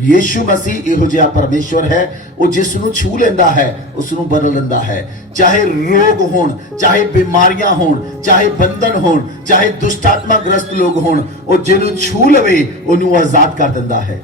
ਯੀਸ਼ੂ ਮਸੀਹ ਇਹੋ ਜਿਹਾ ਪਰਮੇਸ਼ਵਰ ਹੈ, ਉਹ ਜਿਸ ਨੂੰ ਛੂ ਲੈਂਦਾ ਹੈ ਉਸ ਨੂੰ ਬਦਲ ਲੈਂਦਾ ਹੈ। ਚਾਹੇ ਰੋਗ ਹੋਣ, ਚਾਹੇ ਬਿਮਾਰੀਆਂ ਹੋਣ, ਚਾਹੇ ਬੰਧਨ ਹੋਣ, ਚਾਹੇ ਦੁਸ਼ਟਾਤਮਾ ਗ੍ਰਸਤ ਲੋਕ ਹੋਣ, ਉਹ ਜਿਹਨੂੰ ਛੂ ਲਵੇ ਉਹਨੂੰ ਆਜ਼ਾਦ ਕਰ ਦਿੰਦਾ ਹੈ।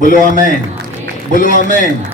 ਬੋਲੋ ਆਮੇਨ, ਬੋਲੋ ਆਮੇਨ।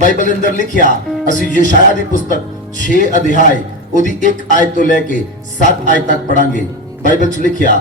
ਬਾਈਬਲ ਅੰਦਰ ਲਿਖਿਆ, ਅਸੀਂ ਯਸ਼ਾਇਆ ਦੀ ਪੁਸਤਕ 6 ਅਧਿਆਇ ਉਹਦੀ 1 ਆਇਤ ਤੋਂ ਲੈ ਕੇ 7 ਆਇਤ ਤੱਕ पढ़ांगे। बाइबल में लिखा,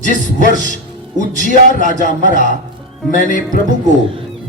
जिस वर्ष उज्जिया राजा मरा, मैंने प्रभु को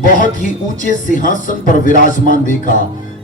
बहुत ही ऊंचे सिंहासन पर विराजमान देखा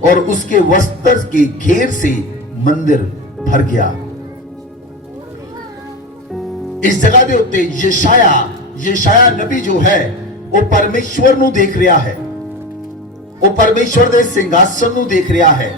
और उसके वस्त्र के घेर से मंदिर भर गया। इस जगह दे उत्ते यशाया नबी जो है वो परमेश्वर ਨੂੰ देख रहा है, वो परमेश्वर ਦੇ ਸਿੰਘਾਸਨ ਨੂੰ देख रहा है।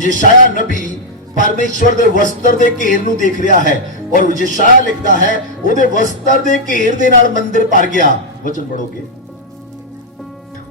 यशाया नबी परमेश्वर दे वस्त्र दे घेर ਨੂੰ देख रहा है और यशाया लिखता है ਉਹਦੇ वस्त्र दे घेर दे नाल मंदिर भर गया। वचन पढ़ोगे।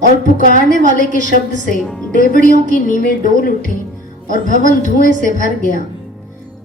और पुकारने वाले के शब्द से डेवड़ियों की नींवें डोल उठी और भवन धुएं से भर गया।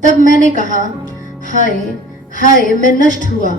तब मैंने कहा, हाय हाय, मैं नष्ट हुआ,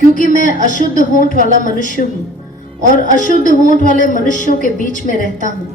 क्योंकि मैं अशुद्ध होंठ वाला मनुष्य हूँ और अशुद्ध होंठ वाले मनुष्यों के बीच में रहता हूँ,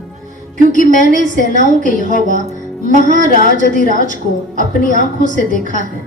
क्योंकि मैंने सेनाओं के यहोवा महाराज अधिराज को अपनी आंखों से देखा है।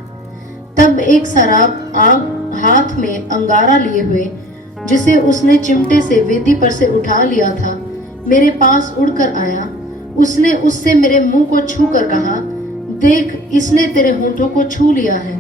तब एक सराब हाथ में अंगारा लिए हुए, जिसे उसने चिमटे से वेदी पर से उठा लिया था, मेरे पास उड़कर आया। उसने उससे मेरे मुंह को छूकर कहा, देख, इसने तेरे होंठों को छू लिया है,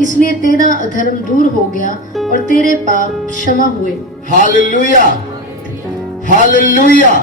इसलिए तेरा अधर्म दूर हो गया और तेरे पाप क्षमा हुए। Hallelujah, hallelujah.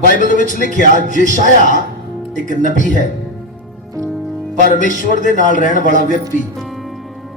बाइबल ਦੇ ਵਿੱਚ ਲਿਖਿਆ, ਯਸ਼ਾਇਆ एक नबी है, परमेश्वर दे नाल रहने वाला व्यक्ति,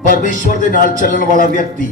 परमेश्वर दे नाल चलने वाला व्यक्ति,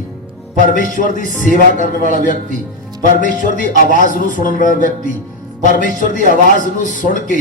परमेश्वर दी सेवा करने वाला व्यक्ति, परमेश्वर दी आवाज नूं सुनने वाला व्यक्ति, परमेश्वर दी आवाज नूं सुन के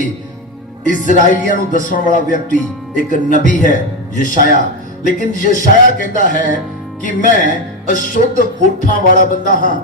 इजराइलियां नूं दसण वाला व्यक्ति एक नबी है यशाया। लेकिन यशाया कहता है कि मैं अशुद्ध होठां वाला बंदा हां,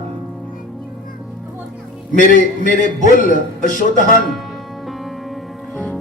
मेरे बुल अशुद्ध हन।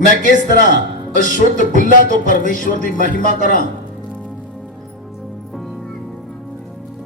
मैं किस तरह अशुद्ध बुल्ला तो परमेश्वर की महिमा करा।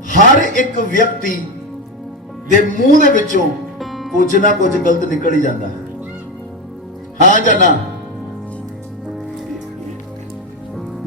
हर एक व्यक्ति दे मुंह दे विचों कुछ ना कुछ गलत निकल ही जाता है, हाँ या ना।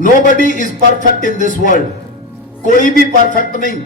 Nobody is perfect in this world, कोई भी परफेक्ट नहीं,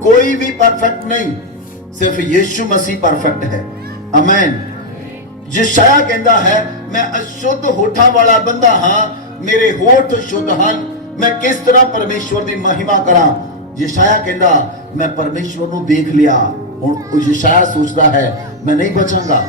कोई भी परफेक्ट नहीं, सिर्फ यीशु मसीह परफेक्ट है। आमीन। यशाया कहता है, मैं अशुद्ध होठा वाला बंदा हाँ, मेरे होठ शुद्ध हन, मैं किस तरह परमेश्वर की महिमा करा। यशाया कहता, मैं परमेश्वर को देख लिया। और यशाया सोचता है, मैं नहीं बचांगा,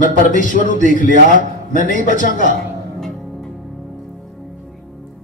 मैं परमेश्वर को देख लिया, मैं नहीं बचांगा।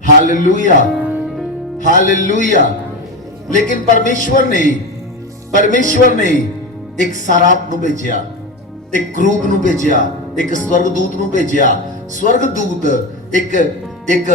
Hallelujah, hallelujah. लेकिन परमेश्वर ने एक सराप को भेजा, एक क्रूब ਨੂੰ ਭੇਜਿਆ, ਇੱਕ स्वर्गदूत ਨੂੰ ਭੇਜਿਆ। स्वर्गदूत ਇੱਕ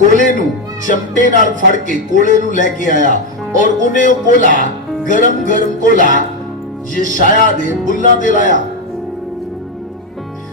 ਕੋਲੇ ਨੂੰ ਚਮਟੇ ਨਾਲ ਫੜ ਕੇ ਕੋਲੇ ਨੂੰ ਲੈ ਕੇ ਆਇਆ ਔਰ ਉਹਨੇ ਉਹ ਕੋਲਾ ਗਰਮ ਕੋਲਾ ਯਸ਼ਾਇਆ ਦੇ ਬੁੱਲਾਂ ਤੇ ਲਾਇਆ।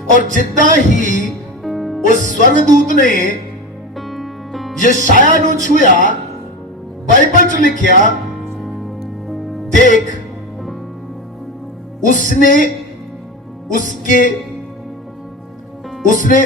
ਔਰ ਜਿੱਦਾਂ ਹੀ ਉਸ स्वर्गदूत ਨੇ ਯਸ਼ਾਇਆ ਨੂੰ ਛੂਇਆ, ਬਾਈਬਲ 'ਚ ਲਿਖਿਆ, देख, उसने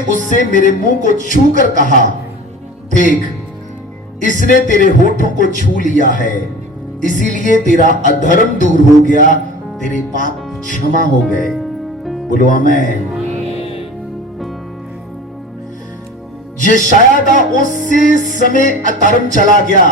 उससे मेरे मुंह को छू कर कहा, देख, इसने तेरे होठों को छू लिया है, इसीलिए तेरा अधर्म दूर हो गया, तेरे पाप क्षमा हो गए। बोलो आमीन। यशाया दा उसी समय अधर्म चला गया,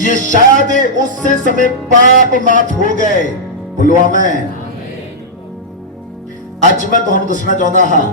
यशाया दे उसी समय पाप माफ हो गए। बोलो आमीन। ਅੱਜ ਮੈਂ ਤੁਹਾਨੂੰ ਦੱਸਣਾ ਚਾਹੁੰਦਾ ਹਾਂ,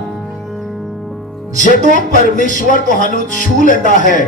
ਜਦੋਂ ਪਰਮੇਸ਼ਵਰ ਤੁਹਾਨੂੰ ਛੂ ਲੈਂਦਾ ਹੈ,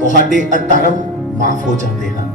ਤੁਹਾਡੇ ਅਧਰਮ ਮਾਫ ਹੋ ਜਾਂਦੇ ਹਨ,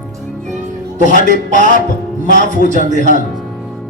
ਤੁਹਾਡੇ ਪਾਪ ਮਾਫ ਹੋ ਜਾਂਦੇ ਹਨ।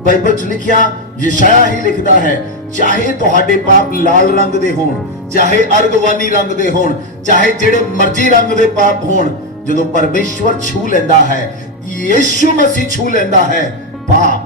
ਬਾਈਬਲ 'ਚ ਲਿਖਿਆ, ਯਸ਼ਾਇਆ ਹੀ ਲਿਖਦਾ ਹੈ, ਚਾਹੇ ਤੁਹਾਡੇ ਪਾਪ ਲਾਲ ਰੰਗ ਦੇ ਹੋਣ, ਚਾਹੇ ਅਰਗਵਾਨੀ ਰੰਗ ਦੇ ਹੋਣ, ਚਾਹੇ ਜਿਹੜੇ ਮਰਜ਼ੀ ਰੰਗ ਦੇ ਪਾਪ ਹੋਣ, ਜਦੋਂ ਪਰਮੇਸ਼ਵਰ ਛੂ ਲੈਂਦਾ ਹੈ, ਯੀਸ਼ੂ ਮਸੀਹ ਛੂ ਲੈਂਦਾ ਹੈ, ਪਾਪ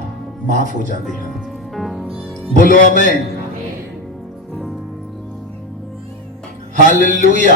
ਮਾਫ ਹੋ ਜਾਂਦੇ ਹਨ। बोलो आमीन, हालेलुया।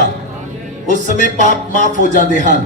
उस समय पाप माफ हो जाते हैं।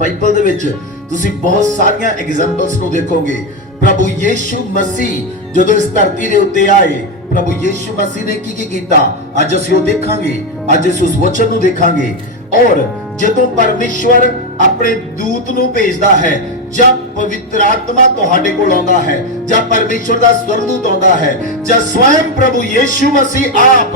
बाइबल दे विच ਤੁਸੀਂ ਬਹੁਤ ਸਾਰੀਆਂ ਐਗਜ਼ਾਮਪਲਸ ਨੂੰ ਦੇਖੋਗੇ। ਪ੍ਰਭੂ ਯੀਸ਼ੂ ਮਸੀਹ ਜਦੋਂ ਇਸ ਧਰਤੀ ਦੇ ਉੱਤੇ ਆਏ, ਪ੍ਰਭੂ ਯੀਸ਼ੂ ਮਸੀਹ ਨੇ ਕੀ ਕੀਤਾ, ਅੱਜ ਅਸੀਂ ਉਹ ਦੇਖਾਂਗੇ। ਅੱਜ ਅਸੀਂ ਉਸ ਵਚਨ ਨੂੰ ਦੇਖਾਂਗੇ। ਔਰ ਜਦੋਂ ਪਰਮੇਸ਼ਵਰ ਆਪਣੇ ਦੂਤ ਨੂੰ ਭੇਜਦਾ ਹੈ, ਜਾਂ ਪਵਿੱਤਰ ਆਤਮਾ ਤੁਹਾਡੇ ਕੋਲ ਆਉਂਦਾ ਹੈ, ਜਾਂ ਪਰਮੇਸ਼ਵਰ ਦਾ ਸਵਰਗਦੂਤ ਆਉਂਦਾ ਹੈ, ਜਾਂ ਸਵੈਮ ਪ੍ਰਭੂ ਯੀਸ਼ੂ ਮਸੀਹ ਆਪ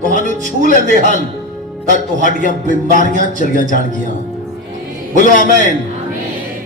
ਤੁਹਾਨੂੰ ਛੂ ਲੈਂਦੇ ਹਨ, ਤਾਂ ਤੁਹਾਡੀਆਂ ਬਿਮਾਰੀਆਂ ਚਲੀਆਂ ਜਾਣਗੀਆਂ। ਬੋਲੋ ਆਮੇਨ।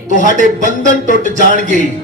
ਤੁਹਾਡੇ ਬੰਧਨ ਟੁੱਟ ਜਾਣਗੇ।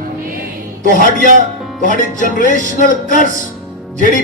ਤੁਹਾਡੇ ਜਨਰੇਸ਼ਨਲ ਕਰਸ, ਜਿਹੜੀ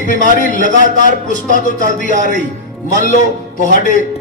ਬਿਮਾਰੀ ਲਗਾਤਾਰ ਪੁਸ਼ਤਾਂ ਤੋਂ ਚੱਲਦੀ ਆ ਰਹੀ, ਮੰਨ ਲਓ ਤੁਹਾਡੇ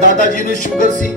ਦਾਦਾ ਜੀ ਨੂੰ ਸ਼ੂਗਰ ਸੀ,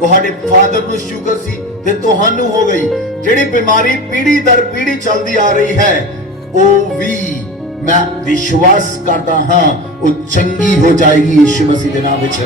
ਤੁਹਾਡੇ ਫਾਦਰ ਨੂੰ ਸ਼ੂਗਰ ਸੀ ਤੇ ਤੁਹਾਨੂੰ ਹੋ ਗਈ। ਜਿਹੜੀ ਬਿਮਾਰੀ ਪੀੜੀ ਦਰ ਪੀੜੀ ਚੱਲਦੀ ਆ ਰਹੀ ਹੈ, ਉਹ ਵੀ ਮੈਂ ਵਿਸ਼ਵਾਸ ਕਰਦਾ ਹਾਂ ਉਹ ਚੰਗੀ ਹੋ ਜਾਏਗੀ ਯੀਸ਼ੂ ਮਸੀਹ ਦੇ ਨਾਮ ਵਿੱਚ।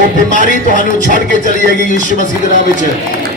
ਉਹ ਬਿਮਾਰੀ ਤੁਹਾਨੂੰ ਛੱਡ ਕੇ ਚਲੀ ਜਾਏਗੀ ਯੀਸ਼ੂ ਮਸੀਹ ਦੇ ਨਾਮ ਵਿੱਚ।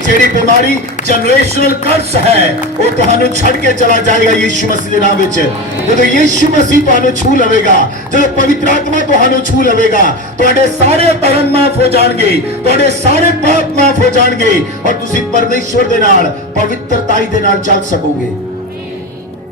ਜਿਹੜੀ ਬਿਮਾਰੀ ਜਨਰੇਸ਼ਨਲ ਕਰਸ ਹੈ, ਉਹ ਤੁਹਾਨੂੰ ਛੱਡ ਕੇ ਚਲਾ ਜਾਏਗਾ ਯੀਸ਼ੂ ਮਸੀਹ ਦੇ ਨਾਮ ਵਿੱਚ। ਜਦੋਂ ਯੀਸ਼ੂ ਮਸੀਹ ਤੁਹਾਨੂੰ ਛੂ ਲਵੇਗਾ, ਜਦੋਂ ਪਵਿੱਤਰ ਆਤਮਾ ਤੁਹਾਨੂੰ ਛੂ ਲਵੇਗਾ, ਤੁਹਾਡੇ ਸਾਰੇ ਧਰਮ ਮਾਫ ਹੋ ਜਾਣਗੇ, ਤੁਹਾਡੇ ਸਾਰੇ ਪਾਪ ਮਾਫ ਹੋ ਜਾਣਗੇ, ਔਰ ਤੁਸੀਂ ਪਰਮੇਸ਼ਵਰ ਦੇ ਨਾਲ ਪਵਿੱਤਰਤਾਈ ਦੇ ਨਾਲ ਚੱਲ ਸਕੋਗੇ।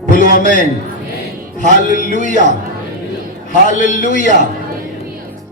ਬੋਲੋ ਆਮੇਨ। Hallelujah, hallelujah.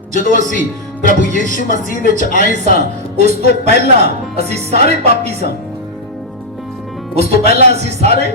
ਜਦੋਂ ਅਸੀਂ ਪ੍ਰਭੂ ਯੀਸ਼ੂ ਮਸੀਹ ਵਿੱਚ ਆਏ ਸਾਂ, ਉਸ ਤੋਂ ਪਹਿਲਾਂ ਅਸੀਂ ਸਾਰੇ ਪਾਪੀ ਸਾਂ। ਉਸ ਤੋਂ ਪਹਿਲਾਂ ਅਸੀਂ ਸਾਰੇ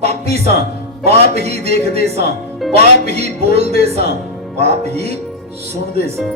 ਪਾਪੀ ਸਾਂ। ਪਾਪ ਹੀ ਦੇਖਦੇ ਸਾਂ, ਪਾਪ ਹੀ ਬੋਲਦੇ ਸਾਂ, ਪਾਪ ਹੀ ਸੁਣਦੇ ਸਾਂ।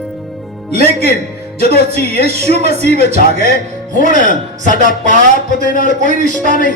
ਲੇਕਿਨ ਜਦੋਂ ਅਸੀਂ ਯੀਸ਼ੂ ਮਸੀਹ ਵਿੱਚ ਆ ਗਏ, ਹੁਣ ਸਾਡਾ ਪਾਪ ਦੇ ਨਾਲ ਕੋਈ ਰਿਸ਼ਤਾ ਨਹੀਂ।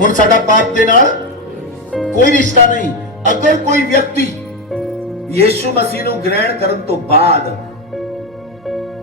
ਹੁਣ ਸਾਡਾ ਪਾਪ ਦੇ ਨਾਲ ਕੋਈ ਰਿਸ਼ਤਾ ਨਹੀਂ। ਅਗਰ ਕੋਈ ਵਿਅਕਤੀ ਯੀਸ਼ੂ ਮਸੀਹ ਨੂੰ ਗ੍ਰਹਿਣ ਕਰਨ ਤੋਂ ਬਾਅਦ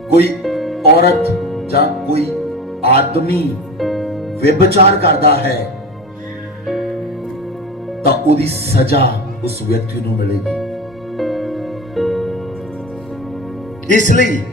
ਕੋਈ ਔਰਤ ਜਾਂ ਕੋਈ ਆਦਮੀ ਵਿਭਚਾਰ ਕਰਦਾ ਹੈ, ਤਾਂ ਉਹਦੀ ਸਜ਼ਾ ਉਸ ਵਿਅਕਤੀ ਨੂੰ ਮਿਲੇਗੀ। ਇਸ ਲਈ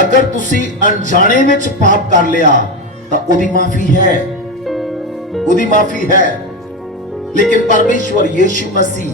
ਅਗਰ ਤੁਸੀਂ ਅਣਜਾਣੇ ਵਿੱਚ ਪਾਪ ਕਰ ਲਿਆ, ਤਾਂ ਉਹਦੀ ਮਾਫੀ ਹੈ, ਉਹਦੀ ਮਾਫੀ ਹੈ। ਲੇਕਿਨ ਪਰਮੇਸ਼ਵਰ ਯੀਸ਼ੂ ਮਸੀਹ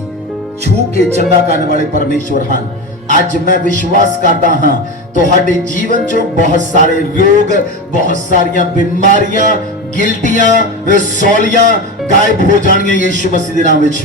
ਛੂ ਕੇ ਚੰਗਾ ਕਰਨ ਵਾਲੇ ਪਰਮੇਸ਼ਵਰ ਹਨ। ਅੱਜ ਮੈਂ ਵਿਸ਼ਵਾਸ ਕਰਦਾ ਹਾਂ ਤੁਹਾਡੇ ਜੀਵਨ ਚੋਂ ਬਹੁਤ ਸਾਰੇ ਰੋਗ, ਬਹੁਤ ਸਾਰੀਆਂ ਬਿਮਾਰੀਆਂ, ਗਿਲਟੀਆਂ, ਰਸੌਲੀਆਂ ਗਾਇਬ ਹੋ ਜਾਣਗੀਆਂ ਯੀਸ਼ੂ ਮਸੀਹ ਦੇ ਨਾਮ ਵਿੱਚ।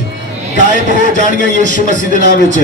ਗਾਇਬ ਹੋ ਜਾਣਗੀਆਂ ਯੀਸ਼ੂ ਮਸੀਹ ਦੇ ਨਾਮ ਵਿੱਚ।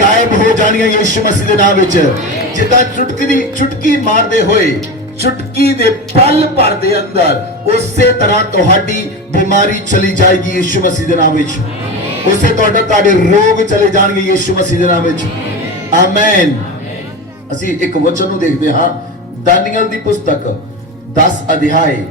ਗਾਇਬ ਹੋ ਜਾਣਗੀਆਂ ਯੀਸ਼ੂ ਮਸੀਹ ਦੇ ਨਾਮ ਵਿੱਚ। ਜਿੱਦਾਂ ਚੁਟਕੀ ਮਾਰਦੇ ਹੋਏ ਚੁਟਕੀ ਦੇ ਪਲ ਭਰ ਦੇ ਅੰਦਰ, ਉਸੇ ਤਰ੍ਹਾਂ ਤੁਹਾਡੀ ਬਿਮਾਰੀ ਚਲੀ ਜਾਏਗੀ ਯੀਸ਼ੂ ਮਸੀਹ ਦੇ ਨਾਮ ਵਿੱਚ। ਉਸੇ ਤੁਹਾਡੇ ਰੋਗ ਚਲੇ ਜਾਣਗੇ ਯੀਸ਼ੂ ਮਸੀਹ ਦੇ ਨਾਮ ਵਿੱਚ। ਆਮੇਨ। ਅਸੀਂ ਇੱਕ ਵਚਨ ਨੂੰ ਦੇਖਦੇ ਹਾਂ, ਦਾਨੀਏਲ ਦੀ ਪੁਸਤਕ 10 ਅਧਿਆਏ।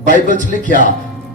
ਬਾਈਬਲ 'ਚ ਲਿਖਿਆ,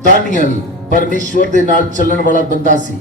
ਦਾਨੀਏਲ ਪਰਮੇਸ਼ਵਰ ਦੇ ਨਾਲ ਚੱਲਣ ਵਾਲਾ ਬੰਦਾ ਸੀ।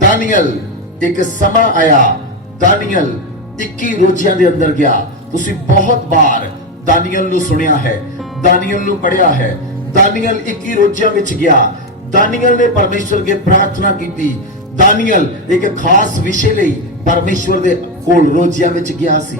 ਦਾਨੀਏਲ, ਇੱਕ ਸਮਾਂ ਆਇਆ, ਦਾਨੀਏਲ 21 ਰੋਜ਼ਿਆਂ ਦੇ ਅੰਦਰ ਗਿਆ। ਤੁਸੀਂ ਬਹੁਤ ਵਾਰ ਦਾਨੀਏਲ ਨੂੰ ਸੁਣਿਆ ਹੈ, ਦਾਨੀਏਲ ਨੂੰ ਪੜਿਆ ਹੈ। ਦਾਨੀਏਲ 21 ਰੋਜ਼ਿਆਂ ਵਿੱਚ ਗਿਆ। ਦਾਨੀਏਲ ਨੇ ਪਰਮੇਸ਼ਵਰ ਅੱਗੇ ਪ੍ਰਾਰਥਨਾ ਕੀਤੀ। ਦਾਨੀਏਲ ਇੱਕ ਖਾਸ ਵਿਸ਼ੇ ਲਈ ਪਰਮੇਸ਼ਵਰ ਦੇ ਕੋਲ ਰੋਜ਼ਿਆਂ ਵਿੱਚ ਗਿਆ ਸੀ।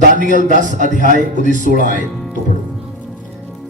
दानियल 10 अध्याय 16 आयत तो पढ़ो।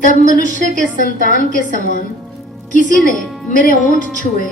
तब मनुष्य के संतान के समान किसी ने मेरे ओंठ छुए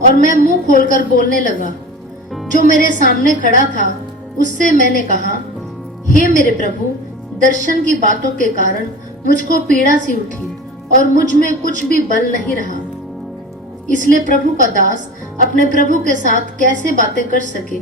और मैं मुंह खोलकर बोलने लगा। जो मेरे सामने खड़ा था उससे मैंने कहा, हे मेरे प्रभु, दर्शन की बातों के कारण मुझको पीड़ा सी उठी और मुझ में कुछ भी बल नहीं रहा। इसलिए प्रभु का दास अपने प्रभु के साथ कैसे बातें कर सके,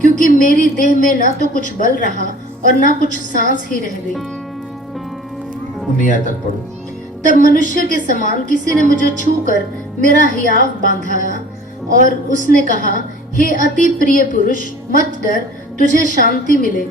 क्योंकि मेरी देह में न तो कुछ बल रहा और न कुछ सांस ही रह गई। 19 आयत तक पढ़ो। तब मनुष्य के समान किसी ने मुझे छूकर मेरा हियाव बांधा और उसने कहा, हे अति प्रिय पुरुष, मत डर, तुझे शांति मिले,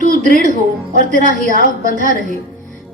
तू दृढ़ हो और तेरा हियाव बंधा रहे।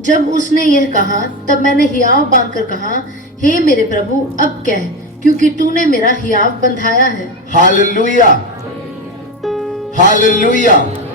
जब उसने यह कहा तब मैंने हियाव बांधकर कहा, हे मेरे प्रभु, अब कह, क्योंकि तूने मेरा हियाव बंधाया है। Hallelujah, hallelujah.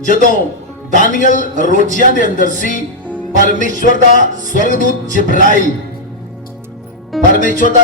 ਜਦੋਂ ਦਾਨੀਏਲ ਰੋਜ਼ਿਆਂ ਦੇ ਅੰਦਰ ਸੀ, ਪਰਮੇਸ਼ਵਰ ਦਾ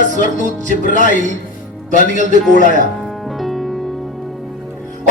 ਸਵਰਗਦੂਤ ਜਿਬਰਾਈਲ ਦਾਨੀਏਲ ਦੇ ਕੋਲ ਆਇਆ।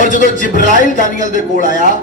ਔਰ ਜਦੋਂ ਜਿਬਰਾਈਲ ਦਾਨੀਏਲ ਦੇ ਕੋਲ ਆਇਆ,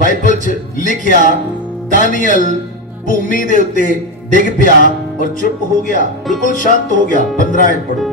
ਬਾਈਬਲ 'ਚ ਲਿਖਿਆ, ਦਾਨੀਏਲ ਭੂਮੀ ਦੇ ਉੱਤੇ ਡਿੱਗ ਪਿਆ और चुप हो गया, बिल्कुल शांत हो गया। 15 आयत पढ़ो।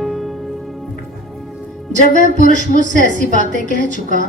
जब वह पुरुष मुझसे ऐसी बातें कह चुका,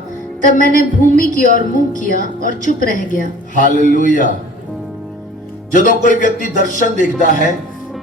तब मैंने भूमि की ओर मुंह किया और चुप रह गया। हालेलुया। ਜਦੋਂ ਕੋਈ ਵਿਅਕਤੀ ਦਰਸ਼ਨ ਦੇਖਦਾ ਹੈ,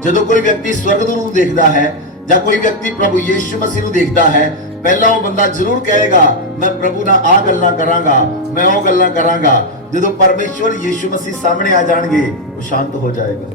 ਜਦੋਂ ਕੋਈ ਵਿਅਕਤੀ ਸਵਰਗ ਨੂੰ ਦੇਖਦਾ ਹੈ ਜਾਂ ਕੋਈ ਵਿਅਕਤੀ ਪ੍ਰਭੂ ਯੀਸ਼ੂ ਮਸੀਹ ਨੂੰ ਦੇਖਦਾ ਹੈ, ਪਹਿਲਾਂ ਉਹ ਬੰਦਾ ਜ਼ਰੂਰ ਕਹੇਗਾ ਮੈਂ ਪ੍ਰਭੂ ਨਾਲ ਆ ਗੱਲਾਂ ਕਰਾਂਗਾ, ਮੈਂ ਉਹ ਗੱਲਾਂ ਕਰਾਂਗਾ। ਜਦੋਂ ਪਰਮੇਸ਼ਵਰ ਯੀਸ਼ੂ ਮਸੀਹ ਸਾਹਮਣੇ ਆ ਜਾਣਗੇ, ਉਹ ਸ਼ਾਂਤ ਹੋ ਜਾਏਗਾ।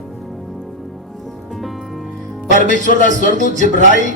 ਪਰਮੇਸ਼ਵਰ ਦਾ ਸਵਰਗਦੂਤ ਜਿਬਰਾਈਲ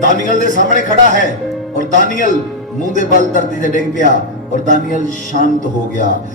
ਦਾਨੀਏਲ ਦੇ ਸਾਹਮਣੇ ਖੜਾ ਹੈ ਔਰ ਦਾਨੀਏਲ ਮੂੰਹ ਦੇ ਬਲ ਧਰਤੀ ਤੇ ਡਿੱਗ ਪਿਆ ਔਰ ਦਾਨੀਏਲ ਸ਼ਾਂਤ ਹੋ ਗਿਆ।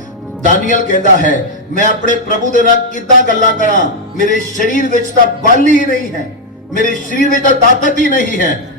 ਦਾਨੀਏਲ ਕਹਿੰਦਾ ਹੈ ਮੈਂ ਆਪਣੇ ਪ੍ਰਭੂ ਦੇ ਨਾਲ ਕਿੱਦਾਂ ਗੱਲਾਂ ਕਰਾਂ, ਮੇਰੇ ਸਰੀਰ ਵਿੱਚ ਤਾਂ ਬਲ ਹੀ ਨਹੀਂ ਹੈ, ਮੇਰੇ ਸਰੀਰ ਵਿੱਚ ਤਾਂ ਤਾਕਤ ਹੀ ਨਹੀਂ ਹੈ।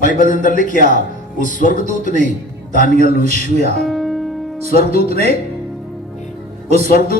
ਬਾਈਬਲ ਦੇ ਅੰਦਰ ਲਿਖਿਆ ਉਸ ਸਵਰਗਦੂਤ ਨੇ ਦਾਨੀਏਲ ਨੂੰ ਛੂਇਆ। ਸਵਰਗਦੂਤ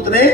ਨੇ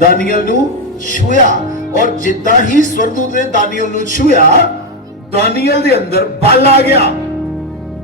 ਦਾਨੀਏਲ ਨੂੰ ਛੂਇਆ ਔਰ ਜਿੱਦਾਂ ਹੀ ਸਵਰਗਦੂਤ ਨੇ ਦਾਨੀਏਲ ਨੂੰ ਛੂਇਆ, ਦਾਨੀਏਲ ਦੇ ਅੰਦਰ ਬਲ ਆ ਗਿਆ,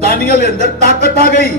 ਦਾਨੀਏਲ ਦੇ ਅੰਦਰ ਤਾਕਤ ਆ ਗਈ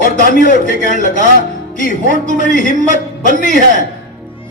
ਔਰ ਦਾਨੀਏਲ ਉੱਠ ਕੇ ਕਹਿਣ ਲੱਗਾ ਕਿ ਹੁਣ ਤੂੰ ਮੇਰੀ ਹਿੰਮਤ ਬੰਨੀ ਹੈ,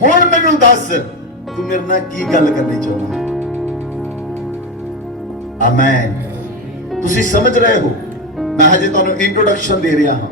ਹੁਣ ਮੈਨੂੰ ਦੱਸ ਤੂੰ ਮੇਰੇ ਨਾਲ ਕੀ ਗੱਲ ਕਰਨੀ ਚਾਹੁੰਦਾ ਹੈ। ਆਮੇਨ। ਤੁਸੀਂ ਸਮਝ ਰਹੇ ਹੋ, ਮੈਂ ਹਜੇ ਤੁਹਾਨੂੰ ਇੰਟਰੋਡਕਸ਼ਨ ਦੇ ਰਿਹਾ ਹਾਂ।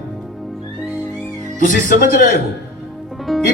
ਤੁਸੀਂ ਸਮਝ ਰਹੇ ਹੋ ਕਿ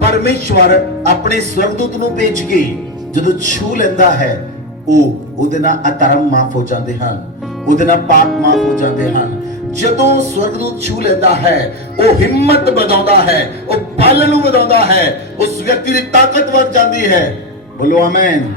ਪਰਮੇਸ਼ਵਰ ਆਪਣੇ ਸਵਰਗਦੂਤ ਨੂੰ ਭੇਜ ਕੇ ਜਦੋਂ ਛੂ ਲੈਂਦਾ ਹੈ, ਉਹਦੇ ਨਾਲ ਅਧਰਮ ਮਾਫ ਹੋ ਜਾਂਦੇ ਹਨ, ਉਹਦੇ ਨਾਲ ਪਾਪ ਮਾਫ ਹੋ ਜਾਂਦੇ ਹਨ। ਜਦੋਂ ਸਵਰਗਦੂਤ ਛੂ ਲੈਂਦਾ ਹੈ, ਉਹ ਹਿੰਮਤ ਵਧਾਉਂਦਾ ਹੈ, ਉਹ ਬਲ ਨੂੰ ਵਧਾਉਂਦਾ ਹੈ, ਉਸ ਵਿਅਕਤੀ ਦੀ ਤਾਕਤ ਵੱਧ ਜਾਂਦੀ ਹੈ। ਬੋਲੋ ਆਮੇਨ।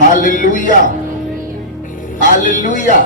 Hallelujah, hallelujah.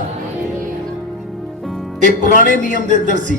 ਇਹ ਪੁਰਾਣੇ ਨਿਯਮ ਦੇ ਅੰਦਰ ਸੀ,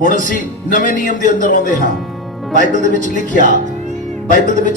ਹੁਣ ਅਸੀਂ ਨਵੇਂ ਨਿਯਮ ਦੇ ਅੰਦਰ ਆਉਂਦੇ ਹਾਂ। ਬਾਈਬਲ ਦੇ ਵਿੱਚ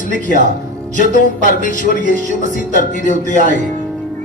ਲਿਖਿਆ ਜਦੋਂ ਪਰਮੇਸ਼ਵਰ ਯੀਸ਼ੂ ਮਸੀਹ ਧਰਤੀ ਦੇ ਉੱਤੇ ਆਏ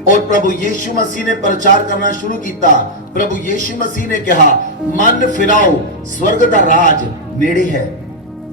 ਔਰ ਪ੍ਰਭੂ ਯੀਸ਼ੂ ਮਸੀਹ ਨੇ ਪ੍ਰਚਾਰ ਕਰਨਾ ਸ਼ੁਰੂ ਕੀਤਾ, ਪ੍ਰਭੂ ਯੀਸ਼ੂ ਮਸੀਹ ਨੇ ਕਿਹਾ ਮਨ ਫਿਰਾਓ, ਸਵਰਗ ਦਾ ਰਾਜ ਨੇੜੇ ਹੈ।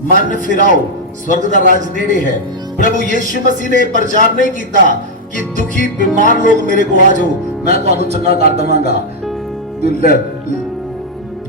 ਮਨ ਫਿਰਾਓ, ਸਵਰਗ ਦਾ ਰਾਜ ਨੇੜੇ ਹੈ। ਪ੍ਰਭੂ ਯੀਸ਼ੂ ਮਸੀਹ ਨੇ ਪ੍ਰਚਾਰ ਨਹੀਂ ਕੀਤਾ ਕਿ ਦੁਖੀ ਬਿਮਾਰ ਲੋਕ ਮੇਰੇ ਕੋਲ ਆ ਜਾਓ, ਮੈਂ ਤੁਹਾਨੂੰ ਚੰਗਾ ਕਰ ਦਵਾਂਗਾ।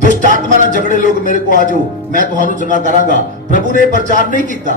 ਦੁਸ਼ਟ ਆਤਮਾ ਨਾਲ ਝਗੜੇ ਲੋਕ ਮੇਰੇ ਕੋਲ ਆ ਜਾਓ, ਮੈਂ ਤੁਹਾਨੂੰ ਚੰਗਾ ਕਰਾਂਗਾ। ਪ੍ਰਭੂ ਨੇ ਪ੍ਰਚਾਰ ਨਹੀਂ ਕੀਤਾ।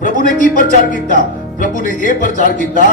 ਪ੍ਰਭੂ ਨੇ ਕੀ ਪ੍ਰਚਾਰ ਕੀਤਾ? ਪ੍ਰਭੂ ਨੇ ਇਹ ਪ੍ਰਚਾਰ ਕੀਤਾ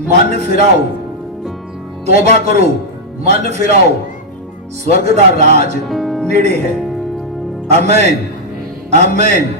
ਮਨ ਫਿਰਾਓ, ਤੋਬਾ ਕਰੋ, ਮਨ ਫਿਰਾਓ, ਸਵਰਗ ਦਾ ਰਾਜ ਨੇੜੇ ਹੈ। Amen, amen.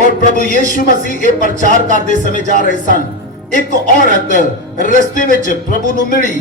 ਔਰ ਪ੍ਰਭੂ ਯੀਸ਼ੂ ਮਸੀਹ ਇਹ ਪ੍ਰਚਾਰ ਕਰਦੇ ਸਮੇਂ ਜਾ ਰਹੇ ਸਨ। ਇੱਕ ਔਰਤ ਰਸਤੇ ਵਿੱਚ ਪ੍ਰਭੂ ਨੂੰ ਮਿਲੀ।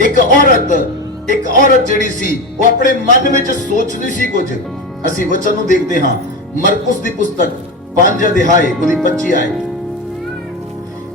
ਇੱਕ ਔਰਤ ਜਿਹੜੀ ਸੀ ਉਹ ਆਪਣੇ ਮਨ ਵਿੱਚ ਸੋਚਦੀ ਸੀ ਕੁਝ। ਅਸੀਂ ਵਚਨ ਨੂੰ ਦੇਖਦੇ ਹਾਂ, ਮਰਕੁਸ ਦੀ ਪੁਸਤਕ 5 ਅਧਿਆਏ ਉਹਦੀ 25 ਆਇਤ।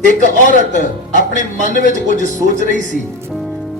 ਇੱਕ ਔਰਤ ਆਪਣੇ ਮਨ ਵਿੱਚ ਕੁਝ ਸੋਚ ਰਹੀ ਸੀ।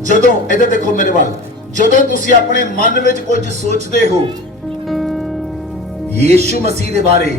ਜਦੋਂ ਇੱਧਰ ਦੇਖੋ ਮੇਰੇ ਵੱਲ, ਜਦੋਂ ਤੁਸੀਂ ਆਪਣੇ ਮਨ ਵਿੱਚ ਕੁਝ ਸੋਚਦੇ ਹੋ ਯੀਸ਼ੂ ਮਸੀਹ ਦੇ ਬਾਰੇ,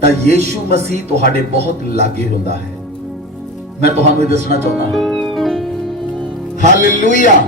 ਤਾਂ ਯੀਸ਼ੂ ਮਸੀਹ ਤੁਹਾਡੇ ਬਹੁਤ ਲਾਗੇ ਹੁੰਦਾ ਹੈ। ਮੈਂ ਤੁਹਾਨੂੰ ਇਹ ਦੱਸਣਾ ਚਾਹੁੰਦਾ ਹਾਂ। ਹਾਲੇਲੂਇਆ।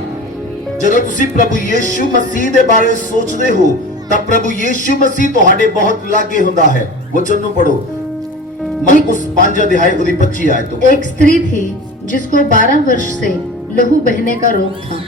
ਜਦੋਂ ਤੁਸੀਂ ਪ੍ਰਭੂ ਯੀਸ਼ੂ ਮਸੀਹ ਦੇ ਬਾਰੇ ਸੋਚਦੇ ਹੋ ਤਾਂ ਪ੍ਰਭੂ ਯੀਸ਼ੂ ਮਸੀਹ ਤੁਹਾਡੇ ਬਹੁਤ ਲਾਗੇ ਹੁੰਦਾ ਹੈ। ਵਚਨ ਨੂੰ ਪੜੋ, मरकुस 5 अध्याय 25 आयत। एक स्त्री थी जिसको 12 वर्ष से लहू बहने का रोग था।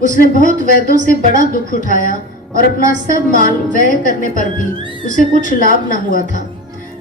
उसने बहुत वैद्यों से बड़ा दुख उठाया और अपना सब माल व्यय करने पर भी उसे कुछ लाभ न हुआ था,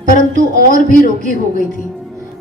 परंतु और भी रोगी हो गई थी।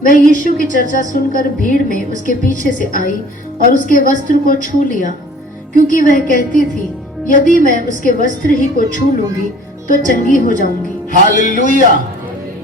वह यीशु की चर्चा सुनकर भीड़ में उसके पीछे से आई और उसके वस्त्र को छू लिया, क्योंकि वह कहती थी यदि मैं उसके वस्त्र ही को छू लूंगी तो चंगी हो जाऊंगी। हालेलुया।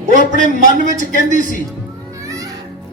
ਉਹ ਆਪਣੇ ਮਨ ਵਿੱਚ ਕਹਿੰਦੀ ਸੀ।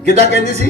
ਕਿੱਦਾਂ ਕਹਿੰਦੀ ਸੀ?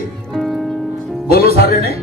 ਬੋਲੋ ਸਾਰੇ ਨੇ।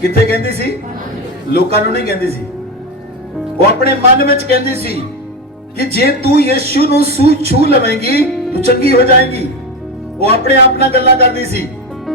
ਕਿੱਥੇ ਕਹਿੰਦੀ ਸੀ? ਲੋਕਾਂ ਨੂੰ ਨਹੀਂ ਕਹਿੰਦੀ ਸੀ। ਉਹ ਆਪਣੇ ਮਨ ਵਿੱਚ ਕਹਿੰਦੀ ਸੀ ਕਿ ਜੇ ਤੂੰ ਯਿਸੂ ਨੂੰ ਛੂ ਲਵੇਂਗੀ ਤੂੰ ਚੰਗੀ ਹੋ ਜਾਏਗੀ। ਉਹ ਆਪਣੇ ਆਪ ਨਾਲ ਗੱਲਾਂ ਕਰਦੀ ਸੀ,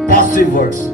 ਪੋਜ਼ਿਟਿਵ ਵਰਡਸ।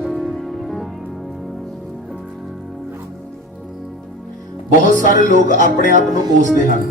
ਬਹੁਤ ਸਾਰੇ ਲੋਕ ਆਪਣੇ ਆਪ ਨੂੰ ਕੋਸਦੇ ਹਨ।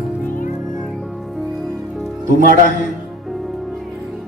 ਤੂੰ ਮਾੜਾ ਹੈ,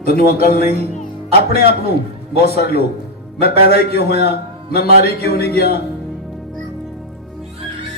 ਤੈਨੂੰ ਅਕਲ ਨਹੀਂ। ਆਪਣੇ ਆਪ ਨੂੰ ਬਹੁਤ ਸਾਰੇ ਲੋਕ, ਮੈਂ ਪੈਦਾ ਹੀ ਕਿਉਂ ਹੋਇਆ, ਮੈਂ ਮਾਰੀ ਕਿਉਂ ਨਹੀਂ ਗਿਆ।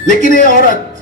ਲੇਕਿਨ ਇਹ ਔਰਤ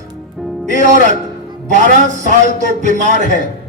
12 ਸਾਲ ਤੋਂ ਬਿਮਾਰ ਹੈ।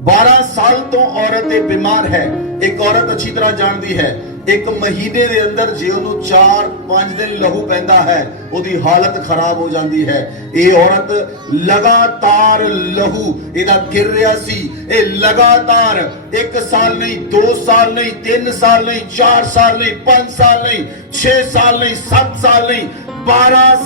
12 ਸਾਲ ਤੋਂ ਔਰਤ ਇਹ ਬਿਮਾਰ ਹੈ। ਇੱਕ ਔਰਤ ਅੱਛੀ ਤਰ੍ਹਾਂ ਜਾਣਦੀ ਹੈ, ਇੱਕ ਮਹੀਨੇ ਦੇ ਅੰਦਰ ਜੇ ਉਹਨੂੰ 4-5 ਦਿਨ ਲਹੂ ਪੈਂਦਾ ਹੈ ਉਹਦੀ ਹਾਲਤ ਖਰਾਬ ਹੋ ਜਾਂਦੀ ਹੈ। ਇਹ ਔਰਤ ਲਗਾਤਾਰ ਲਹੂ ਇਹਦਾ ਗਿਰ ਰਿਹਾ ਸੀ। ये लगातार 1 साल नहीं, 2 साल नहीं, 3 साल नहीं, 4 साल नहीं, 5 साल नहीं, 6 साल नहीं, 7 साल नहीं, 12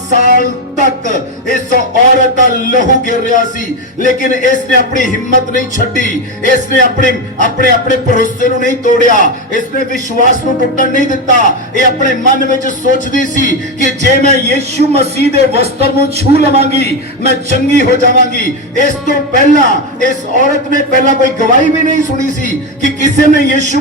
साल तक इस औरत का लहू गिर रहा सी, लेकिन इसने अपनी हिम्मत नहीं छड्डी, इसने अपने अपने अपने भरोसे ਨੂੰ नहीं तोड़िया, इसने विश्वास ਨੂੰ ਟੁੱਟਣ नहीं दिता। ਇਹ ਆਪਣੇ ਮਨ ਵਿੱਚ ਸੋਚਦੀ ਸੀ ਕਿ ਜੇ ਮੈਂ ਯੀਸ਼ੂ ਮਸੀਹ ਦੇ ਵਸਤਰ ਨੂੰ ਛੂ ਲਵਾਂਗੀ ਮੈਂ ਚੰਗੀ ਹੋ ਜਾਵਾਂਗੀ। ਇਸ ਤੋਂ ਪਹਿਲਾਂ ਇਸ ਔਰਤ ਨੇ ਪਹਿਲਾਂ ਕੋਈ ਗਵਾਹੀ ਵੀ ਨਹੀਂ ਸੁਣੀ ਸੀ ਕਿ ਕਿਸੇ ਨੇ ਯੀਸ਼ੂ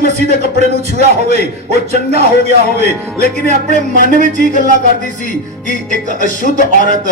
ਮਸੀਹ ਦੇ ਕੱਪੜੇ ਨੂੰ ਛੂਇਆ ਹੋਵੇ, ਉਹ ਚੰਗਾ ਹੋ ਗਿਆ ਹੋਵੇ, ਲੇਕਿਨ ਇਹ ਆਪਣੇ ਮਨ ਵਿੱਚ ਹੀ ਗੱਲਾਂ ਕਰਦੀ ਸੀ ਕਿ ਇੱਕ ਅਸ਼ੁੱਧ ਔਰਤ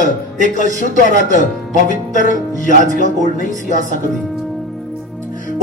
ਪਵਿੱਤਰ ਯਾਜਕਾਂ ਕੋਲ ਨਹੀਂ ਸੀ ਆ ਸਕਦੀ।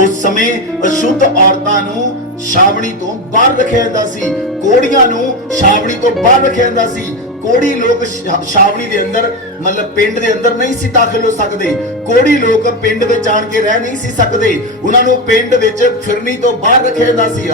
ਉਸ ਸਮੇਂ ਅਸ਼ੁੱਧ ਔਰਤਾਂ ਨੂੰ ਛਾਵਣੀ ਤੋਂ ਬਾਹਰ ਰੱਖਿਆ ਜਾਂਦਾ ਸੀ, ਕੋੜੀਆਂ ਨੂੰ ਛਾਵਣੀ ਤੋਂ ਬਾਹਰ ਰੱਖਿਆ ਜਾਂਦਾ ਸੀ। ਕੋੜੀ ਲੋਕ ਛਾਵਣੀ ਦੇ ਅੰਦਰ ਮਤਲਬ ਪਿੰਡ ਦੇ ਅੰਦਰ ਨਹੀਂ ਸੀ ਦਾਖਲ ਹੋ ਸਕਦੇ, ਕੋੜੀ ਲੋਕ ਪਿੰਡ ਵਿੱਚ ਆਣ ਕੇ ਰਹਿ ਨਹੀਂ ਸੀ ਸਕਦੇ, ਉਹਨਾਂ ਨੂੰ ਪਿੰਡ ਵਿੱਚ ਫਿਰਨੀ ਤੋਂ ਬਾਹਰ ਰੱਖਿਆ ਜਾਂਦਾ ਸੀ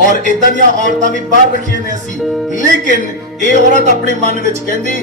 ਔਰ ਇਦਾਂ ਦੀਆਂ ਔਰਤਾਂ ਵੀ ਬਾਹਰ ਰੱਖੀਆਂ ਨੇ ਸੀ। ਲੇਕਿਨ ਇਹ ਔਰਤ ਆਪਣੇ ਮਨ ਵਿੱਚ ਕਹਿੰਦੀ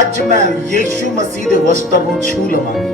ਅੱਜ ਮੈਂ ਯੀਸ਼ੂ ਮਸੀਹ ਦੇ ਵਸਤਰ ਨੂੰ ਛੂ ਲਵਾਂਗੀ।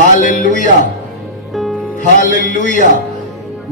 Hallelujah, hallelujah.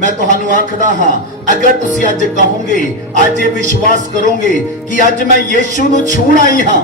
मैं ਤੁਹਾਨੂੰ ਆਖਦਾ ਹਾਂ ਅਗਰ ਤੁਸੀਂ ਅੱਜ ਕਹੋਗੇ, ਅੱਜ ਇਹ ਵਿਸ਼ਵਾਸ ਕਰੋਗੇ ਕਿ ਅੱਜ ਮੈਂ ਯੀਸ਼ੂ ਨੂੰ ਛੂਣ ਆਈ ਹਾਂ,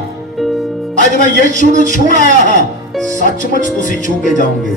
ਅੱਜ ਮੈਂ ਯੀਸ਼ੂ ਨੂੰ ਛੂਣ ਆਇਆ ਹਾਂ, ਸੱਚਮੁੱਚ ਤੁਸੀਂ ਛੂ ਕੇ ਜਾਓਗੇ,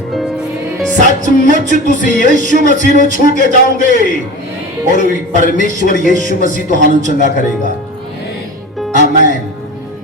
सचमुच तुसी यीशु मसीह ਨੂੰ छू के जाओगे और परमेश्वर यीशु मसीह ਤੁਹਾਨੂੰ ਚੰਗਾ ਕਰੇਗਾ। आमेन।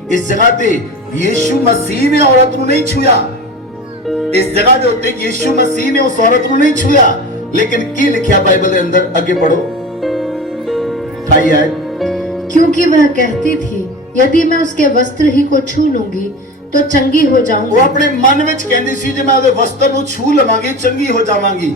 इस जगह पे यीशु मसीह ने औरत ਨੂੰ नहीं छुया, इस जगह ਦੇ ਉੱਤੇ यीशु मसीह ने उस औरत ਨੂੰ नहीं छुया, लेकिन की लिखा बाइबल के अंदर, आगे पढ़ो 28 आयत। क्योंकि वह कहती थी यदि मैं उसके वस्त्र ही को छू लूंगी तो चंगी हो जाऊंगी। वो अपने मन में कहती सी जे मैं उसके वस्त्र को छू लवांगी चंगी हो जावांगी,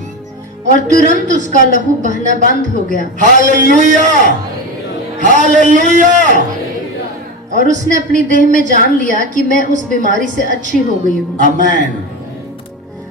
और तुरंत उसका लहू बहना बंद हो गया। Hallelujah, hallelujah. और उसने अपनी देह में जान लिया कि मैं उस बीमारी से अच्छी हो गई हूँ। आमेन।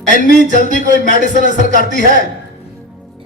इतनी जल्दी कोई मेडिसिन असर करती है?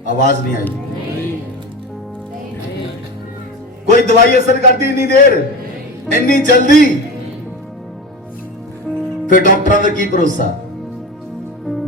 आवाज नहीं आई। कोई दवाई असर करती नहीं देर इतनी जल्दी? फिर डॉक्टरों का की भरोसा?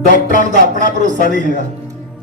डॉक्टरों का अपना भरोसा नहीं है,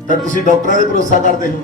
तो तुसी डॉक्टरों का भरोसा करते हो।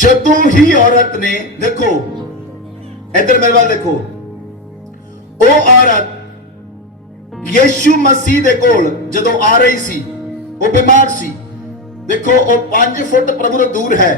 जदों ही औरत ने, देखो इधर मेरे वाल देखो, वो औरत यीशु मसीह दे कोल जदों आ रही सी, वो बीमार सी। देखो वो 5 फुट प्रभु तो दूर है,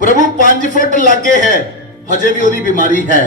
प्रभु 5 फुट लागे है, हजे भी ओदी बीमारी है।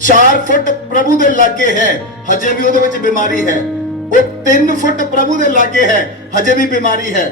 4 फुट प्रभु दे लागे है, हजे भी ओदे विच बीमारी है। वो 3 फुट प्रभु दे लागे है, हजे भी बीमारी है।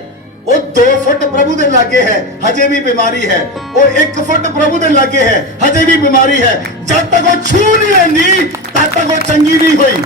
वो 2 फुट प्रभु दे लागे है, हजे भी बीमारी है। वो 1 फुट प्रभु दे लागे है, हजे भी बीमारी है। जब तक वो छू नहीं लेंदी तब तक वो चंगी नहीं हुई।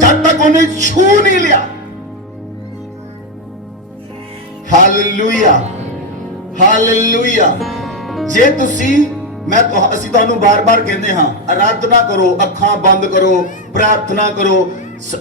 जब तक उन्हें छू नहीं लिया। Hallelujah, hallelujah. जे तुसी मैं ਅਸੀਂ ਤੁਹਾਨੂੰ ਬਾਰ-ਬਾਰ ਕਹਿੰਦੇ ਹਾਂ ਆਰਾਧਨਾ ਕਰੋ, ਅੱਖਾਂ ਬੰਦ ਕਰੋ, ਪ੍ਰਾਰਥਨਾ ਕਰੋ,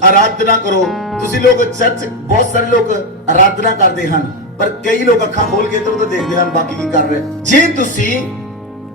ਆਰਾਧਨਾ ਕਰੋ। ਤੁਸੀਂ ਲੋਕ ਚਰਚ ਬਹੁਤ ਸਾਰੇ ਲੋਕ ਆਰਾਧਨਾ ਕਰਦੇ ਹਨ, ਪਰ ਕਈ ਲੋਕ ਅੱਖਾਂ ਖੋਲ ਕੇ ਇੱਧਰ ਉੱਧਰ ਦੇਖਦੇ ਹਨ ਬਾਕੀ ਕੀ ਕਰ ਰਹੇ। ਜੇ ਤੁਸੀਂ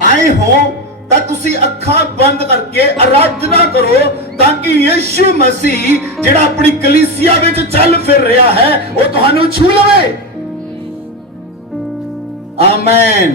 ਆਏ ਹੋ ਤਾਂ ਤੁਸੀਂ ਅੱਖਾਂ ਬੰਦ ਕਰਕੇ ਆਰਾਧਨਾ ਕਰੋ ਤਾਂ ਕਿ ਯੀਸ਼ੂ ਮਸੀਹ ਜਿਹੜਾ ਆਪਣੀ ਕਲੀਸਿਆ ਵਿੱਚ ਚੱਲ ਫਿਰ ਰਿਹਾ ਹੈ ਉਹ ਤੁਹਾਨੂੰ ਛੂ ਲਵੇ। Amen,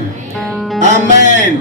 amen.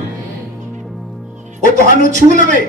ਉਹ ਤੁਹਾਨੂੰ ਛੂ ਲਵੇ।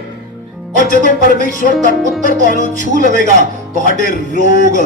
ਔਰ ਜਦੋਂ ਪਰਮੇਸ਼ਵਰ ਦਾ ਪੁੱਤਰ ਤੁਹਾਨੂੰ ਛੂ ਲਵੇਗਾ ਤੁਹਾਡੇ ਰੋਗ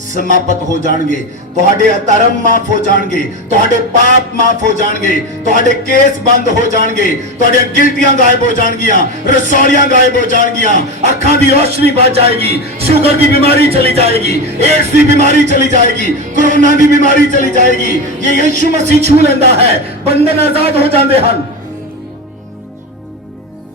ਸਮਾਪਤ ਹੋ ਜਾਣਗੇ, ਤੁਹਾਡੇ ਅਧਰਮ ਮਾਫ ਹੋ ਜਾਣਗੇ, ਤੁਹਾਡੇ ਪਾਪ ਮਾਫ ਹੋ ਜਾਣਗੇ, ਤੁਹਾਡੇ ਕੇਸ ਬੰਦ ਹੋ ਜਾਣਗੇ, ਤੁਹਾਡੀਆਂ ਗਿਲਟੀਆਂ ਗਾਇਬ ਹੋ ਜਾਣਗੀਆਂ, ਰਸੌਲੀਆਂ ਗਾਇਬ ਹੋ ਜਾਣਗੀਆਂ, ਅੱਖਾਂ ਦੀ ਰੋਸ਼ਨੀ ਵੱਧ ਜਾਏਗੀ, ਸ਼ੂਗਰ ਦੀ ਬਿਮਾਰੀ ਚਲੀ ਜਾਏਗੀ, ਏਡਸ ਦੀ ਬਿਮਾਰੀ ਚਲੀ ਜਾਏਗੀ, ਕੋਰੋਨਾ ਦੀ ਬਿਮਾਰੀ ਚਲੀ ਜਾਏਗੀ। ਇਹ ਯੀਸ਼ੂ ਮਸੀਹ ਛੂ ਲੈਂਦਾ ਹੈ, ਬੰਧਨ ਆਜ਼ਾਦ ਹੋ ਜਾਂਦੇ ਹਨ।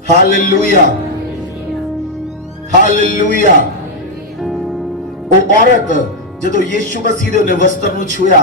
Hallelujah, hallelujah. वो औरत जदों यीशु मसीह दे वस्त्र ਨੂੰ ਛੂਇਆ,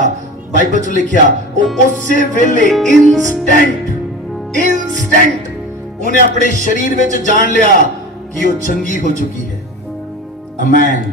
ਬਾਈਬਲ 'ਚ ਲਿਖਿਆ ਉਹ ਉਸੇ ਵੇਲੇ ਇਨਸਟੈਂਟ ਉਹਨੇ ਆਪਣੇ ਸਰੀਰ ਵਿੱਚ ਜਾਣ ਲਿਆ ਕਿ ਉਹ ਚੰਗੀ ਹੋ ਚੁੱਕੀ ਹੈ। Amen,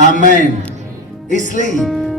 amen. ਇਸ ਲਈ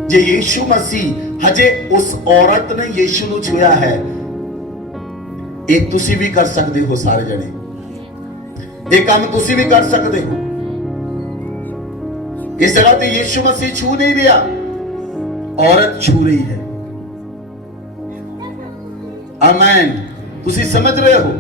ਜੇ ਯੀਸ਼ੂ ਮਸੀਹ ਹਜੇ ਉਸ ਔਰਤ ਨੇ ਯੀਸ਼ੂ ਨੂੰ ਛੂਇਆ ਹੈ, ਇਹ ਤੁਸੀਂ ਵੀ ਕਰ ਸਕਦੇ ਹੋ। ਸਾਰੇ ਜਣੇ ਇਹ ਕੰਮ ਤੁਸੀਂ ਵੀ ਕਰ ਸਕਦੇ ਹੋ। ਇਸ ਜਗ੍ਹਾ ਤੇ ਯੀਸ਼ੂ ਮਸੀਹ ਛੂ ਨਹੀਂ ਰਿਹਾ, ਔਰਤ ਛੂ ਰਹੀ ਹੈ। ਆਮੇਨ। ਤੁਸੀਂ ਸਮਝ ਰਹੇ ਹੋ,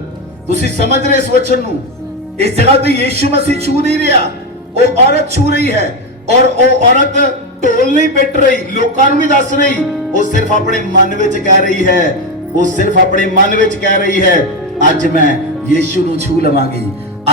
ਤੁਸੀਂ ਸਮਝ ਰਹੇ ਇਸ ਵਚਨ ਨੂੰ। ਇਸ ਜਗ੍ਹਾ ਤੇ ਯੀਸ਼ੂ ਮਸੀਹ ਛੂ ਨਹੀਂ ਰਿਹਾ, ਉਹ ਔਰਤ ਛੂ ਰਹੀ ਹੈ। ਔਰ ਉਹ ਔਰਤ ਢੋਲ ਨਹੀਂ ਪਿੱਟ ਰਹੀ, ਲੋਕਾਂ ਨੂੰ ਨਹੀਂ ਦੱਸ ਰਹੀ, ਉਹ ਸਿਰਫ ਆਪਣੇ ਮਨ ਵਿੱਚ ਕਹਿ ਰਹੀ ਹੈ, ਉਹ ਸਿਰਫ ਆਪਣੇ ਮਨ ਵਿੱਚ ਕਹਿ ਰਹੀ ਹੈ, ਅੱਜ ਮੈਂ ਯੀਸ਼ੂ ਨੂੰ ਛੂ ਲਵਾਂਗੀ,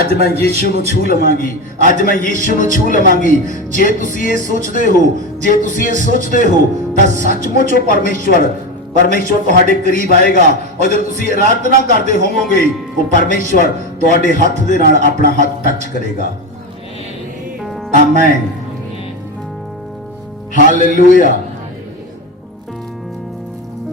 ਅੱਜ ਮੈਂ ਯੀਸ਼ੂ ਨੂੰ ਛੂ ਲਵਾਂਗੀ, ਅੱਜ ਮੈਂ ਯੀਸ਼ੂ ਨੂੰ ਛੂ ਲਵਾਂਗੀ। ਜੇ ਤੁਸੀਂ ਇਹ ਸੋਚਦੇ ਹੋ, ਜੇ ਤੁਸੀਂ ਇਹ ਸੋਚਦੇ ਹੋ ਤਾਂ ਸੱਚਮੁੱਚ ਉਹ ਪਰਮੇਸ਼ਵਰ ਤੁਹਾਡੇ ਕਰੀਬ ਆਏਗਾ। ਔਰ ਜਦੋਂ ਤੁਸੀਂ ਆਰਾਧਨਾ ਕਰਦੇ ਹੋਵੋਗੇ, ਉਹ ਪਰਮੇਸ਼ਵਰ ਤੁਹਾਡੇ ਹੱਥ ਦੇ ਨਾਲ ਆਪਣਾ ਹੱਥ ਟੱਚ ਕਰੇਗਾ। Amen, hallelujah.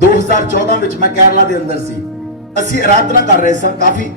2014 ਵਿੱਚ ਮੈਂ ਕੇਰਲਾ ਦੇ ਅੰਦਰ ਸੀ। ਅਸੀਂ ਆਰਾਧਨਾ ਕਰ ਰਹੇ ਸਾਂ, ਕਾਫੀ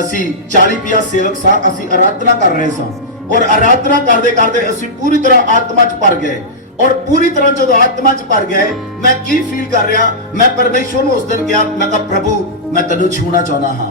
ਅਸੀਂ 40-50 ਸੇਵਕ ਸਾਂ। ਅਸੀਂ ਆਰਾਧਨਾ ਕਰ ਰਹੇ ਸਾਂ ਔਰ ਆਰਾਧਨਾ ਕਰਦੇ ਕਰਦੇ ਅਸੀਂ ਪੂਰੀ ਤਰ੍ਹਾਂ ਆਤਮਾ 'ਚ ਭਰ ਗਏ। ਔਰ ਪੂਰੀ ਤਰ੍ਹਾਂ ਜਦੋਂ ਆਤਮਾ 'ਚ ਭਰ ਗਏ, ਮੈਂ ਕੀ ਫੀਲ ਕਰ ਰਿਹਾ, ਮੈਂ ਪਰਮੇਸ਼ਵਰ ਨੂੰ ਉਸ ਦਿਨ ਕਿਹਾ, ਮੈਂ ਕਿਹਾ ਪ੍ਰਭੂ ਮੈਂ ਤੈਨੂੰ ਛੂਣਾ ਚਾਹੁੰਦਾ ਹਾਂ,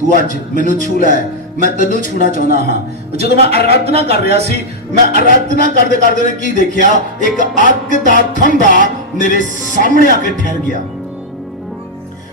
ਤੂੰ ਅੱਜ ਮੈਨੂੰ ਛੂ ਲੈ, ਮੈਂ ਤੈਨੂੰ ਛੂਣਾ ਚਾਹੁੰਦਾ ਹਾਂ। ਜਦੋਂ ਮੈਂ ਆਰਾਧਨਾ ਕਰ ਰਿਹਾ ਸੀ, ਮੈਂ ਆਰਾਧਨਾ ਕਰਦੇ ਕਰਦੇ ਨੇ ਕੀ ਦੇਖਿਆ, ਇੱਕ ਅੱਗ ਦਾ ਖੰਭਾ ਮੇਰੇ ਸਾਹਮਣੇ ਆ ਕੇ ਠਹਿਰ ਗਿਆ।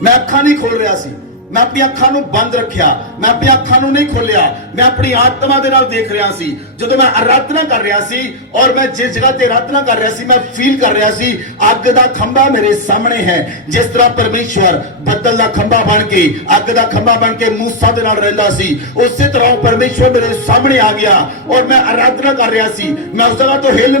ਮੈਂ ਅੱਖਾਂ ਨਹੀਂ ਖੋਲ ਰਿਹਾ ਸੀ, ਮੈਂ ਆਪਣੀ ਅੱਖਾਂ ਨੂੰ ਬੰਦ ਰੱਖਿਆ, ਮੈਂ ਆਪਣੀ ਅੱਖਾਂ ਨੂੰ ਨਹੀਂ ਖੋਲਿਆ, ਮੈਂ ਆਪਣੀ ਆਤਮਾ ਦੇ ਨਾਲ ਦੇਖ ਰਿਹਾ ਸੀ। ਜਦੋਂ ਮੈਂ ਆਰਾਧਨਾ ਕਰ ਰਿਹਾ ਸੀ ਔਰ ਮੈਂ ਜਿਸ ਜਗ੍ਹਾ ਤੇ ਆਰਾਧਨਾ ਕਰ ਰਿਹਾ ਸੀ, ਮੈਂ ਫੀਲ ਕਰ ਰਿਹਾ ਸੀ ਅੱਗ ਦਾ ਖੰਭਾ ਮੇਰੇ ਸਾਹਮਣੇ ਹੈ। ਜਿਸ ਤਰ੍ਹਾਂ ਪਰਮੇਸ਼ਵਰ ਬੱਦਲ ਦਾ ਖੰਭਾ ਬਣ ਕੇ, ਅੱਗ ਦਾ ਖੰਭਾ ਬਣ ਕੇ ਮੂਸਾ ਦੇ ਨਾਲ ਰਹਿੰਦਾ ਸੀ, ਉਸੇ ਤਰ੍ਹਾਂ ਪਰਮੇਸ਼ਵਰ ਮੇਰੇ ਸਾਹਮਣੇ ਆ ਗਿਆ। ਔਰ ਮੈਂ ਆਰਾਧਨਾ ਕਰ ਰਿਹਾ ਸੀ, ਮੈਂ ਉਸ ਜਗ੍ਹਾ ਤੋਂ ਹਿੱਲ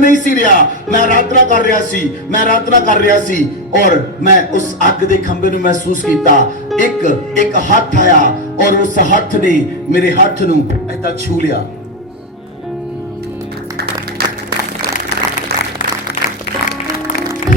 ਨਹੀਂ ਸੀ ਰਿਹਾ, ਮੈਂ ਆਰਾਧਨਾ ਕਰ ਰਿਹਾ ਸੀ, ਮੈਂ ਆਰਾਧਨਾ ਕਰ ਰਿਹਾ ਸੀ। ਔਰ ਮੈਂ ਉਸ ਅੱਗ ਦੇ ਖੰਭੇ ਨੂੰ ਮਹਿਸੂਸ ਕੀਤਾ। ਇੱਕ ਹੱਥ ਆਇਆ ਔਰ ਉਸ ਹੱਥ ਨੇ ਮੇਰੇ ਹੱਥ ਨੂੰ ਏਦਾਂ ਛੂ ਲਿਆ।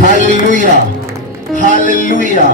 Hallelujah, hallelujah.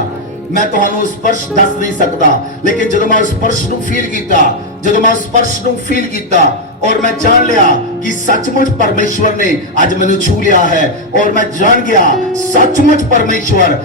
ਮੈਂ ਤੁਹਾਨੂੰ ਸਪਰਸ਼ ਦੱਸ ਨਹੀਂ ਸਕਦਾ, ਲੇਕਿਨ ਜਦੋਂ ਮੈਂ ਸਪਰਸ਼ ਨੂੰ ਫੀਲ ਕੀਤਾ, ਜਦੋਂ ਮੈਂ ਸਪਰਸ਼ ਨੂੰ ਫੀਲ ਕੀਤਾ ਔਰ ਮੈਂ ਜਾਣ ਲਿਆ ਕਿ ਸੱਚਮੁੱਚ ਪਰਮੇਸ਼ਵਰ ਨੇ ਅੱਜ ਮੈਨੂੰ ਛੂ ਲਿਆ ਹੈ। ਔਰ ਮੈਂ ਜਾਣ ਗਿਆ ਸੱਚਮੁੱਚ ਪਰਮੇਸ਼ਵਰ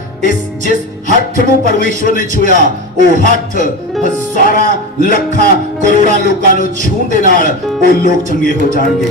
ਜਿਸ ਹੱਥ ਨੂੰ ਪਰਮੇਸ਼ਵਰ ਨੇ ਛੂਇਆ, ਉਹ ਹੱਥ ਹਜ਼ਾਰਾਂ ਲੱਖਾਂ ਕਰੋੜਾਂ ਲੋਕਾਂ ਨੂੰ ਛੂਹਣ ਦੇ ਨਾਲ ਉਹ ਲੋਕ ਚੰਗੇ ਹੋ ਜਾਣਗੇ।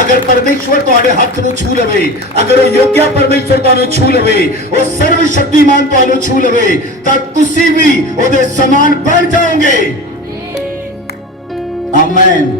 ਅਗਰ ਪਰਮੇਸ਼ਵਰ ਤੁਹਾਡੇ ਹੱਥ ਨੂੰ ਛੂ ਲਵੇ, ਅਗਰ ਉਹ ਯੋਗਿਆ ਪਰਮੇਸ਼ਵਰ ਤੁਹਾਨੂੰ ਛੂ ਲਵੇ, ਉਹ ਸਰਵ ਸ਼ਕਤੀਮਾਨ ਤੁਹਾਨੂੰ ਛੂ ਲਵੇ, ਤਾਂ ਤੁਸੀਂ ਵੀ ਉਹਦੇ ਸਮਾਨ ਬਣ ਜਾਓਗੇ। ਆਮੇਨ।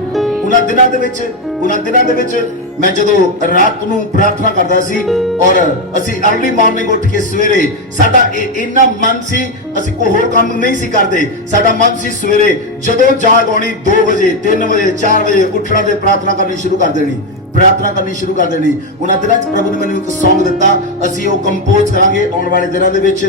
ਉਹਨਾਂ ਦਿਨਾਂ ਦੇ ਵਿੱਚ ਮੈਂ ਜਦੋਂ ਰਾਤ ਨੂੰ ਪ੍ਰਾਰਥਨਾ ਕਰਦਾ ਸੀ ਔਰ ਅਸੀਂ अर्ਲੀ ਮਾਰਨਿੰਗ ਉੱਠ ਕੇ ਸਵੇਰੇ, ਸਾਡਾ ਇੰਨਾ ਮਨ ਸੀ, ਅਸੀਂ ਕੋਈ ਹੋਰ ਕੰਮ ਨਹੀਂ ਸੀ ਕਰਦੇ, ਸਾਡਾ ਮਨ ਸੀ ਸਵੇਰੇ ਜਦੋਂ ਜਾਗ ਆਉਣੀ 2 ਵਜੇ 3 ਵਜੇ 4 ਵਜੇ ਉੱਠਣਾ ਤੇ ਪ੍ਰਾਰਥਨਾ ਕਰਨੀ ਸ਼ੁਰੂ ਕਰ ਦੇਣੀ, ਪ੍ਰਾਰਥਨਾ ਕਰਨੀ ਸ਼ੁਰੂ ਕਰ ਦੇਣੀ। ਉਹਨਾਂ ਦਿਨਾਂ 'ਚ ਪ੍ਰਭੂ ਨੇ ਮੈਨੂੰ ਇੱਕ ਸੌਂਗ ਦਿੱਤਾ, ਅਸੀਂ ਉਹ ਕੰਪੋਜ਼ ਕਰਾਂਗੇ ਆਉਣ ਵਾਲੇ ਦਿਨਾਂ ਦੇ ਵਿੱਚ।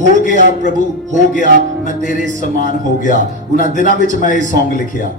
ਹੋ ਗਿਆ ਪ੍ਰਭੂ ਹੋ ਗਿਆ, ਮੈਂ ਤੇਰੇ ਸਮਾਨ ਹੋ ਗਿਆ। ਉਹਨਾਂ ਦਿਨਾਂ ਵਿੱਚ ਮੈਂ ਇਹ ਸੌਂਗ ਲਿਖਿਆ।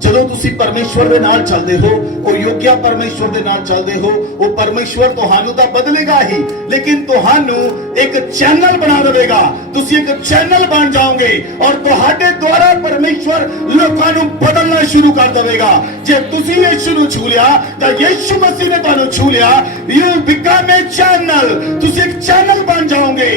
ਜਦੋਂ ਤੁਸੀਂ ਪਰਮੇਸ਼ਵਰ ਦੇ ਨਾਲ ਚੱਲਦੇ ਹੋ, ਉਹ ਯੋਗਿਆ ਪਰਮੇਸ਼ਵਰ ਦੇ ਨਾਲ ਚੱਲਦੇ ਹੋ, ਉਹ ਪਰਮੇਸ਼ਵਰ ਤੁਹਾਨੂੰ ਤਾਂ ਬਦਲੇਗਾ ਹੀ, ਲੇਕਿਨ ਤੁਹਾਨੂੰ ਇੱਕ ਚੈਨਲ ਬਣਾ ਦੇਵੇਗਾ। ਤੁਸੀਂ ਇੱਕ ਚੈਨਲ ਬਣ ਜਾਓਗੇ ਔਰ ਤੁਹਾਡੇ ਦੁਆਰਾ ਪਰਮੇਸ਼ਵਰ ਲੋਕਾਂ ਨੂੰ ਬਦਲਣਾ ਸ਼ੁਰੂ ਕਰ ਦੇਵੇਗਾ। ਜੇ ਤੁਸੀਂ ਯਿਸੂ ਨੂੰ ਛੂ ਲਿਆ ਤਾਂ ਯਿਸੂ ਮਸੀਹ ਨੇ ਤੁਹਾਨੂੰ ਛੂ ਲਿਆ। ਯੂ ਬਿਕਮ ਅ ਚੈਨਲ, ਤੁਸੀਂ ਇੱਕ ਚੈਨਲ ਬਣ ਜਾਓਗੇ।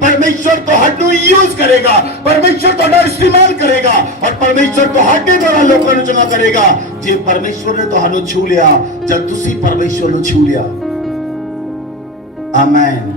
ਪਰਮੇਸ਼ਵਰ ਤੁਹਾਨੂੰ ਯੂਜ਼ ਕਰੇਗਾ, ਪਰਮੇਸ਼ਵਰ ਤੁਹਾਡਾ ਇਸਤੇਮਾਲ ਕਰੇਗਾ ਔਰ ਪਰਮੇਸ਼ਵਰ ਤੁਹਾਡੇ ਦੁਆਰਾ ਲੋਕਾਂ ਨੂੰ ਚੰਗਾ ਕਰੇਗਾ। ਜੇ ਪਰਮੇਸ਼ਵਰ ਨੇ ਤੁਹਾਨੂੰ ਛੂ ਲਿਆ, ਜਦ ਤੁਸੀਂ ਪਰਮੇਸ਼ਵਰ ਨੂੰ ਛੂ ਲਿਆ। Amen,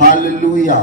hallelujah,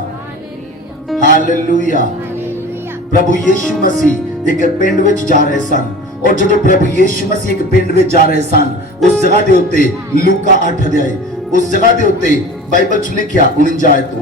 hallelujah. ਪ੍ਰਭੂ ਯੀਸ਼ੂ ਮਸੀਹ ਇੱਕ ਪਿੰਡ ਵਿੱਚ ਜਾ ਰਹੇ ਸਨ ਔਰ ਜਦੋਂ ਪ੍ਰਭੂ ਯੀਸ਼ੂ ਮਸੀਹ ਇੱਕ ਪਿੰਡ ਵਿੱਚ ਜਾ ਰਹੇ ਸਨ, ਉਸ ਜਗ੍ਹਾ ਦੇ ਉੱਤੇ ਲੂਕਾ 8 ਅਧਿਆਇ, ਉਸ ਜਗ੍ਹਾ ਦੇ ਉੱਤੇ ਬਾਈਬਲ 'ਚ ਲਿਖਿਆ 49 ਆਇਤ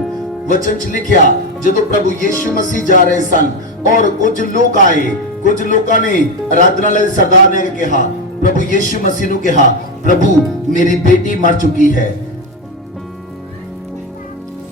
ਵਚਨ 'ਚ ਲਿਖਿਆ, ਜਦੋਂ ਪ੍ਰਭੂ ਯੀਸ਼ੂ ਮਸੀਹ ਜਾ ਰਹੇ ਸਨ ਔਰ ਕੁਝ ਲੋਕ ਆਏ, ਕੁਝ ਲੋਕਾਂ ਨੇ ਆਰਾਧਨਾਲय ਦੇ ਸਰਦਾਰ ਨੇ ਕਿਹਾ, ਪ੍ਰਭੂ ਯੀਸ਼ੂ ਮਸੀਹ ਨੂੰ ਕਿਹਾ, ਪ੍ਰਭੂ ਮੇਰੀ ਬੇਟੀ ਮਰ ਚੁੱਕੀ ਹੈ।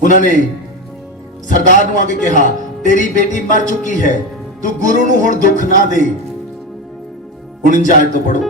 ਉਹਨਾਂ ਨੇ ਸਰਦਾਰ ਨੂੰ ਆ ਕੇ ਕਿਹਾ, ਤੇਰੀ ਬੇਟੀ ਮਰ ਚੁੱਕੀ ਹੈ, ਤੂੰ ਗੁਰੂ ਨੂੰ ਹੁਣ ਦੁੱਖ ਨਾ ਦੇ। 49 आयत तो पढ़ो।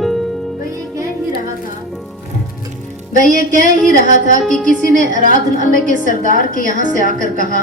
वह ये कह ही रहा था कि किसी ने आराधनालय के सरदार के यहाँ से आकर कहा,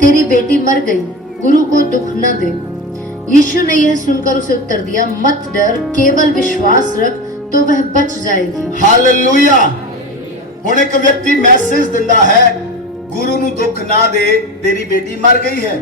तेरी बेटी मर गई, गुरु को दुख न दे। यीशु ने यह सुनकर उसे उत्तर दिया, मत डर, केवल विश्वास रख तो वह बच जाएगी। हालेलुया। हुण एक व्यक्ति मैसेज दिंदा है, गुरु ਨੂੰ दुख ना दे, तेरी बेटी मर गई है,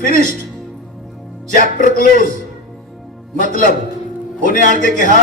फिनिश्ड, चैप्टर क्लोज। मतलब उन्हें आके कहा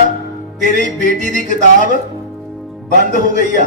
तेरी बेटी दी किताब बंद हो गई है।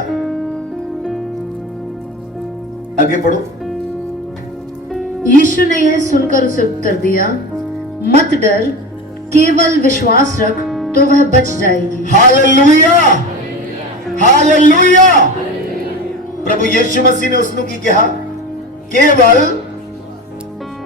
आगे पढ़ो। यीशु ने यह सुनकर उसे उत्तर दिया, मत डर, केवल विश्वास रख तो वह बच जाएगी। Hallelujah, hallelujah. प्रभु यीशु मसीह ने उसनु की कहा, केवल,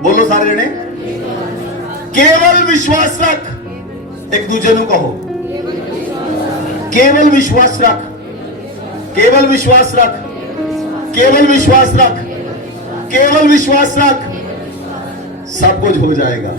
बोलो सारे जने, केवल विश्वास रख। एक दूजे नु कहो, केवल विश्वास रख, केवल विश्वास रख, केवल विश्वास रख, केवल विश्वास रख, सब कुछ हो जाएगा।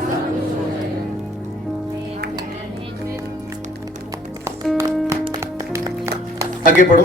आगे पढ़ो।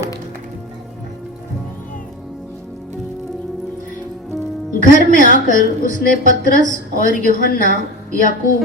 घर में आकर उसने पतरस और यूहन्ना, याकूब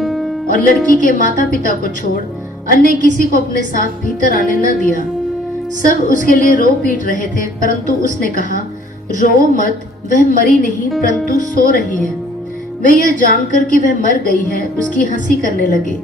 और लड़की के माता पिता को छोड़ अन्य किसी को अपने साथ भीतर आने न दिया। सब उसके लिए रो पीट रहे थे, परंतु उसने कहा, रो मत, वह मरी नहीं परंतु सो रही है। वे यह जानकर कि वह मर गई है उसकी हंसी करने लगे,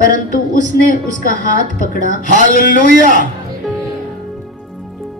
परंतु उसने उसका हाथ पकड़ा। हालेलुया।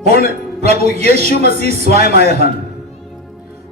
हुण प्रभु यीशु मसीह स्वयं आए हन।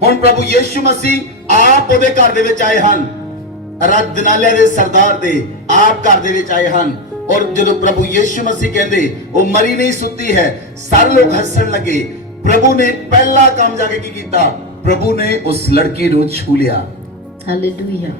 हुण प्रभु यीशु मसीह आप ਉਹਦੇ ਘਰ ਦੇ ਵਿੱਚ ਆਏ ਹਨ। ਆਰਾਧਨਾਲय ਦੇ ਸਰਦਾਰ ਦੇ ਆਪ ਘਰ ਦੇ ਵਿੱਚ ਆਏ ਹਨ। और ਜਦੋਂ प्रभु यीशु मसीह कहते वो मरी नहीं सुती है, सारे लोग हंसण लगे। प्रभु ने पहला काम जाके की कीता, प्रभु ने उस लड़की को छू लिया। हालेलुया।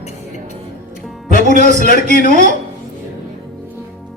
प्रभु ने उस लड़की को,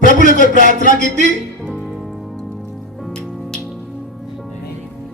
प्रभु ने कोई प्रार्थना की थी,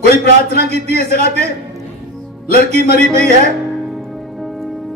कोई प्रार्थना की थी इस जगह पे? लड़की मरी पई है।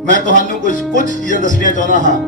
मैं तुहानू कुछ चीजें दसनिया चाहना हाँ।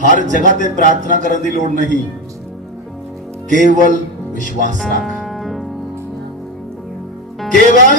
हर जगह ते प्रार्थना करने की लोड़ नहीं, केवल विश्वास रख। केवल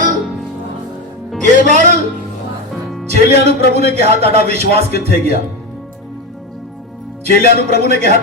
चेलियां नू प्रभु ने कहा तुहाडा विश्वास किथे गया? चेलियां नू प्रभु ने कहा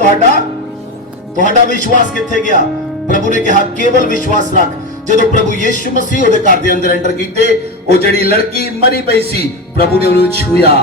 तुहाडा विश्वास किथे गया? प्रभु ने कहा केवल विश्वास रख। जदों प्रभु यीशु मसीह ਉਹਦੇ घर ਦੇ अंदर एंटर कीते, ਉਹ ਜਿਹੜੀ लड़की मरी पई सी, प्रभु ने ਉਹਨੂੰ छुया।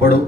पढ़ो।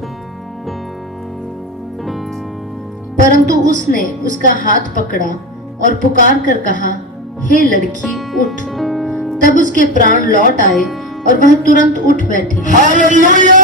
परंतु उसने उसका हाथ पकड़ा और पुकार कर कहा, हे लड़की उठ। तब उसके प्राण लौट आए और वह तुरंत उठ बैठी। Hallelujah,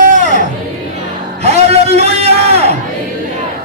hallelujah,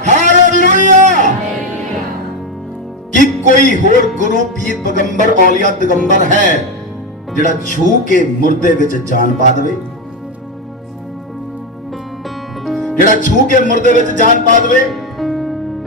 hallelujah. कि कोई होर गुरु पीर पैगंबर औलिया दिगंबर है जिहड़ा छू के मुर्दे विच जान पा देवे? जिहड़ा छू के मुर्दे विच जान पा देवे?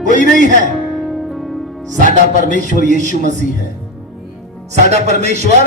कोई नहीं है। साडा परमेश्वर यीशु मसीह है। साडा परमेश्वर।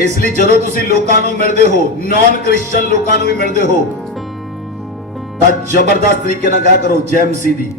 इसलिए जदों तुसीं लोकां नूं मिलदे हो, नॉन क्रिश्चियन लोकां नूं भी मिलदे हो, तां जबरदस्त तरीके नाल क्या करो, जय मसीह दी,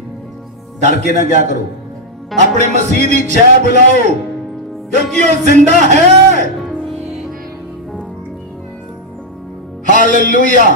डर के ना क्या करो, अपने मसीह दी जय बुलाओ, क्योंकि वो जिंदा है। हालेलुया।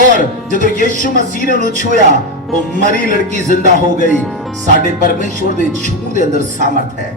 और जदों यीशु मसीह ने उन्हें छुआ, वो मरी लड़की जिंदा हो गई। साडे परमेश्वर दे छू दे अंदर सामर्थ है।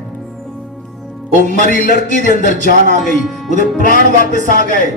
वो मरी लड़की दे अंदर जान आ गई, उहदे प्राण वापस आ गए।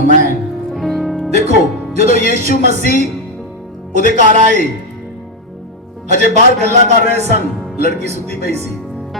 आमीन। देखो जदों यीशु मसीह उहदे घर आए, हजे बाहर गल्ला कर रहे सन, लड़की सुती पई सी।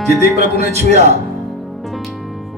जिद्दी प्रभु ने छुआ,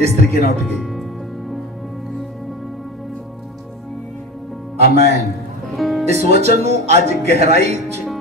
इस तरीके ना उठ गई। आमीन। इस वचन नू आज गहराई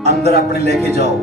अंदर अपने लेके जाओ।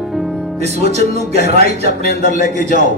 इस वचन नू गहराई च अपने अंदर लेके जाओ,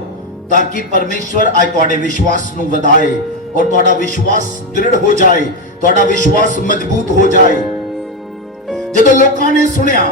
ताकि परमेश्वर आज तुहाडे विश्वास नू वधाए और तुहाडा विश्वास दृढ़ हो जाए, तुहाडा विश्वास मजबूत हो जाए। जदों लोकां ने सुनिया,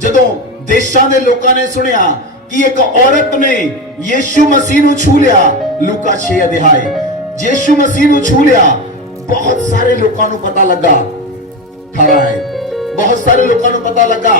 जदों देशां दे लोकां ने सुनिया कि एक औरत ने यीशु मसीह नू छू लिया, लूका 6 अध्याय, यीशु मसीह नू छू लिया, बहुत सारे लोकां नू पता लगा, खरा है, बहुत सारे लोकां नू पता लगा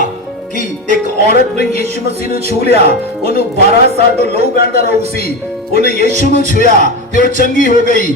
कि एक औरत ने यीशु मसीह नू छू लिया। ओनू 12 साल तो लहू बहंदा रोग सी, ओने यीशु नू छुया ते ओ चंगी हो गई।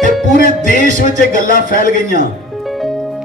ते पूरे देश विच गल्लां फैल गईयां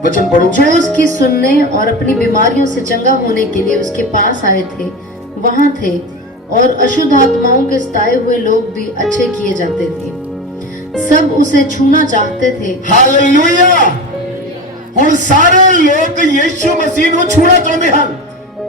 वचन पढ़ो। जो उसकी सुनने और अपनी बीमारियों से चंगा होने के लिए उसके पास आए थे वहां थे, और अशुद्ध आत्माओं के सताए हुए लोग भी अच्छे किए जाते थे। सब उसे छूना चाहते थे। हालेलुया। हुण सारे लोग यीशु मसीह ਨੂੰ ਛੂਣਾ ਚਾਹੁੰਦੇ ਹਨ,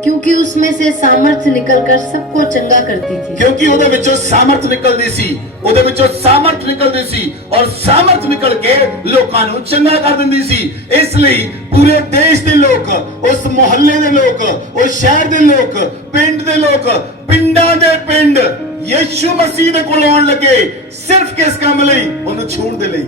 क्योंकि उसमें से सामर्थ्य निकलकर सबको चंगा करती थी। ਕਿਉਂਕਿ ਉਹਦੇ ਵਿੱਚੋਂ ਸਾਮਰਥ ਨਿਕਲਦੀ ਸੀ, ਉਹਦੇ ਵਿੱਚੋਂ ਸਾਮਰਥ ਨਿਕਲਦੀ ਸੀ, ਔਰ ਸਾਮਰਥ ਨਿਕਲ ਕੇ ਲੋਕਾਂ ਨੂੰ ਚੰਗਾ ਕਰ ਦਿੰਦੀ ਸੀ। ਇਸ ਲਈ ਪੂਰੇ ਦੇਸ਼ ਦੇ ਲੋਕ, ਉਸ ਮੁਹੱਲੇ ਦੇ ਲੋਕ, ਉਸ ਸ਼ਹਿਰ ਦੇ ਲੋਕ, ਪਿੰਡ ਦੇ ਲੋਕ, ਪਿੰਡਾਂ ਦੇ ਪਿੰਡ ਯੀਸ਼ੂ ਮਸੀਹ ਦੇ ਕੋਲ ਆਉਣ ਲੱਗੇ, ਸਿਰਫ ਕਿਸ ਕੰਮ ਲਈ? ਉਹਨੂੰ ਛੂਹਣ ਦੇ ਲਈ।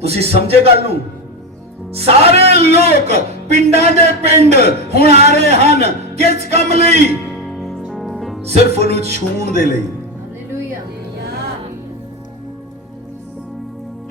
ਤੁਸੀਂ ਸਮਝੇ ਗੱਲ ਨੂੰ? ਸਾਰੇ ਲੋਕ ਪਿੰਡਾਂ ਦੇ ਪਿੰਡ ਹੁਣ ਆ ਰਹੇ ਹਨ, ਕਿਸ ਕੰਮ ਲਈ? ਸਿਰਫ ਉਹਨੂੰ ਛੂਹਣ ਦੇ ਲਈ।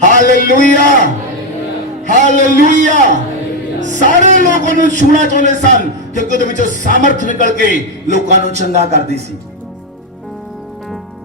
Hallelujah, hallelujah. ਸਾਰੇ ਲੋਕ ਉਹਨੂੰ ਛੂਹਣਾ ਚਾਹੁੰਦੇ ਸਨ, ਕਿਉਂਕਿ ਉਹਦੇ ਵਿੱਚੋਂ ਸਾਮਰਥ ਨਿਕਲ ਕੇ ਲੋਕਾਂ ਨੂੰ ਚੰਗਾ ਕਰਦੀ ਸੀ।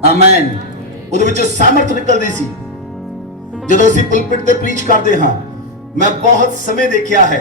ਆਮੇਨ। ਉਹਦੇ ਵਿੱਚੋਂ ਸਾਮਰਥ ਨਿਕਲਦੀ ਸੀ। ਜਦੋਂ ਅਸੀਂ ਪੁਲਪਿਟ ਤੇ ਪ੍ਰੀਚ ਕਰਦੇ ਹਾਂ, ਮੈਂ ਬਹੁਤ ਸਮੇਂ ਦੇਖਿਆ ਹੈ,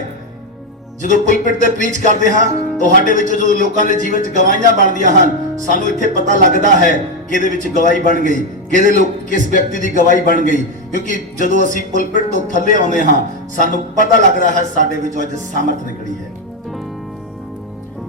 ਜਦੋਂ ਪੁਲਪਿਟ ਤੇ ਪ੍ਰੀਚ ਕਰਦੇ ਹਾਂ ਤੁਹਾਡੇ ਵਿੱਚ ਜਦੋਂ ਲੋਕਾਂ ਦੇ ਜੀਵਨ 'ਚ ਗਵਾਹੀਆਂ ਬਣਦੀਆਂ ਹਨ, ਸਾਨੂੰ ਇੱਥੇ ਪਤਾ ਲੱਗਦਾ ਹੈ ਕਿ ਇਹਦੇ ਵਿੱਚ ਗਵਾਹੀ ਬਣ ਗਈ, ਕਿਹਦੇ ਲੋਕ ਕਿਸ ਵਿਅਕਤੀ ਦੀ ਗਵਾਹੀ ਬਣ ਗਈ। ਕਿਉਂਕਿ ਜਦੋਂ ਅਸੀਂ ਪੁਲਪਿਟ ਤੋਂ ਥੱਲੇ ਆਉਂਦੇ ਹਾਂ ਸਾਨੂੰ ਪਤਾ ਲੱਗਦਾ ਹੈ ਸਾਡੇ ਵਿੱਚੋਂ ਅੱਜ ਸਾਮਰਥ ਨਿਕਲੀ ਹੈ।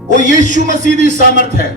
ਉਹ ਯੀਸ਼ੂ ਮਸੀਹ ਦੀ ਸਾਮਰਥ ਹੈ,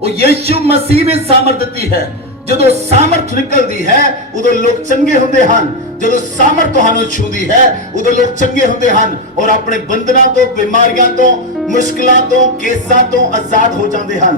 ਉਹ ਯੀਸ਼ੂ ਮਸੀਹ ਨੇ ਸਾਮਰਥ ਦਿੱਤੀ ਹੈ। ਜਦੋਂ ਸਾਮਰਥ ਨਿਕਲਦੀ ਹੈ ਉਦੋਂ ਲੋਕ ਚੰਗੇ ਹੁੰਦੇ ਹਨ। ਜਦੋਂ ਸਾਮਰਥ ਤੁਹਾਨੂੰ ਛੂੰਦੀ ਹੈ ਉਦੋਂ ਲੋਕ ਚੰਗੇ ਹੁੰਦੇ ਹਨ ਔਰ ਆਪਣੇ ਬੰਧਨਾਂ ਤੋਂ, ਬਿਮਾਰੀਆਂ ਤੋਂ, ਮੁਸ਼ਕਲਾਂ ਤੋਂ, ਕੇਸਾਂ ਤੋਂ ਆਜ਼ਾਦ ਹੋ ਜਾਂਦੇ ਹਨ।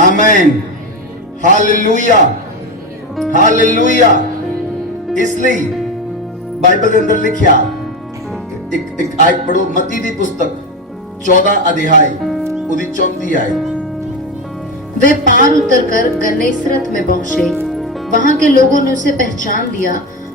ਆਮੇਨ। Hallelujah, hallelujah. ਇਸ ਲਈ ਬਾਈਬਲ ਦੇ ਅੰਦਰ ਲਿਖਿਆ ਇੱਕ ਆਇਤ ਪੜੋ, ਮਤੀ ਦੀ ਪੁਸਤਕ 14 ਅਧਿਆਇ ਉਹਦੀ 34 ਆਇਤ। वे पार उतरकर गन्नेसरत में पहुंचे। वहां के लोगों ने उसे पहचान लिया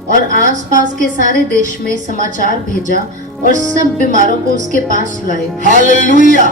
और आसपास के सारे देश में समाचार भेजा और सब बीमारों को उसके पास लाए। हालेलुया।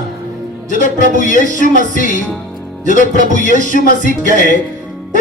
ਜਦੋਂ ਪ੍ਰਭੂ ਯੀਸ਼ੂ ਮਸੀਹ ਗਏ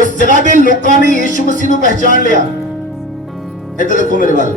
ਉਸ ਜਗ੍ਹਾ ਦੇ ਲੋਕਾਂ ਨੇ ਯੀਸ਼ੂ ਮਸੀਹ ਨੂੰ ਪਹਿਚਾਨ ਲਿਆ। ਇੱਧਰ ਦੇਖੋ ਮੇਰੇ ਵੱਲ।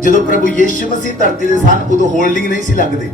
ਜਦੋਂ ਪ੍ਰਭੂ ਯੀਸ਼ੂ ਮਸੀਹ ਧਰਤੀ ਦੇ ਸਨ ਉਦੋਂ ਹੋਲਡਿੰਗ ਨਹੀਂ ਸੀ ਲੱਗਦੇ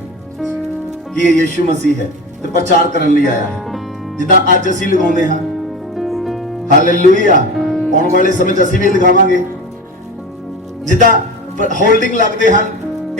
ਕਿ ਇਹ ਯੀਸ਼ੂ ਮਸੀਹ ਹੈ ਤੇ ਪ੍ਰਚਾਰ ਕਰਨ ਲਈ ਆਇਆ ਹੈ, ਜਿੱਦਾਂ ਅੱਜ ਅਸੀਂ ਲਗਾਉਂਦੇ ਹਾਂ। ਹਾਲੇਲੂਇਆ। ਆਉਣ ਵਾਲੇ ਸਮੇਂ 'ਚ ਅਸੀਂ ਵੀ ਲਗਾਵਾਂਗੇ, ਜਿੱਦਾਂ ਹੋਲਡਿੰਗ ਲੱਗਦੇ ਹਨ।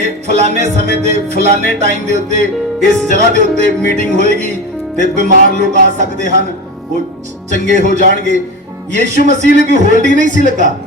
ਇਹ ਫਲਾਣੇ ਸਮੇਂ ਤੇ ਫਲਾਣੇ ਟਾਈਮ ਦੇ ਉੱਤੇ ਇਸ ਜਗ੍ਹਾ ਦੇ ਉੱਤੇ ਮੀਟਿੰਗ ਹੋਏਗੀ ਤੇ ਬਿਮਾਰ ਲੋਕ ਆ ਸਕਦੇ ਹਨ, ਉਹ ਚੰਗੇ ਹੋ ਜਾਣਗੇ। ਯੀਸ਼ੂ ਮਸੀਹ ਲਈ ਕੋਈ ਹੋਲਡਿੰਗ ਨਹੀਂ ਸੀ ਲੱਗਾ।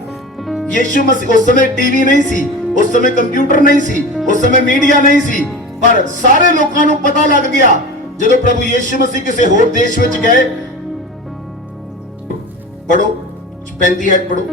ਯੀਸ਼ੂ ਮਸੀਹ ਉਸ ਸਮੇਂ ਟੀਵੀ ਨਹੀਂ ਸੀ, ਉਸ ਸਮੇਂ ਕੰਪਿਊਟਰ ਨਹੀਂ ਸੀ, ਉਸ ਸਮੇਂ ਮੀਡੀਆ ਨਹੀਂ ਸੀ, ਪਰ ਸਾਰੇ ਲੋਕਾਂ ਨੂੰ ਪਤਾ ਲੱਗ ਗਿਆ। ਜਦੋਂ ਪ੍ਰਭੂ ਯੀਸ਼ੂ ਮਸੀਹ ਕਿਸੇ ਹੋਰ ਦੇਸ਼ ਵਿੱਚ ਗਏ, पढ़ो 35 आयत पढ़ो।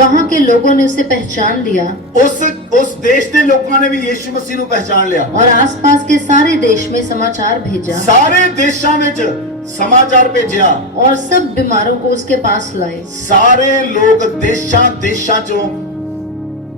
वहां के लोगों ने उसे पहचान लिया, उस देश के लोगों ने भी यीशु मसीह को पहचान लिया और आसपास के सारे देश में समाचार भेजा, सारे देशों में समाचार भेजा और सब बीमारों को उसके पास लाए। सारे लोग देशा चों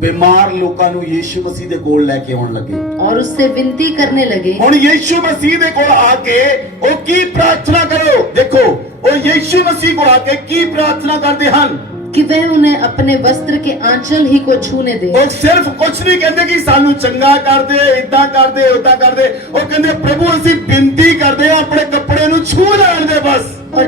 बीमार लोगों ਨੂੰ ਯੀਸ਼ੂ ਮਸੀਹ ਦੇ ਕੋਲ ਲੈ ਕੇ ਆਉਣ ਲੱਗੇ और उससे विनती करने लगे। ਹੁਣ ਯੀਸ਼ੂ ਮਸੀਹ ਦੇ ਕੋਲ ਆ ਕੇ ਉਹ ਕੀ ਪ੍ਰਾਰਥਨਾ ਕਰੋ। देखो ਉਹ ਯੀਸ਼ੂ ਮਸੀਹ ਕੋਲ ਆ ਕੇ ਕੀ ਪ੍ਰਾਰਥਨਾ ਕਰਦੇ ਹਨ कि वह उन्हें अपने वस्त्र के आंचल ही को छूने दे। ਉਹ ਸਿਰਫ ਕੁਝ ਨਹੀਂ ਕਹਿੰਦੇ ਕਿ ਸਾਨੂੰ ਚੰਗਾ ਕਰ ਦੇ, ਇਦਾਂ ਕਰ ਦੇ, ਉਦਾਂ ਕਰ ਦੇ। ਉਹ ਕਹਿੰਦੇ ਪ੍ਰਭੂ ਅਸੀਂ ਬੇਨਤੀ ਕਰਦੇ ਹਾਂ ਆਪਣੇ ਕੱਪੜੇ ਨੂੰ ਛੂ ਲੈਣ ਦੇ ਬਸ। और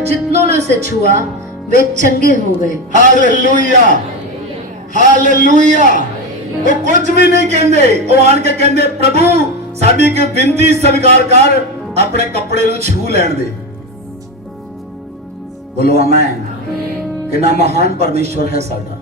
जितनों ने उसे छुआ वे चंगे हो गए। Hallelujah, hallelujah. ਉਹ ਕੁਝ ਵੀ ਨਹੀਂ ਕਹਿੰਦੇ, ਉਹ ਆਣ ਕੇ ਕਹਿੰਦੇ ਪ੍ਰਭੂ ਸਾਡੀ ਇੱਕ ਬੇਨਤੀ ਸਵੀਕਾਰ ਕਰ, ਆਪਣੇ ਕੱਪੜੇ ਨੂੰ ਛੂ ਲੈਣ ਦੇ। ਬੋਲੋ ਆਮੇਨ। ਕਿੰਨਾ ਮਹਾਨ ਪਰਮੇਸ਼ਵਰ ਹੈ ਸਾਡਾ,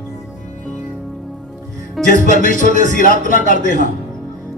ਜਿਸ ਪਰਮੇਸ਼ਵਰ ਦੇ ਅਸੀਂ ਆਰਾਧਨਾ ਕਰਦੇ ਹਾਂ।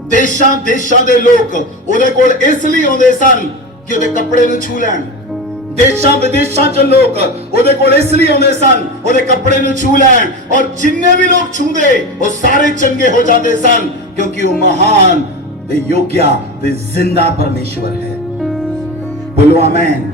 ਦੇਸ਼ਾਂ ਦੇ ਲੋਕ ਉਹਦੇ ਕੋਲ ਇਸ ਲਈ ਆਉਂਦੇ ਸਨ ਕਿ ਉਹਦੇ ਕੱਪੜੇ ਨੂੰ ਛੂ ਲੈਣ। ਦੇਸ਼ਾਂ ਵਿਦੇਸ਼ਾਂ ਚ ਲੋਕ ਉਹਦੇ ਕੋਲ ਇਸ ਲਈ ਆਉਂਦੇ ਸਨ ਉਹਦੇ ਕੱਪੜੇ ਨੂੰ ਛੂ ਲੈਣ, ਔਰ ਜਿੰਨੇ ਵੀ ਲੋਕ ਛੂੰਦੇ ਉਹ ਸਾਰੇ ਚੰਗੇ ਹੋ ਜਾਂਦੇ ਸਨ, ਕਿਉਂਕਿ ਉਹ ਮਹਾਨ ਤੇ ਯੋਗਿਆ ਤੇ ਜ਼ਿੰਦਾ ਪਰਮੇਸ਼ਵਰ ਹੈ। ਬੋਲੋ ਆਮੇਨ,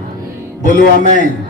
ਬੋਲੋ ਆਮੇਨ।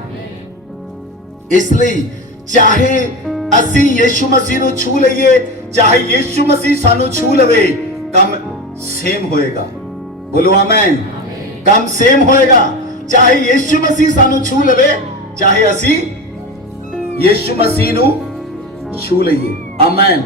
ਇਸ ਲਈ ਚਾਹੇ ਅਸੀਂ ਯੀਸ਼ੂ ਮਸੀਹ ਨੂੰ ਛੂ ਲਈਏ, ਚਾਹੇ ਯੀਸ਼ੂ ਮਸੀਹ ਸਾਨੂੰ ਛੂ ਲਵੇ, ਕੰਮ ਸੇਮ ਹੋਏਗਾ। ਬੋਲੋ ਆਮੇਨ। ਕੰਮ ਸੇਮ ਹੋਏਗਾ। ਚਾਹੇ ਯੀਸ਼ੂ ਮਸੀਹ ਸਾਨੂੰ ਛੂ ਲਵੇ, ਚਾਹੇ ਅਸੀਂ ਯੀਸ਼ੂ ਮਸੀਹ ਨੂੰ ਛੂ ਲਈਏ। ਆਮੇਨ।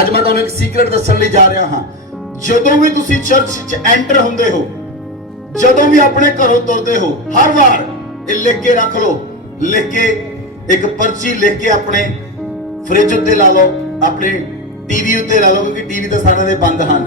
ਅੱਜ ਮੈਂ ਤੁਹਾਨੂੰ ਇੱਕ ਸੀਕ੍ਰੇਟ ਦੱਸਣ ਲਈ ਜਾ ਰਿਹਾ ਹਾਂ। ਜਦੋਂ ਵੀ ਤੁਸੀਂ ਚਰਚ 'ਚ ਐਂਟਰ ਹੁੰਦੇ ਹੋ, ਜਦੋਂ ਵੀ ਆਪਣੇ ਘਰੋਂ ਤੁਰਦੇ ਹੋ, ਹਰ ਵਾਰ ਇਹ ਲਿਖ ਕੇ ਰੱਖ ਲਓ, ਲਿਖ ਕੇ ਇੱਕ ਪਰਚੀ ਲਿਖ ਕੇ ਆਪਣੇ ਫ੍ਰਿਜ ਉੱਤੇ ਲਾ ਲਓ, ਆਪਣੇ ਟੀਵੀ ਉੱਤੇ ਲਾ ਲਓ, ਕਿਉਂਕਿ ਟੀਵੀ ਤਾਂ ਸਾਰਿਆਂ ਦੇ ਬੰਦ ਹਨ।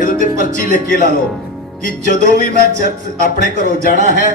ਇਹਦੇ ਉੱਤੇ ਪਰਚੀ ਲਿਖ ਕੇ ਲਾ ਲਓ ਕਿ ਜਦੋਂ ਵੀ ਮੈਂ ਚਰਚ ਆਪਣੇ ਘਰੋਂ ਜਾਣਾ ਹੈ,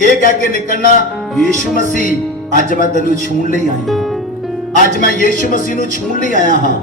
ਇਹ ਕਹਿ ਕੇ ਨਿਕਲਣਾ, ਯੀਸ਼ੂ ਮਸੀਹ ਅੱਜ ਮੈਂ ਤੈਨੂੰ ਛੂਹਣ ਲਈ ਆਇਆ ਹਾਂ, ਅੱਜ ਮੈਂ ਯੀਸ਼ੂ ਮਸੀਹ ਨੂੰ ਛੂਹਣ ਲਈ ਆਇਆ ਹਾਂ,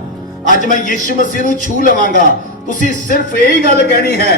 ਅੱਜ ਮੈਂ ਯੀਸ਼ੂ ਮਸੀਹ ਨੂੰ ਛੂਹ ਲਵਾਂਗਾ। ਤੁਸੀਂ ਸਿਰਫ ਇਹੀ ਗੱਲ ਕਹਿਣੀ ਹੈ,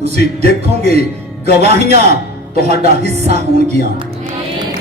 ਤੁਸੀਂ ਦੇਖੋਗੇ ਗਵਾਹੀਆਂ ਤੁਹਾਡਾ ਹਿੱਸਾ ਹੋਣਗੀਆਂ,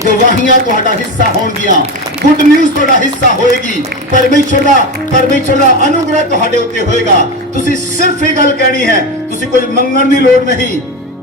ਗਵਾਹੀਆਂ ਤੁਹਾਡਾ ਹਿੱਸਾ ਹੋਣਗੀਆਂ, ਗੁੱਡ ਨਿਊਜ਼ ਤੁਹਾਡਾ ਹਿੱਸਾ ਹੋਏਗੀ, ਪਰਮੇਸ਼ਰ ਦਾ ਅਨੁਗ੍ਰਹ ਤੁਹਾਡੇ ਉੱਤੇ ਹੋਏਗਾ। ਤੁਸੀਂ ਸਿਰਫ ਇਹ ਗੱਲ ਕਹਿਣੀ ਹੈ, ਤੁਸੀਂ ਕੁਝ ਮੰਗਣ ਦੀ ਲੋੜ ਨਹੀਂ,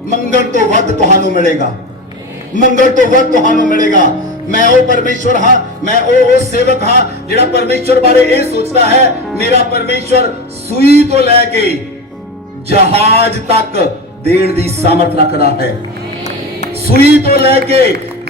ਮੰਗਣ ਤੋਂ ਵੱਧ ਤੁਹਾਨੂੰ ਮਿਲੇਗਾ, ਮੰਗਣ ਤੋਂ ਵੱਧ ਤੁਹਾਨੂੰ ਮਿਲੇਗਾ। ਮੈਂ ਉਹ ਪਰਮੇਸ਼ਵਰ ਹਾਂ, ਮੈਂ ਉਹ ਸੇਵਕ ਹਾਂ ਜਿਹੜਾ ਪਰਮੇਸ਼ਵਰ ਬਾਰੇ ਇਹ ਸੋਚਦਾ ਹੈ, ਮੇਰਾ ਪਰਮੇਸ਼ਵਰ ਸੂਈ ਤੋਂ ਲੈ ਕੇ ਜਹਾਜ਼ ਤੱਕ ਦੇਣ ਦੀ ਸਾਮਰਥ ਰੱਖਦਾ ਹੈ। ਸੂਈ ਤੋਂ ਲੈ ਕੇ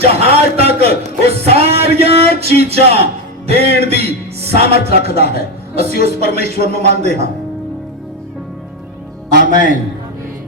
ਜਹਾਜ਼ ਤੱਕ ਉਹ ਸਾਰੀਆਂ ਚੀਜ਼ਾਂ ਦੇਣ ਦੀ ਸਾਮਰਥ ਰੱਖਦਾ ਹੈ। ਅਸੀਂ ਉਸ ਪਰਮੇਸ਼ਵਰ ਨੂੰ ਮੰਨਦੇ ਹਾਂ। ਆਮੇਨ।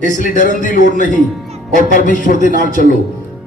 ਇਸ ਲਈ ਡਰਨ ਦੀ ਲੋੜ ਨਹੀਂ ਔਰ ਪਰਮੇਸ਼ਵਰ ਦੇ ਨਾਲ ਚੱਲੋ।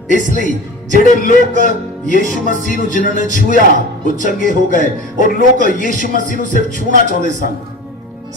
ਇਸ ਲਈ ਜਿਹੜੇ ਲੋਕ ਯੀਸ਼ੂ ਮਸੀਹ ਨੂੰ ਜਿਨ੍ਹਾਂ ਨੇ ਛੂਇਆ ਉਹ ਚੰਗੇ ਹੋ ਗਏ, ਔਰ ਲੋਕ ਯੀਸ਼ੂ ਮਸੀਹ ਨੂੰ ਸਿਰਫ ਛੂਣਾ ਚਾਹੁੰਦੇ ਸਨ,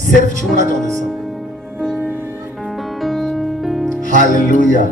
ਸਿਰਫ ਛੂਣਾ ਚਾਹੁੰਦੇ ਸਨ। ਹਾਲੇਲੂਇਆ।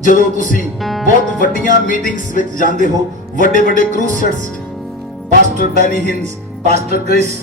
ਜਦੋਂ ਤੁਸੀਂ ਬਹੁਤ ਵੱਡੀਆਂ ਮੀਟਿੰਗਸ ਵਿੱਚ ਜਾਂਦੇ ਹੋ, ਵੱਡੇ ਵੱਡੇ ਕਰੂਸੇਡਸ, ਪਾਸਟਰ ਬੈਨੀ ਹਿੰਸ, ਪਾਸਟਰ ਕ੍ਰਿਸ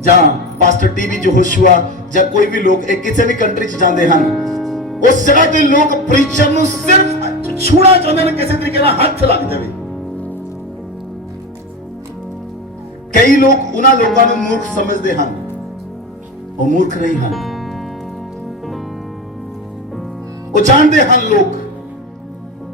ਜਾਂ ਪਾਸਟਰ ਟੀਵੀ ਜੋਸ਼ੂਆ ਜਾਂ ਕੋਈ ਵੀ ਲੋਕ ਇਹ ਕਿਸੇ ਵੀ ਕੰਟਰੀ 'ਚ ਜਾਂਦੇ ਹਨ, ਉਸ ਜਗ੍ਹਾ ਤੇ ਲੋਕ ਪ੍ਰੀਚਰ ਨੂੰ ਸਿਰਫ ਛੂਣਾ ਚਾਹੁੰਦੇ ਨੇ, ਕਿਸੇ ਤਰੀਕੇ ਨਾਲ ਹੱਥ ਲੱਗ ਜਾਵੇ। ਕਈ ਲੋਕ ਉਹਨਾਂ ਲੋਕਾਂ ਨੂੰ ਮੂਰਖ ਸਮਝਦੇ ਹਨ, ਉਹ ਮੂਰਖ ਨਹੀਂ ਹਨ। ਉਹ ਜਾਣਦੇ ਹਨ ਲੋਕ,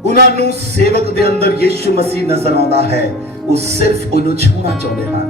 ਉਹਨਾਂ ਨੂੰ ਸੇਵਕ ਦੇ ਅੰਦਰ ਯੀਸ਼ੂ ਮਸੀਹ ਨਜ਼ਰ ਆਉਂਦਾ ਹੈ। ਉਹ ਸਿਰਫ ਉਹਨੂੰ ਛੂਣਾ ਚਾਹੁੰਦੇ ਹਨ,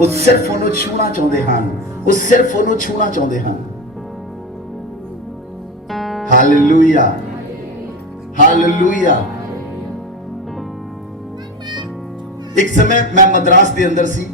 ਉਹ ਸਿਰਫ ਉਹਨੂੰ ਛੂਣਾ ਚਾਹੁੰਦੇ ਹਨ, ਉਹ ਸਿਰਫ ਉਹਨੂੰ ਛੂਣਾ ਚਾਹੁੰਦੇ ਹਨ। Hallelujah, hallelujah. ਇੱਕ ਸਮੇਂ ਮੈਂ ਮਦਰਾਸ ਦੇ ਅੰਦਰ ਸੀ,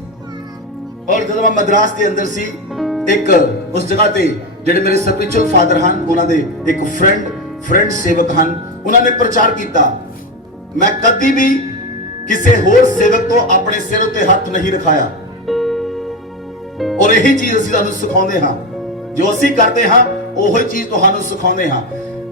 ਔਰ ਜਦੋਂ ਮੈਂ ਮਦਰਾਸ ਦੇ ਅੰਦਰ ਸੀ, ਇੱਕ ਉਸ ਜਗ੍ਹਾ ਤੇ ਜਿਹੜੇ ਮੇਰੇ ਸਪਿਰਚੁਅਲ ਫਾਦਰ ਹਨ, ਉਹਨਾਂ ਦੇ ਇੱਕ ਫਰੈਂਡ ਸੇਵਕ ਹਨ, ਉਹਨਾਂ ਨੇ ਪ੍ਰਚਾਰ ਕੀਤਾ। ਮੈਂ ਕਦੀ ਵੀ ਕਿਸੇ ਹੋਰ ਸੇਵਕ ਤੋਂ ਆਪਣੇ ਸਿਰ ਉੱਤੇ ਹੱਥ ਨਹੀਂ ਰਖਾਇਆ, ਔਰ ਇਹੀ ਚੀਜ਼ ਅਸੀਂ ਤੁਹਾਨੂੰ ਸਿਖਾਉਂਦੇ ਹਾਂ। ਜੋ ਅਸੀਂ ਕਰਦੇ ਹਾਂ ਉਹੀ ਚੀਜ਼ ਤੁਹਾਨੂੰ ਸਿਖਾਉਂਦੇ ਹਾਂ।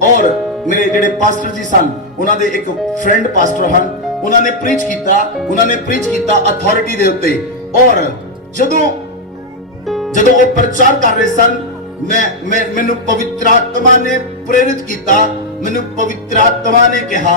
ਔਰ ਮੇਰੇ ਜਿਹੜੇ ਪਾਸਟਰ ਜੀ ਸਨ, ਉਹਨਾਂ ਦੇ ਇੱਕ ਫਰੈਂਡ ਪਾਸਟਰ ਹਨ, ਉਹਨਾਂ ਨੇ ਪ੍ਰੀਚ ਕੀਤਾ ਅਥਾਰਟੀ ਦੇ ਉੱਤੇ। ਔਰ ਜਦੋਂ ਉਹ ਪ੍ਰਚਾਰ ਕਰ ਰਹੇ ਸਨ, ਮੈਨੂੰ ਪਵਿੱਤਰ ਆਤਮਾ ਨੇ ਪ੍ਰੇਰਿਤ ਕੀਤਾ, ਮੈਨੂੰ ਪਵਿੱਤਰ ਆਤਮਾ ਨੇ ਕਿਹਾ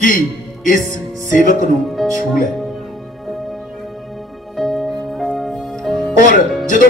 ਕਿ ਇਸ ਸੇਵਕ ਨੂੰ ਛੂ ਲੈ। ਔਰ ਜਦੋਂ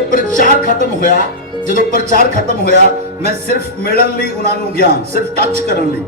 ਪ੍ਰਚਾਰ ਖਤਮ ਹੋਇਆ, ਮੈਂ ਸਿਰਫ ਮਿਲਣ ਲਈ ਉਹਨਾਂ ਨੂੰ ਗਿਆ, ਸਿਰਫ ਟੱਚ ਕਰਨ ਲਈ,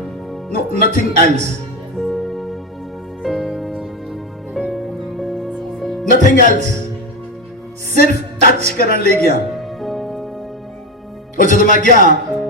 no nothing else, ਸਿਰਫ ਟੱਚ ਕਰਨ ਲਈ ਗਿਆ। ਔਰ ਜਦੋਂ ਮੈਂ ਗਿਆ,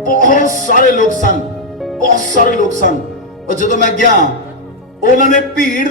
ਬਹੁਤ ਸਾਰੇ ਲੋਕ ਸਨ। ਔਰ ਜਦੋਂ ਮੈਂ ਗਿਆ, ਉਹਨਾਂ ਨੇ ਭੀੜ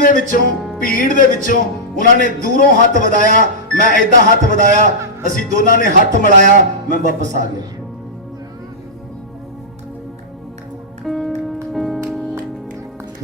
ਦੇ ਵਿੱਚੋਂ ਉਹਨਾਂ ਨੇ ਦੂਰੋਂ ਹੱਥ ਵਧਾਇਆ, ਮੈਂ ਏਦਾਂ ਹੱਥ ਵਧਾਇਆ, ਅਸੀਂ ਦੋਨਾਂ ਨੇ ਹੱਥ ਮਿਲਾਇਆ, ਮੈਂ ਵਾਪਸ ਆ ਗਿਆ।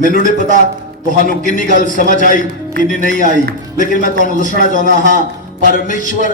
ਮੈਨੂੰ ਨਹੀਂ ਪਤਾ ਤੁਹਾਨੂੰ ਕਿੰਨੀ ਗੱਲ ਸਮਝ ਆਈ, ਕਿੰਨੀ ਨਹੀਂ ਆਈ, ਲੇਕਿਨ ਮੈਂ ਤੁਹਾਨੂੰ ਦੱਸਣਾ ਚਾਹੁੰਦਾ ਹਾਂ, ਪਰਮੇਸ਼ਵਰ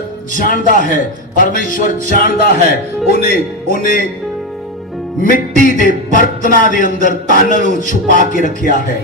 ਜਾਣਦਾ ਹੈ। ਉਹਨੇ ਮਿੱਟੀ ਦੇ ਬਰਤਨਾਂ ਦੇ ਅੰਦਰ ਧਨ ਨੂੰ ਛੁਪਾ ਕੇ ਰੱਖਿਆ ਹੈ।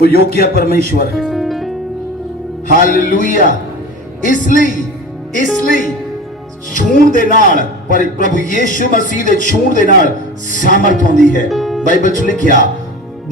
ਉਹ ਯੋਗਿਆ ਪਰਮੇਸ਼ਵਰ ਹੈ। ਹਾਲੇਲੂਇਆ। ਇਸ ਲਈ ਛੂਣ ਦੇ ਨਾਲ, ਪਰ ਪ੍ਰਭੂ ਯੀਸ਼ੂ ਮਸੀਹ ਦੇ ਛੂਣ ਦੇ ਨਾਲ ਸਾਮਰਥ ਆਉਂਦੀ ਹੈ। ਬਾਈਬਲ 'ਚ ਲਿਖਿਆ,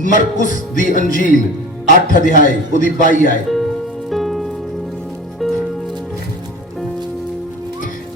ਮਰਕੁਸ ਦੀ ਅੰਜੀਲ 8 ਅਧਿਆਏ ਉਹਦੀ 22 ਆਇਤ।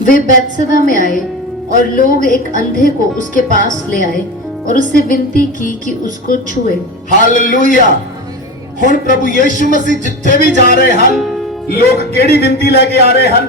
वे बैतसैदा में आए और लोग एक अंधे को उसके पास ले आए और उससे विनती की कि उसको छुए। हालेलुया। ਹੁਣ ਪ੍ਰਭੂ ਯੀਸ਼ੂ ਮਸੀਹ ਜਿੱਥੇ ਵੀ ਜਾ ਰਹੇ ਹਨ, ਲੋਕ ਕਿਹੜੀ ਵਿਨਤੀ ਲੈ ਕੇ ਆ ਰਹੇ ਹਨ?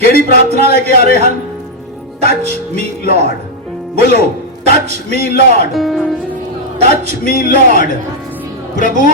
ਕਿਹੜੀ ਪ੍ਰਾਰਥਨਾ ਲੈ ਕੇ ਆ ਰਹੇ ਹਨ? Touch me lord. ਬੋਲੋ, touch me lord, touch me lord. प्रभु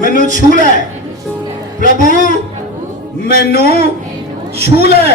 मैनू छू ले, प्रभु मैनू छू ले।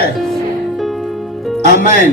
आमेन।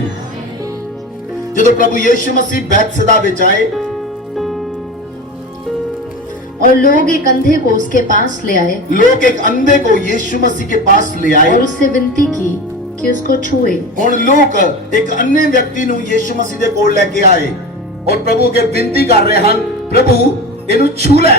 जो प्रभु यीशु मसीह बैतसैदा विच आए और लोग एक अंधे को उसके पास ले आए, लोग एक अंधे को यीशु मसीह के पास ले आए और उससे विनती की कि उसको छुए। हुण लोग एक अन्य व्यक्ति नूं यीशु मसीह दे कोल लेके आए और प्रभु अगे विनती कर रहे हैं, प्रभु इनू छू ले।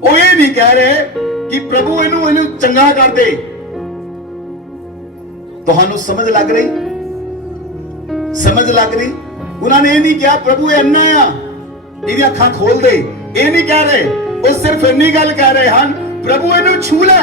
ਉਹ ਇਹ नहीं कह रहे कि प्रभु इनू चंगा कर दे। ਤੁਹਾਨੂੰ समझ लग रही, समझ लग रही? उन्होंने ये नहीं कहा प्रभु ये अन्ना आ, ਇਹਦੀ ਅੱਖਾਂ खोल दे, ये नहीं कह रहे। वो सिर्फ इन्नी गल कह रहे हैं, प्रभु इनू छू ले।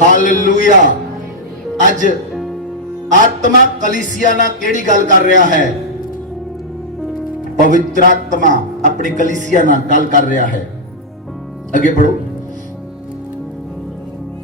हालेलुया। अज आत्मा कलीसिया नाल केड़ी गल कर रहा है? पवित्र आत्मा अपनी कलीसिया नाल गल कर रहा है। आगे पढ़ो।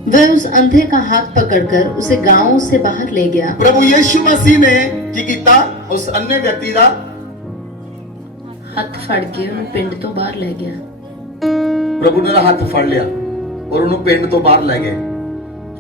वह उस अंधे का हाथ पकड़कर उसे गांव से बाहर ले गया। प्रभु यीशु मसीह ने की कीता? उस अन्य व्यक्ति दा हाथ फड़ के उन्हें पिंड तो बाहर ले गया। प्रभु ने हाथ फड़ लिया और उन्हें पिंड तो बाहर ले गए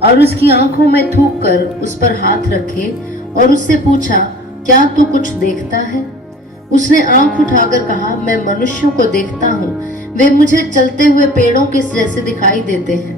और उसकी आंखों में थूक कर उस पर हाथ रखे और उससे पूछा, क्या तू कुछ देखता है? उसने आंख उठाकर कहा, मैं मनुष्यों को देखता हूँ, वे मुझे चलते हुए पेड़ों के जैसे दिखाई देते हैं।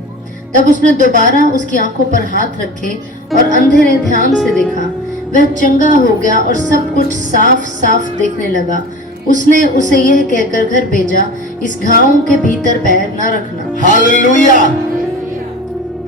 तब उसने दोबारा उसकी आंखों पर हाथ रखे और अंधे ने ध्यान से देखा, वह चंगा हो गया और सब कुछ साफ साफ देखने लगा। उसने उसे यह कहकर घर भेजा, इस गांव के भीतर पैर न रखना। Hallelujah,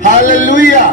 hallelujah.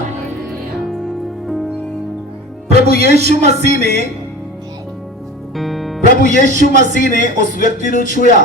प्रभु यीशु मसीह ने उस व्यक्ति को छुया,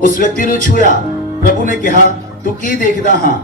उस व्यक्ति को छुया। प्रभु ने कहा, तू की देखदा हां?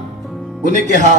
उन्हें कहा,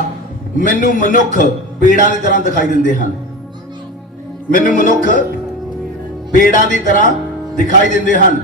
मैनू मनुख पेड़ां दी तरह दिखाई दिंदे हन, मैनू मनुख पेड़ां दी तरह दिखाई दिंदे हन।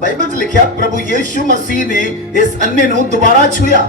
बाइबल च लिखिया प्रभु यीशु मसीह ने इस अन्ने नू दोबारा छुया।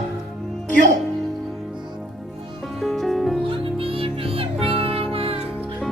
क्यों?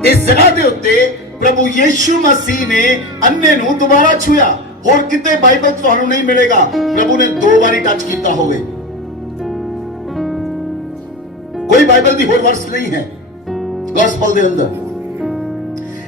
इस जगह दे उत्ते प्रभु यीशु मसीह ने अन्ने नू दोबारा छुया। और किते बाइबल च तुहानू नहीं मिलेगा प्रभु ने 2 बारी टच कीता होवे। कोई बाइबल दी होर वर्स नहीं है गॉस्पल दे अंदर।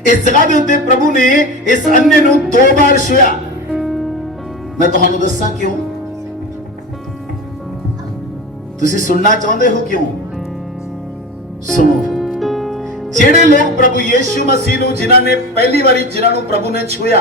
इस जगह दे उत्ते प्रभु ने इस अन्ने नू 2 बार छुया। मैं तुहानू दस्सां क्यों? तुसी सुनना चाहते हो क्यों? सुनो। ਜਿਹੜੇ ਲੋਕ ਪ੍ਰਭੂ ਯੀਸ਼ੂ ਮਸੀਹ ਨੂੰ ਜਿਨ੍ਹਾਂ ਨੇ ਪਹਿਲੀ ਵਾਰੀ ਜਿਨ੍ਹਾਂ ਨੂੰ ਪ੍ਰਭੂ ਨੇ ਛੂਇਆ,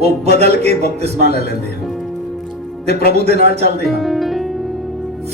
ਉਹ ਬਦਲ ਕੇ ਬਪਤਿਸਮਾ ਲੈ ਲੈਂਦੇ ਹਨ ਤੇ ਪ੍ਰਭੂ ਦੇ ਨਾਲ ਚੱਲਦੇ ਹਨ।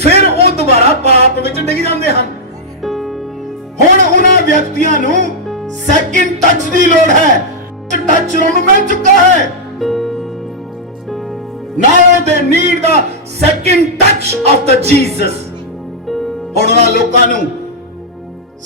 ਫਿਰ ਉਹ ਦੁਬਾਰਾ ਪਾਪ ਵਿੱਚ ਡਿੱਗ ਜਾਂਦੇ ਹਨ। ਹੁਣ ਉਹਨਾਂ ਵਿਅਕਤੀਆਂ ਨੂੰ ਸੈਕਿੰਡ ਟੱਚ ਦੀ ਲੋੜ ਹੈ। ਟੱਚ ਉਹਨਾਂ ਨੂੰ ਮਿਲ ਚੁੱਕਾ ਹੈ। Now they need the second touch of the Jesus. ਹੁਣ ਉਹਨਾਂ ਲੋਕਾਂ ਨੂੰ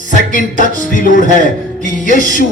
ਸੈਕਿੰਡ ਟੱਚ ਦੀ ਲੋੜ ਹੈ ਕਿ ਯੀਸ਼ੂ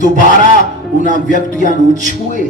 ਦੁਬਾਰਾ ਉਹਨਾਂ ਵਿਅਕਤੀਆਂ ਨੂੰ ਛੂਏ।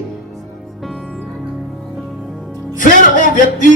ਫਿਰ ਉਹ ਵਿਅਕਤੀ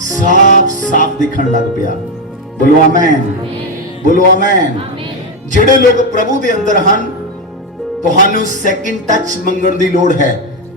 ਸਾਫ਼ ਸਾਫ਼ ਦਿਖਣ ਲੱਗ ਪਿਆ। ਬੋਲੋ ਆਮੇਨ, ਬੋਲੋ ਆਮੇਨ। ਜਿਹੜੇ ਲੋਕ ਪ੍ਰਭੂ ਦੇ ਅੰਦਰ ਹਨ, ਤੁਹਾਨੂੰ ਸੈਕਿੰਡ ਟੱਚ ਮੰਗਣ ਦੀ ਲੋੜ ਹੈ।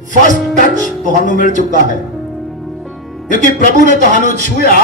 ਫਸਟ ਟੱਚ ਤੁਹਾਨੂੰ ਮਿਲ ਚੁੱਕਾ ਹੈ ਕਿਉਂਕਿ ਪ੍ਰਭੂ ਨੇ ਤੁਹਾਨੂੰ ਛੂਇਆ।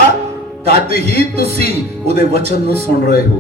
ਤਦ ਹੀ ਤੁਸੀਂ ਉਹਦੇ ਵਚਨ ਨੂੰ ਸੁਣ ਰਹੇ ਹੋ।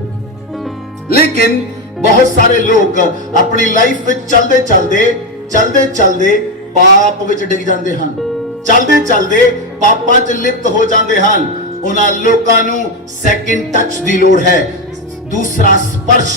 लेकिन बहुत सारे लोग अपनी लाइफ में चलते चलते पाप विच डिग जाते हैं, चलते चलते पापां च लिप्त हो जाते हैं। उन्हां लोकां नूं सैकेंड टच दी लोड़ है। दूसरा स्पर्श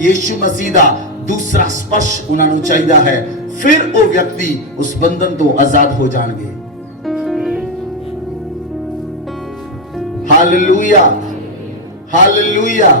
यीशु मसीह दा दूसरा स्पर्श उन्हां नूं चाहिदा है। फिर वो व्यक्ति उस बंधन तो आजाद हो जाएंगे। Hallelujah, hallelujah.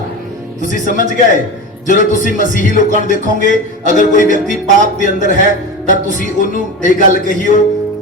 ਤੁਸੀਂ ਸਮਝ ਗਏ? ਜਦੋਂ ਤੁਸੀਂ ਮਸੀਹੀ ਲੋਕਾਂ ਨੂੰ ਦੇਖੋਗੇ, ਅਗਰ ਕੋਈ ਵਿਅਕਤੀ ਪਾਪ ਦੇ ਅੰਦਰ ਹੈ ਤਾਂ ਤੁਸੀਂ ਉਹਨੂੰ ਇਹ ਗੱਲ ਕਹੀਓ,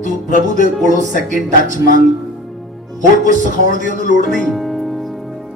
ਤੂੰ ਪ੍ਰਭੂ ਦੇ ਕੋਲੋਂ ਸੈਕਿੰਡ ਟੱਚ ਮੰਗ। ਹੋਰ ਕੁਝ ਸਿਖਾਉਣ ਦੀ ਉਹਨੂੰ ਲੋੜ ਨਹੀਂ,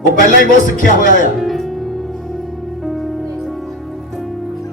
ਉਹ ਪਹਿਲਾਂ ਹੀ ਬਹੁਤ ਸਿੱਖਿਆ ਹੋਇਆ ਆ।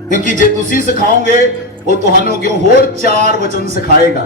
ਕਿਉਂਕਿ ਜੇ ਤੁਸੀਂ ਸਿਖਾਓਗੇ, ਉਹ ਤੁਹਾਨੂੰ ਅੱਗੇ ਹੋਰ 4 ਵਚਨ ਸਿਖਾਏਗਾ।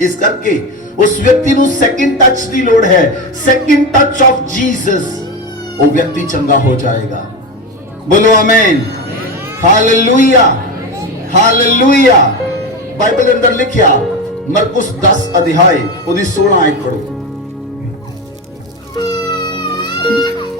ਇਸ ਕਰਕੇ ਉਸ ਵਿਅਕਤੀ ਨੂੰ ਸੈਕਿੰਡ ਟੱਚ ਦੀ ਲੋੜ ਹੈ। Second touch of Jesus. वो व्यक्ति चंगा हो जाएगा। बोलो आमीन, हालेलुया, हालेलुया। बाइबल अंदर लिखिया मरकुस 10 अध्याय ਉਹਦੀ 16 आयत पढ़ो।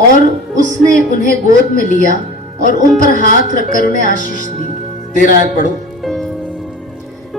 और उसने उन्हें गोद में लिया और उन पर हाथ रखकर उन्हें आशीष दी। 13 आयत पढ़ो।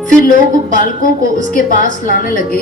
फिर लोग बालकों को उसके पास लाने लगे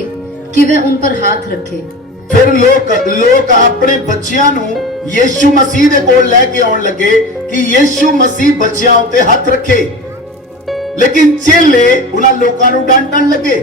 कि वे उन पर हाथ रखे। ਫਿਰ ਲੋਕ ਆਪਣੇ ਬੱਚਿਆਂ ਨੂੰ ਯੀਸ਼ੂ ਮਸੀਹ ਦੇ ਕੋਲ ਲੈ ਕੇ ਆਉਣ ਲੱਗੇ ਕਿ ਯੀਸ਼ੂ ਮਸੀਹ ਬੱਚਿਆਂ ਉੱਤੇ ਹੱਥ ਰੱਖੇ। ਲੇਕਿਨ ਚੇਲੇ ਉਹਨਾਂ ਲੋਕਾਂ ਨੂੰ ਡਾਂਟਣ ਲੱਗੇ।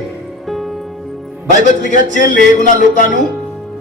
ਬਾਈਬਲ 'ਚ ਲਿਖਿਆ ਚੇਲੇ ਉਹਨਾਂ ਲੋਕਾਂ ਨੂੰ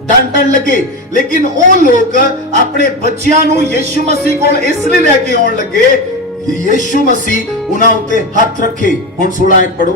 ਡਾਂਟਣ ਲੱਗੇ। ਲੇਕਿਨ ਉਹ ਲੋਕ ਆਪਣੇ ਬੱਚਿਆਂ ਨੂੰ ਯੀਸ਼ੂ ਮਸੀਹ ਕੋਲ ਇਸ ਲਈ ਲੈ ਕੇ ਆਉਣ ਲੱਗੇ ਕਿ ਯੀਸ਼ੂ ਮਸੀਹ ਉਹਨਾਂ ਉੱਤੇ ਹੱਥ ਰੱਖੇ। ਹੁਣ 16 ਆਇਤ ਪੜੋ।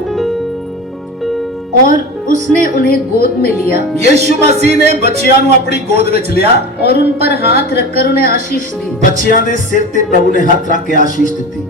और उसने उन्हें गोद में लिया ਯੀਸ਼ੂ ਮਸੀਹ ਨੇ ਬੱਚਿਆਂ ਨੂੰ ਆਪਣੀ ਗੋਦ ਵਿੱਚ ਲਿਆ और उन पर हाथ रखकर उन्हें आशीष दी। ਬੱਚਿਆਂ ਦੇ ਸਿਰ ਤੇ ਪ੍ਰਭੂ ਨੇ ਹੱਥ ਰੱਖ ਕੇ ਆਸ਼ੀਸ਼ ਦਿੱਤੀ।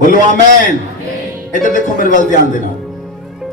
ਬੋਲੋ ਆਮੇਨ। ਇੱਧਰ ਦੇਖੋ ਮੇਰੇ ਵੱਲ ਧਿਆਨ ਦੇਣਾ।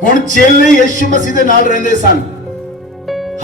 ਹੁਣ ਚੇਲੇ ਯੀਸ਼ੂ ਮਸੀਹ ਦੇ ਨਾਲ ਰਹਿੰਦੇ ਸਨ।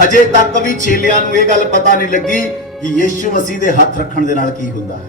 ਹਜੇ ਤੱਕ ਵੀ ਚੇਲਿਆਂ ਨੂੰ ਇਹ ਗੱਲ ਪਤਾ ਨਹੀਂ ਲੱਗੀ ਕਿ ਯੀਸ਼ੂ ਮਸੀਹ ਦੇ ਹੱਥ ਰੱਖਣ ਦੇ ਨਾਲ ਕੀ ਹੁੰਦਾ ਹੈ।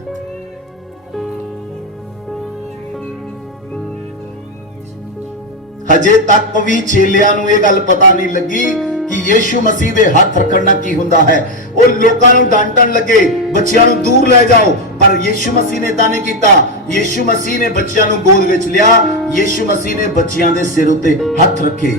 ਹਜੇ ਤੱਕ ਵੀ ਚੇਲਿਆਂ ਨੂੰ ਇਹ ਗੱਲ ਪਤਾ ਨਹੀਂ ਲੱਗੀ ਕਿ ਯੀਸ਼ੂ ਮਸੀਹ ਦੇ ਹੱਥ ਰੱਖਣ ਨਾਲ ਕੀ ਹੁੰਦਾ ਹੈ। ਉਹ ਲੋਕਾਂ ਨੂੰ ਡਾਂਟਣ ਲੱਗੇ ਬੱਚਿਆਂ ਨੂੰ ਦੂਰ ਲੈ ਜਾਓ, ਪਰ ਯੀਸ਼ੂ ਮਸੀਹ ਨੇ ਤਾਂ ਨਹੀਂ ਕੀਤਾ। ਯੀਸ਼ੂ ਮਸੀਹ ਨੇ ਬੱਚਿਆਂ ਨੂੰ ਗੋਦ ਵਿੱਚ ਲਿਆ। ਯੀਸ਼ੂ ਮਸੀਹ ਨੇ ਬੱਚਿਆਂ ਦੇ ਸਿਰ ਉੱਤੇ ਹੱਥ ਰੱਖੇ।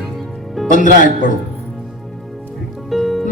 15 ਆਇਤ पढ़ो।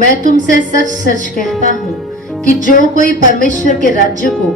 मैं तुमसे सच सच कहता हूँ कि जो कोई परमेश्वर के राज्य को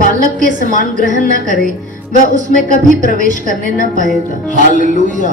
बालक के समान ग्रहण न करे वह उसमें कभी प्रवेश करने न पाएगा। हालेलुया।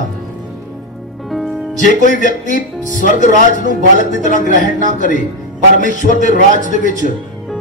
जे कोई व्यक्ति स्वर्ग राज ਨੂੰ ਬਾਲਕ ਦੀ ਤਰ੍ਹਾਂ ਗ੍ਰਹਿਣ ਨਾ ਕਰੇ, ਪਰਮੇਸ਼ਵਰ ਦੇ ਰਾਜ ਦੇ ਵਿੱਚ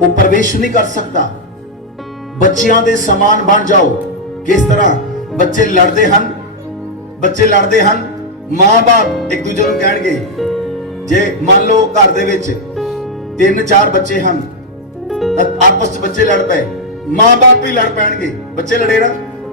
ਉਹ ਪ੍ਰਵੇਸ਼ ਨਹੀਂ ਕਰ ਸਕਦਾ। ਬੱਚਿਆਂ ਦੇ ਸਮਾਨ ਬਣ ਜਾਓ। ਕਿਸ ਤਰ੍ਹਾਂ ਬੱਚੇ ਲੜਦੇ ਹਨ, ਮਾਂ-ਬਾਪ ਇੱਕ ਦੂਜੇ ਨੂੰ ਕਹਿਣਗੇ, ਜੇ ਮੰਨ ਲਓ ਘਰ ਦੇ ਵਿੱਚ 3-4 ਬੱਚੇ ਹਨ ਤਾਂ ਆਪਸ ਵਿੱਚ ਬੱਚੇ ਲੜ ਪਏ, ਮਾਂ-ਬਾਪ ਵੀ ਲੜ ਪੈਣਗੇ। ਬੱਚੇ ਲੜੇ ਨਾ,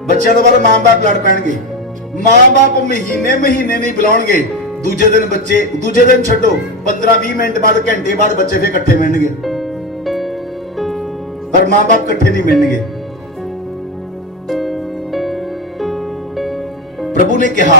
ਬੱਚਿਆਂ ਤੋਂ ਬਾਅਦ ਮਾਂ-ਬਾਪ ਲੜ ਪੈਣਗੇ। ਮਾਂ-ਬਾਪ ਮਹੀਨੇ ਨਹੀਂ ਬੁਲਾਉਣਗੇ। ਦੂਜੇ ਦਿਨ ਛੱਡੋ 15-20 ਮਿੰਟ ਬਾਅਦ, ਘੰਟੇ ਬਾਅਦ ਬੱਚੇ ਫੇਰ ਇਕੱਠੇ ਮਿਲਣਗੇ, ਪਰ ਮਾਂ-ਬਾਪ ਇਕੱਠੇ ਨਹੀਂ ਮਿਲਣਗੇ। ਪ੍ਰਭੂ ਨੇ ਕਿਹਾ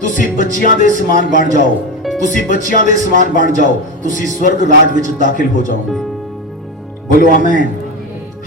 ਤੁਸੀਂ ਬੱਚਿਆਂ ਦੇ ਸਮਾਨ ਬਣ ਜਾਓ, ਤੁਸੀਂ ਬੱਚਿਆਂ ਦੇ ਸਮਾਨ ਬਣ ਜਾਓ, ਤੁਸੀਂ ਸਵਰਗ ਰਾਜ ਵਿੱਚ ਦਾਖਲ ਹੋ ਜਾਓਗੇ। ਬੋਲੋ ਆਮੇਨ,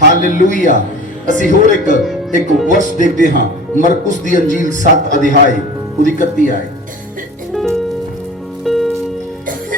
ਹਾਲੇਲੂਇਆ। ਅਸੀਂ ਹੋਰ ਇੱਕ ਵਰਸ ਦੇਖਦੇ ਹਾਂ ਮਰकुस ਦੀ ਅੰਜੀਲ 7 ਅਧਿਆਇ ਉਹਦੀ 31 ਆਇਤ।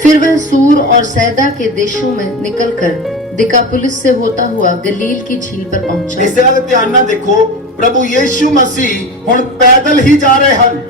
फिर वह सूर और सैदा के देशों में निकलकर दिकापुलिस से होता हुआ गलील की झील पर पहुंचा। ਇਸ ਤਰ੍ਹਾਂ ਦੇ ਧਿਆਨ ਨਾਲ ਦੇਖੋ, ਪ੍ਰਭੂ ਯੀਸ਼ੂ ਮਸੀਹ ਹੁਣ ਪੈਦਲ ਹੀ ਜਾ ਰਹੇ ਹਨ।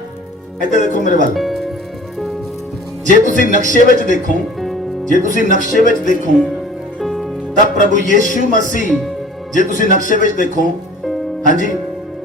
ਇੱਧਰ ਦੇਖੋ ਮੇਰੇ ਵੱਲ। ਜੇ ਤੁਸੀਂ ਨਕਸ਼ੇ ਵਿੱਚ ਦੇਖੋ ਤਾਂ ਪ੍ਰਭੂ ਯੀਸ਼ੂ ਮਸੀਹ, ਜੇ ਤੁਸੀਂ ਨਕਸ਼ੇ ਵਿੱਚ ਦੇਖੋ, ਹਾਂਜੀ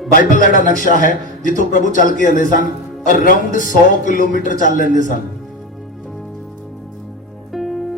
ਬਾਈਬਲ ਦਾ ਜਿਹੜਾ ਨਕਸ਼ਾ ਹੈ ਜਿੱਥੋਂ ਪ੍ਰਭੂ ਚੱਲ ਕੇ ਆਉਂਦੇ ਸਨ, ਅਰਾਊਂਡ 100 ਕਿਲੋਮੀਟਰ ਚੱਲ ਲੈਂਦੇ ਸਨ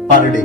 ਪਰ ਡੇ।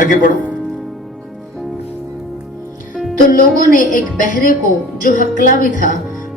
आगे बढ़ो। तो लोगों ने एक बहरे को जो हकला भी था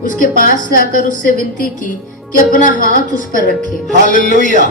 उसके पास लाकर उससे विनती की कि अपना हाथ उस पर रखे। हालेलुया।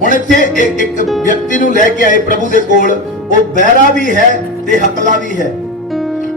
ਹੁਣ ਇੱਥੇ ਇੱਕ ਵਿਅਕਤੀ ਨੂੰ ਲੈ ਕੇ ਆਏ ਪ੍ਰਭੂ ਦੇ ਕੋਲ। ਉਹ ਬਹਿਰਾ ਵੀ ਹੈ ਤੇ ਹਕਲਾ ਵੀ ਹੈ,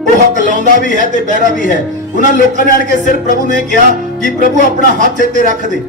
ਉਹ ਹਕਲਾਉਂਦਾ ਵੀ ਹੈ ਤੇ ਬਹਿਰਾ ਵੀ ਹੈ। ਉਹਨਾਂ ਲੋਕਾਂ ਨੇ ਆਣ ਕੇ ਸਿਰ ਪ੍ਰਭੂ ਨੇ ਕਿਹਾ ਕਿ ਪ੍ਰਭੂ ਆਪਣਾ ਹੱਥ ਇੱਥੇ ਰੱਖ ਦੇ।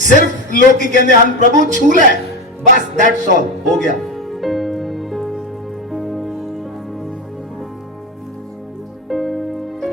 ਸਿਰਫ ਲੋਕ ਹੀ ਕਹਿੰਦੇ ਹਨ ਪ੍ਰਭੂ ਛੂ ਲੈ, ਬਸ ਦੈਟਸ ਆਲ, ਹੋ ਗਿਆ।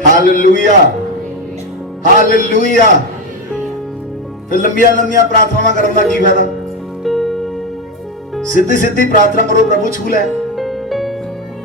Hallelujah, hallelujah. ਤੇ ਲੰਬੀਆਂ ਪ੍ਰਾਰਥਨਾਵਾਂ ਕਰਨ ਦਾ ਕੀ ਫਾਇਦਾ? ਸਿੱਧੀ ਪ੍ਰਾਰਥਨਾ ਕਰੋ, ਪ੍ਰਭੂ ਛੂ ਲੈ,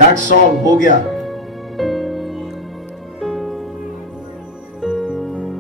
ਦੈਟਸ ਆਲ, ਹੋ ਗਿਆ।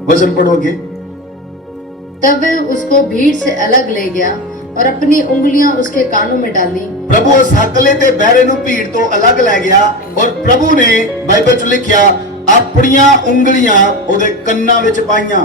वचन पढ़ोगे। तब वह उसको भीड़ से अलग ले गया और अपनी उंगलियां उसके कानों में डाली। प्रभु उस हकले ते बहरे नु भीड़ तो अलग ले गया और प्रभु ने बाइबल च लिखिया अपनियां उंगलियां ओदे कन्ना विच पाईयां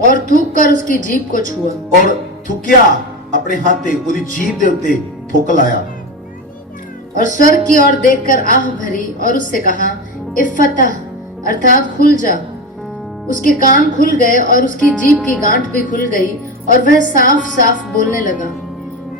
और थूक कर उसकी जीभ को छुआ और थूकिया अपने हाथ ते ओदी जीभ दे उत्ते थूक लाया और स्वर्ग की ओर देखकर आह भरी और उससे कहा इफ्फता अर्थात खुल जा। उसके कान खुल गए और उसकी जीभ की गांठ भी खुल गई और वह साफ साफ बोलने लगा।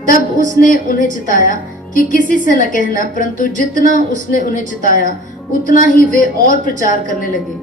तब उसने उन्हें चिताया कि किसी से न कहना, परंतु जितना उसने उन्हें चिताया उतना ही वे और प्रचार करने लगे।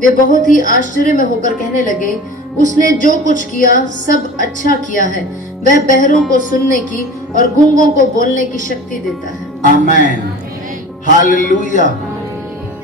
वे बहुत ही आश्चर्य में होकर कहने लगे, उसने जो कुछ किया सब अच्छा किया है। वह बहरों को सुनने की और गूंगों को बोलने की शक्ति देता है। आमेन, हालेलुया,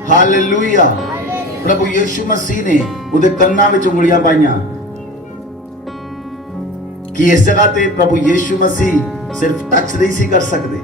हालेलुया। प्रभु यीशु मसीह ने ਉਹਦੇ ਕੰਨਾਂ ਵਿੱਚ ਉਂਗਲੀਆਂ ਪਾਈਆਂ ਕਿ ਇਸ ਜਗ੍ਹਾ ਤੇ ਪ੍ਰਭੂ ਯੀਸ਼ੂ ਮਸੀਹ ਸਿਰਫ ਟੱਚ ਨਹੀਂ ਸੀ ਕਰ ਸਕਦੇ,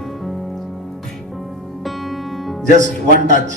ਜਸਟ ਵਨ ਟੱਚ।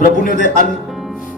ਪ੍ਰਭੂ ਨੇ ਉਹਦੇ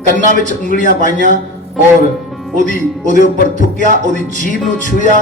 ਕੰਨਾਂ ਵਿੱਚ ਉਂਗਲੀਆਂ ਪਾਈਆਂ ਔਰ ਉਹਦੇ ਉੱਪਰ ਥੁੱਕਿਆ, ਉਹਦੀ ਜੀਭ ਨੂੰ ਛੂਇਆ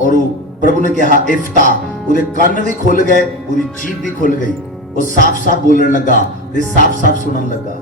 ਔਰ ਉਹ ਪ੍ਰਭੂ ਨੇ ਕਿਹਾ ਇਫਤਾ, ਉਹਦੇ ਕੰਨ ਵੀ ਖੁੱਲ ਗਏ, ਉਹਦੀ ਜੀਭ ਵੀ ਖੁੱਲ ਗਈ, ਉਹ ਸਾਫ਼ ਸਾਫ਼ ਬੋਲਣ ਲੱਗਾ ਤੇ ਸਾਫ਼ ਸਾਫ਼ ਸੁਣਨ ਲੱਗਾ।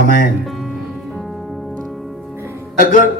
ਆਮੇਨ। ਅਗਰ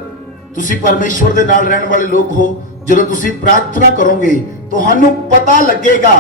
ਤੁਸੀਂ ਪਰਮੇਸ਼ਵਰ ਦੇ ਨਾਲ ਰਹਿਣ ਵਾਲੇ ਲੋਕ ਹੋ, ਜਦੋਂ ਤੁਸੀਂ ਪ੍ਰਾਰਥਨਾ ਕਰੋਗੇ ਤੁਹਾਨੂੰ ਪਤਾ ਲੱਗੇਗਾ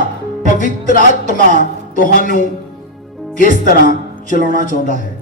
ਪਵਿੱਤਰ ਆਤਮਾ ਤੁਹਾਨੂੰ ਕਿਸ ਤਰ੍ਹਾਂ ਚਲਾਉਣਾ ਚਾਹੁੰਦਾ ਹੈ।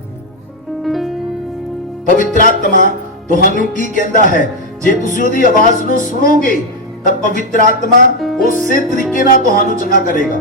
ਪਵਿੱਤਰ ਆਤਮਾ ਤੁਹਾਨੂੰ ਕੀ ਕਹਿੰਦਾ ਹੈ। ਜੇ ਤੁਸੀਂ ਉਹਦੀ ਆਵਾਜ਼ ਨੂੰ ਸੁਣੋਗੇ ਤਾਂ ਪਵਿੱਤਰ ਆਤਮਾ ਉਸੇ ਤਰੀਕੇ ਨਾਲ ਤੁਹਾਨੂੰ ਚੰਗਾ ਕਰੇਗਾ।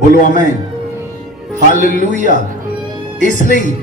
ਬੋਲੋ ਆਮੇਨ, ਹਾਲੇਲੂਇਆ। ਇਸ ਲਈ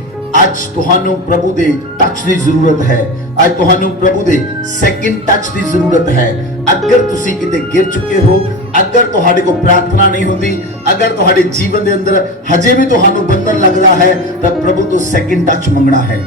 ਅੱਜ ਤੁਹਾਨੂੰ ਪ੍ਰਭੂ ਦੇ ਟੱਚ ਦੀ ਜ਼ਰੂਰਤ ਹੈ। ਅੱਜ ਤੁਹਾਨੂੰ ਪ੍ਰਭੂ ਦੇ ਸੈਕਿੰਡ ਟੱਚ ਦੀ ਜ਼ਰੂਰਤ ਹੈ। ਅਗਰ ਤੁਸੀਂ ਕਿਤੇ ਗਿਰ ਚੁੱਕੇ ਹੋ, ਅਗਰ ਤੁਹਾਡੇ ਕੋਲ ਪ੍ਰਾਰਥਨਾ ਨਹੀਂ ਹੁੰਦੀ, ਅਗਰ ਤੁਹਾਡੇ ਜੀਵਨ ਦੇ ਅੰਦਰ ਹਜੇ ਵੀ ਤੁਹਾਨੂੰ ਬੰਧਨ ਲੱਗਦਾ ਹੈ ਤਾਂ ਪ੍ਰਭੂ ਤੋਂ ਸੈਕਿੰਡ ਟੱਚ ਮੰਗਣਾ ਹੈ।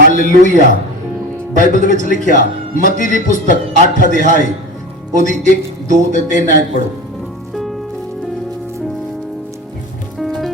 ਹਾਲੇਲੂਇਆ। ਬਾਈਬਲ ਦੇ ਵਿੱਚ ਲਿਖਿਆ ਮਤੀ ਦੀ ਪੁਸਤਕ 8 ਅਧਿਆਇ ਉਹਦੀ 1, 2 ਤੇ 3 ਆਇਤ पढ़ो।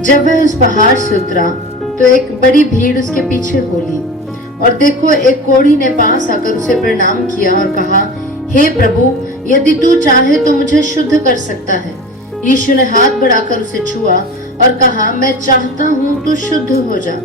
जब वह उस पहाड़ से उतरा तो एक बड़ी भीड़ उसके पीछे हो ली, और देखो एक कोढ़ी ने पास आकर उसे प्रणाम किया और कहा, हे प्रभु, यदि तू चाहे तो मुझे शुद्ध कर सकता है। यीशु ने हाथ बढ़ाकर उसे छुआ और कहा, मैं चाहता हूँ तू शुद्ध हो जा,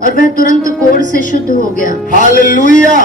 और वह तुरंत कोढ़ से शुद्ध हो गया। Hallelujah,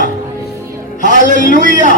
hallelujah.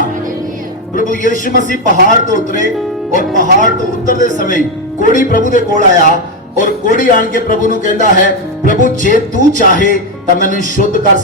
प्रभु यीशु मसीह पहाड़ तो उतरे और पहाड़ तो उतरते समय कोढ़ी प्रभु दे कोल आया और कोढ़ी आन के प्रभु ਨੂੰ ਕਹਿੰਦਾ ਹੈ, ਪ੍ਰਭੂ ਜੇ ਤੂੰ ਚਾਹੇ ਤਾਂ ਮੈਨੂੰ ਸ਼ੁੱਧ ਕਰ,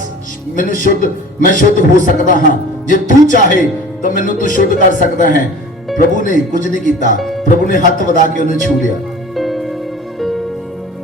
मैं शुद्ध हो सकता हाँ। ਜੇ ਤੂੰ ਚਾਹੇ ਤਾਂ ਮੈਨੂੰ ਤੂੰ शुद्ध कर सकता है। प्रभु ने कुछ नहीं किया, प्रभु ने हाथ ਵਧਾ ਕੇ ਉਹਨੂੰ ਛੂ ਲਿਆ।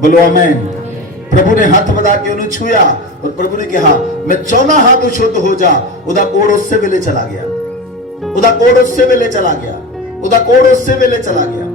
बोलो आमीन। प्रभु ने हाथ ਵਧਾ ਕੇ ਉਹਨੂੰ ਛੂਇਆ और प्रभु ने कहा, मैं चाहना हाँ तू शुद्ध हो जा। ਉਹਦਾ ਕੋੜ ਉਸੇ ਵੇਲੇ ਚਲਾ ਗਿਆ, ਉਹਦਾ ਕੋੜ ਉਸੇ ਵੇਲੇ ਚਲਾ ਗਿਆ, ਉਹਦਾ ਕੋੜ ਉਸੇ ਵੇਲੇ ਚਲਾ ਗਿਆ।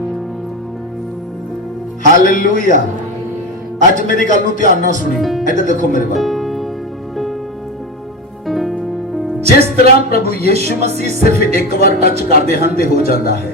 ਹਾਲੇਲੂਇਆ। ਅੱਜ ਮੇਰੀ ਗੱਲ ਨੂੰ ਧਿਆਨ ਨਾਲ ਸੁਣੀ, ਇੱਧਰ ਦੇਖੋ ਮੇਰੇ ਵੱਲ। ਜਿਸ ਤਰ੍ਹਾਂ ਪ੍ਰਭੂ ਯੀਸ਼ੂ ਮਸੀਹ ਸਿਰਫ ਇੱਕ ਵਾਰ ਟੱਚ ਕਰਦੇ ਹਨ ਤੇ ਹੋ ਜਾਂਦਾ ਹੈ,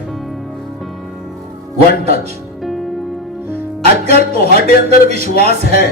ਵਨ ਟੱਚ। ਅਗਰ ਤੁਹਾਡੇ ਅੰਦਰ ਵਿਸ਼ਵਾਸ ਹੈ,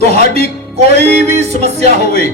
ਤੁਹਾਡੀ ਕੋਈ ਵੀ ਸਮੱਸਿਆ ਹੋਵੇ,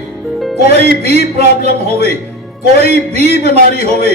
ਕੋਈ ਵੀ ਪ੍ਰੋਬਲਮ ਹੋਵੇ, ਕੋਈ ਵੀ ਬਿਮਾਰੀ ਹੋਵੇ,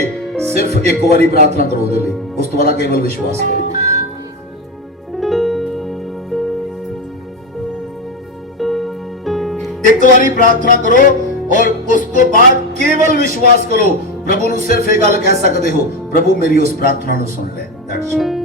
ਸਿਰਫ ਇੱਕ ਵਾਰੀ ਪ੍ਰਾਰਥਨਾ ਕਰੋ ਉਹਦੇ ਲਈ, ਉਸ ਤੋਂ ਬਾਅਦ ਕੇਵਲ ਵਿਸ਼ਵਾਸ ਕਰੋ। ਇੱਕ ਵਾਰੀ ਪ੍ਰਾਰਥਨਾ ਕਰੋ ਔਰ ਉਸ ਤੋਂ ਬਾਅਦ ਕੇਵਲ ਵਿਸ਼ਵਾਸ ਕਰੋ। ਪ੍ਰਭੂ ਨੂੰ ਸਿਰਫ ਇਹ ਗੱਲ ਕਹਿ ਸਕਦੇ ਹੋ, ਪ੍ਰਭੂ ਮੇਰੀ ਉਸ ਪ੍ਰਾਰਥਨਾ ਨੂੰ ਸੁਣ ਲੈ। That's all.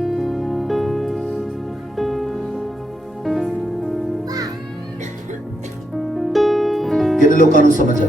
ਕਿੰਨੇ ਲੋਕਾਂ ਨੂੰ ਸਮਝ ਆ?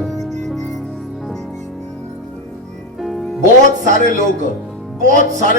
ਬਹੁਤ ਸਾਰੇ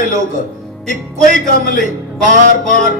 ਲੋਕ ਇੱਕੋ ਹੀ ਕੰਮ ਲਈ ਬਾਰ-ਬਾਰ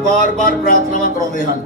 ਪ੍ਰਾਰਥਨਾਵਾਂ ਕਰਾਉਂਦੇ ਹਨ।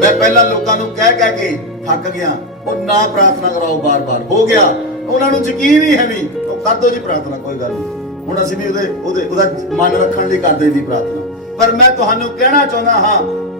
ਮੈਂ ਪਹਿਲਾਂ ਲੋਕਾਂ ਨੂੰ ਕਹਿ ਕੇ ਥੱਕ ਗਿਆ, ਉਹ ਨਾ ਪ੍ਰਾਰਥਨਾ ਕਰਾਓ ਬਾਰ-ਬਾਰ, ਹੋ ਗਿਆ। ਉਹਨਾਂ ਨੂੰ ਯਕੀਨ ਹੀ ਹੈ ਨਹੀਂ, ਉਹ ਕਰ ਦੋ ਜੀ ਪ੍ਰਾਰਥਨਾ, ਕੋਈ ਗੱਲ ਨਹੀਂ। ਹੁਣ ਅਸੀਂ ਵੀ ਉਹਦਾ ਮਨ ਰੱਖਣ ਲਈ ਕਰਦੇ ਦੀ ਪ੍ਰਾਰਥਨਾ। ਪਰ ਮੈਂ ਤੁਹਾਨੂੰ ਕਹਿਣਾ ਚਾਹੁੰਦਾ ਹਾਂ,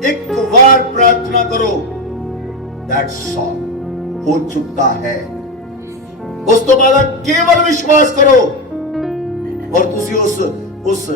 ਇੱਕ ਵਾਰ ਪ੍ਰਾਰਥਨਾ ਕਰੋ, ਦੈਟਸ ਆਲ, ਹੋ ਚੁੱਕਾ ਹੈ। ਉਸ ਤੋਂ ਬਾਅਦ ਕੇਵਲ ਵਿਸ਼ਵਾਸ ਕਰੋ ਔਰ ਤੁਸੀਂ ਉਸ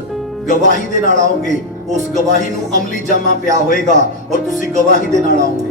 ਗਵਾਹੀ ਦੇ ਨਾਲ ਆਓਗੇ। ਉਸ ਗਵਾਹੀ ਨੂੰ ਅਮਲੀ ਜਾਮਾ ਪਿਆ ਹੋਏਗਾ ਔਰ ਤੁਸੀਂ ਗਵਾਹੀ ਦੇ ਨਾਲ ਆਓਗੇ।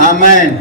ਆਮੇਨ।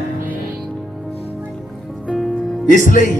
ਇਸ ਲਈ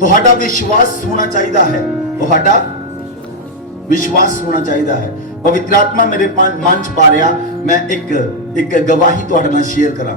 ਤੁਹਾਡਾ ਵਿਸ਼ਵਾਸ ਹੋਣਾ ਚਾਹੀਦਾ ਹੈ, ਤੁਹਾਡਾ ਵਿਸ਼ਵਾਸ ਹੋਣਾ ਚਾਹੀਦਾ ਹੈ। ਪਵਿੱਤਰ ਆਤਮਾ ਮੇਰੇ ਮਨ ਚ ਪਾ ਰਿਹਾ, ਮੈਂ ਇੱਕ ਗਵਾਹੀ ਤੁਹਾਡੇ ਨਾਲ ਸ਼ੇਅਰ ਕਰਾਂ।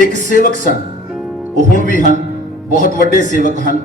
ਇੱਕ ਸੇਵਕ ਸਨ, ਉਹ ਹੁਣ ਵੀ ਹਨ, ਬਹੁਤ ਵੱਡੇ ਸੇਵਕ ਹਨ।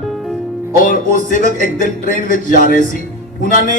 ਔਰ ਉਹ ਸੇਵਕ ਇੱਕ ਦਿਨ ਟ੍ਰੇਨ ਵਿੱਚ ਜਾ ਰਹੇ ਸੀ। ਉਹਨਾਂ ਨੇ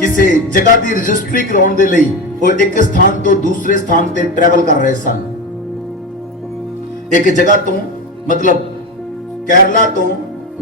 ਕਿਸੇ ਜਗ੍ਹਾ ਦੀ ਰਜਿਸਟਰੀ ਕਰਾਉਣ ਦੇ ਲਈ ਉਹ ਇੱਕ ਸਥਾਨ ਤੋਂ ਦੂਸਰੇ ਸਥਾਨ ਤੇ ਟਰੈਵਲ ਕਰ ਰਹੇ ਸਨ। ਇੱਕ ਜਗ੍ਹਾ ਤੋਂ ਮਤਲਬ ਕੇਰਲਾ ਤੋਂ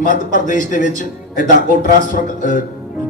ਮੱਧ ਪ੍ਰਦੇਸ਼ ਦੇ ਵਿੱਚ ਇਦਾਂ ਉਹ ਟ੍ਰਾਂਸਫਰ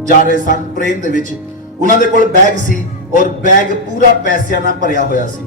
ਜਾ ਰਹੇ ਸਨ ਟ੍ਰੇਨ ਦੇ ਵਿੱਚ। ਉਹਨਾਂ ਦੇ ਕੋਲ ਬੈਗ ਸੀ ਔਰ ਬੈਗ ਪੂਰਾ ਪੈਸਿਆਂ ਨਾਲ ਭਰਿਆ ਹੋਇਆ ਸੀ।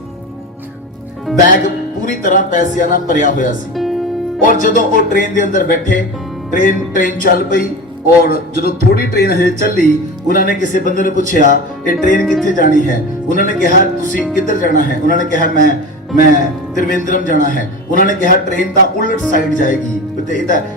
ਬੈਗ ਪੂਰੀ ਤਰ੍ਹਾਂ ਪੈਸਿਆਂ ਨਾਲ ਭਰਿਆ ਹੋਇਆ ਸੀ। ਔਰ ਜਦੋਂ ਉਹ ਟ੍ਰੇਨ ਦੇ ਅੰਦਰ ਬੈਠੇ, ਟ੍ਰੇਨ ਚੱਲ ਪਈ ਔਰ ਜਦੋਂ ਥੋੜੀ ਟ੍ਰੇਨ ਹਜੇ ਚੱਲੀ, ਉਹਨਾਂ ਨੇ ਕਿਸੇ ਬੰਦੇ ਨੂੰ ਪੁੱਛਿਆ ਇਹ ਟ੍ਰੇਨ ਕਿੱਥੇ ਜਾਣੀ ਹੈ। ਉਹਨਾਂ ਨੇ ਕਿਹਾ ਤੁਸੀਂ ਕਿੱਧਰ ਜਾਣਾ ਹੈ। ਉਹਨਾਂ ਨੇ ਕਿਹਾ ਮੈਂ त्रिवेंद्रम जाना है। उन्होंने कहा ट्रेन तो उलट साइड जाएगी,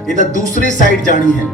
ये तो दूसरी साइड जानी है।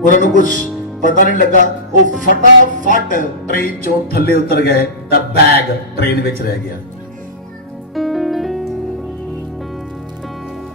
उन्होंने कुछ पता नहीं लगा, वो फटाफट ट्रेन चों थल्ले उतर गए तो बैग ट्रेन विच रह गया।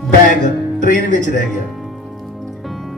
बैग ट्रेन विच रह गया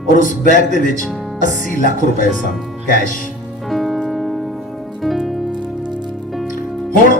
और उस बैग दे विच 80 लाख रुपए सन कैश। हुण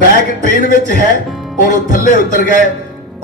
बैग ट्रेन विच है और वो थल्ले उतर गए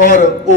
और वो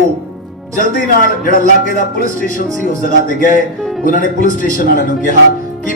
जल्दी नाल जिहड़ा लागे दा पुलिस स्टेशन सी उस जगह ते गए। उन्होंने पुलिस स्टेशन वाले नूं कहा कि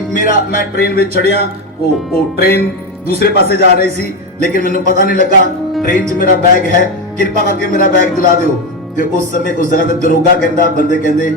मैं ट्रेन विच चढ़िया, वो ट्रेन दूसरे पासे जा रही सी लेकिन मैनूं पता नहीं लगा ट्रेन च मेरा बैग है, कृपा करके मेरा बैग दिला दिओ। ते उस समय उस जगह ते दरोगा कहंदा, बंदे कहंदे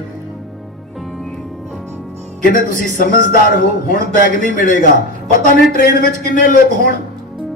तुसीं समझदार हो, हुण बैग नहीं मिलेगा। पता नहीं ट्रेन विच किन्ने लोग होण,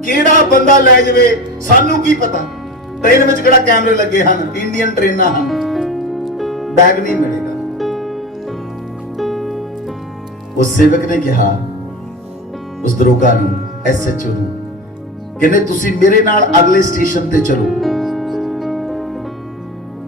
ਕਿਹੜਾ ਬੰਦਾ ਲੈ ਜਾਵੇ, ਸਾਨੂੰ ਕੀ ਪਤਾ। ट्रेन ਵਿੱਚ ਕਿਹੜਾ ਕੈਮਰੇ ਲੱਗੇ ਹਨ, ਇੰਡੀਅਨ ਟ੍ਰੇਨਾਂ ਹਨ, बैग नहीं मिलेगा। उस सेवक ने कहा उस दरोगा ਨੂੰ, SHO ਨੂੰ, ਕਹਿੰਦੇ ਤੁਸੀਂ ਮੇਰੇ ਨਾਲ ਅਗਲੇ ਸਟੇਸ਼ਨ ਤੇ ਚਲੋ,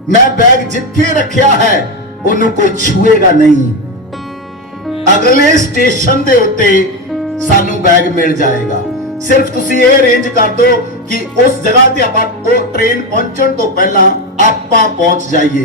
मैं बैग जिथे रखिया है ਉਹਨੂੰ ਕੋਈ ਛੂਏਗਾ नहीं, अगले स्टेशन ਦੇ ਉੱਤੇ ਸਾਨੂੰ बैग मिल जाएगा। सिर्फ तुसी ये अरेंज कर दो कि उस जगह ते आपां वो ट्रेन पहुंचण तो पहला आपां पहुंच जाइए।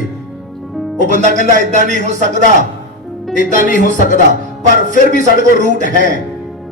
वो बंदा कहंदा इदां नहीं हो सकदा, इदां नहीं हो सकदा, पर फिर भी साडे कोल रूट है,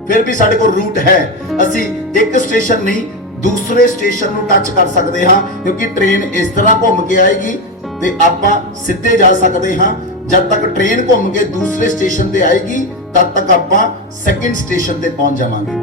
फिर भी साडे कोल रूट है। असी एक स्टेशन नहीं दूसरे स्टेशन नूं टच कर सकते हां, क्योंकि ट्रेन इस तरह घूम के आएगी ते आपां सीधे जा सकते हां। जब तक ट्रेन घूम के दूसरे स्टेशन ते आएगी तब तक आपां सेकंड स्टेशन ते पहुंच जावांगे।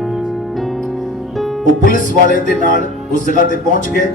वो पुलिस वाले दे नाल उस जगह ते पहुंच गए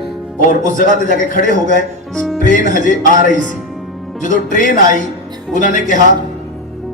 और उस जगह ते जाके खड़े हो गए। ट्रेन हजे आ रही सी। जो ट्रेन आई उन्होंने कहा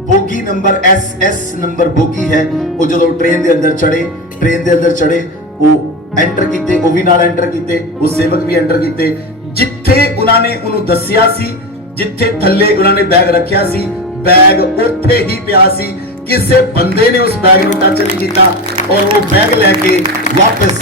bogie number SS number bogie है। वो जो ट्रेन दे अंदर चढ़े, ट्रेन दे अंदर चढ़े, वो एंटर कीते, वो भी नाल एंटर कीते, वो सेवक भी एंटर कीते। जिथे उन्होंने उन्होंने दसिया सी, जिथे थल्ले उन्होंने बैग रखिया सी, बैग उत्थे ही पिया सी। किसी बंदे ने उस बैग में टच नहीं किया और वो बैग लेके वापस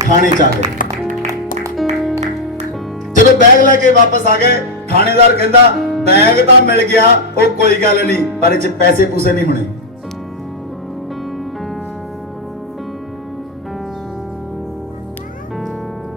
थाने च आ गए। जब बैग लेके वापस आ गए, थानेदार कहता बैग तो मिल गया, वो कोई गल नहीं, पर इस पैसे पूसे नहीं होने।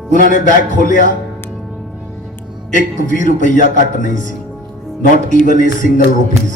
उन्होंने बैग खोलिया, एक भी रुपया घट नहीं सी, not even a single rupees.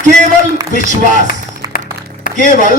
केवल विश्वास, केवल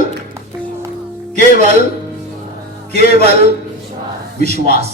केवल केवल विश्वास,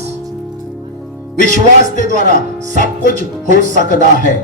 विश्वास के द्वारा सब कुछ हो सकता है।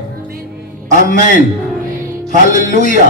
आमेन, हालेलुया।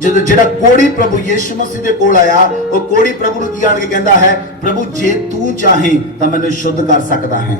जब जेड़ा कोड़ी प्रभु यीशु मसीह दे कोल आया, वो कोड़ी प्रभु ਨੂੰ ਕੀ ਆਣ ਕੇ ਕਹਿੰਦਾ ਹੈ, प्रभु जे तू चाहे ਤਾਂ ਮੈਨੂੰ शुद्ध कर सकता है।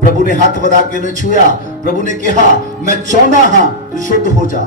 प्रभु ने हाथ बढ़ा के उन्हें छुआ। प्रभु ने कहा मैं चाहता हाँ तू शुद्ध हो जा।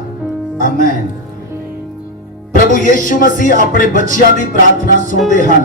आमेन। प्रभु यीशु मसीह अपने बच्चों की प्रार्थना सुनते हैं।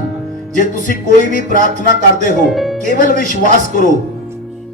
जे तुसी कोई भी प्रार्थना करते हो, केवल विश्वास करो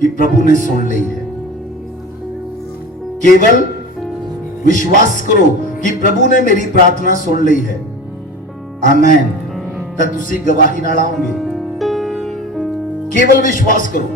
कि प्रभु ने सुन ली है। केवल विश्वास करो कि प्रभु ने मेरी प्रार्थना सुन ली है। आमेन। तो तुसी गवाही नाल आओगे। केवल विश्वास करो।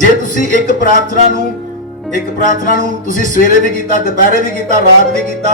जे तुसी एक प्रार्थना नूं तुसी सवेरे भी कीता, दोपहरे भी कीता, रात भी कीता,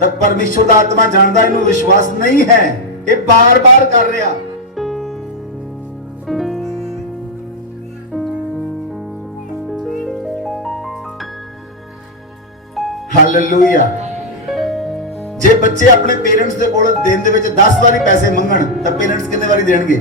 तो परमेश्वर दा आत्मा जानदा इहनूं विश्वास नहीं है, ये बार बार कर रहा। हालेलुया। जे बच्चे अपने पेरेंट्स दे कोल दिन दे विच 10 वारी पैसे मंगण, तो पेरेंट्स कितने वारी देणगे?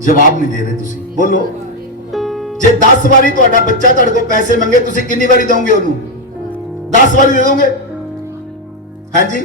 ਜਵਾਬ ਨਹੀਂ ਦੇ ਰਹੇ ਤੁਸੀਂ। ਬੋਲੋ, ਜੇ 10 ਵਾਰੀ ਤੁਹਾਡਾ ਬੱਚਾ ਤੁਹਾਡੇ ਕੋਲ ਪੈਸੇ ਮੰਗੇ, ਤੁਸੀਂ ਕਿੰਨੀ ਵਾਰੀ ਦੋਗੇ ਉਹਨੂੰ? 10 ਵਾਰੀ ਦੇ ਦੋਗੇ? ਹਾਂਜੀ,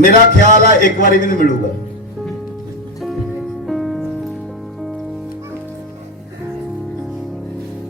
ਮੇਰਾ ਖਿਆਲ ਹੈ ਇੱਕ ਵਾਰੀ ਵੀ ਨਹੀਂ ਮਿਲੂਗਾ।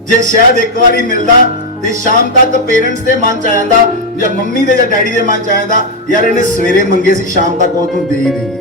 ਜੇ ਸ਼ਾਇਦ ਇੱਕ ਵਾਰੀ ਮਿਲਦਾ ਤੇ ਸ਼ਾਮ ਤੱਕ ਪੇਰੈਂਟਸ ਦੇ ਮਨ ਚ ਆ ਜਾਂਦਾ, ਜਾਂ ਮੰਮੀ ਦੇ ਜਾਂ ਡੈਡੀ ਦੇ ਮਨ ਚ ਆ ਜਾਂਦਾ, ਯਾਰ ਇਹਨੇ ਸਵੇਰੇ ਮੰਗੇ ਸੀ, ਸ਼ਾਮ ਤੱਕ ਉਹ ਤੂੰ ਦੇ ਹੀ ਦਈਏ।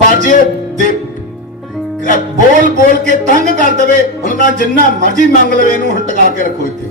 ਪਰ ਜੇ ਬੋਲ ਬੋਲ ਕੇ ਤੰਗ ਕਰ ਦੇਵੇ, ਉਹਨੂੰ ਕਹਾਂ ਜਿੰਨਾ ਮਰਜ਼ੀ ਮੰਗ ਲਵੇ, ਇਹਨੂੰ ਹੁਣ ਟਿਕਾ ਕੇ ਰੱਖੋ ਇੱਥੇ।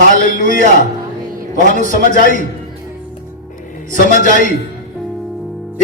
ਹਾਲੇਲੂਇਆ। ਤੁਹਾਨੂੰ ਸਮਝ ਆਈ? ਸਮਝ ਆਈ?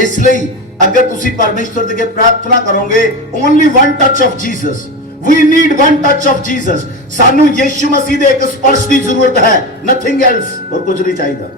ਇਸ ਲਈ ਅਗਰ ਤੁਸੀਂ ਪਰਮੇਸ਼ਵਰ ਦੇ ਅੱਗੇ ਪ੍ਰਾਰਥਨਾ ਕਰੋਗੇ, only one touch of Jesus, we need one touch of Jesus. ਸਾਨੂੰ ਯਿਸੂ ਮਸੀਹ ਦੇ ਇੱਕ ਸਪਰਸ਼ ਦੀ ਜ਼ਰੂਰਤ ਹੈ, ਨਥਿੰਗ ਐਲਸ, ਹੋਰ ਕੁਝ ਨਹੀਂ ਚਾਹੀਦਾ।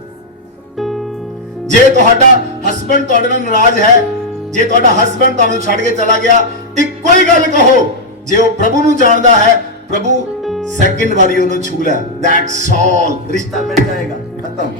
ਜੇ ਤੁਹਾਡਾ ਹਸਬੰਡ ਤੁਹਾਡੇ ਨਾਲ ਨਾਰਾਜ਼ ਹੈ, ਜੇ ਤੁਹਾਡਾ ਹਸਬੰਡ ਤੁਹਾਨੂੰ ਛੱਡ ਕੇ ਚਲਾ ਗਿਆ, ਇੱਕੋ ਹੀ ਗੱਲ ਕਹੋ, ਜੇ ਉਹ ਪ੍ਰਭੂ ਨੂੰ ਜਾਣਦਾ ਹੈ, ਪ੍ਰਭੂ ਸੈਕਿੰਡ ਵਾਰੀ ਉਹਨੂੰ ਛੂ ਲੈ, ਦੈਟਸ ਆਲ, ਰਿਸ਼ਤਾ ਮਿਲ ਜਾਏਗਾ, ਖਤਮ।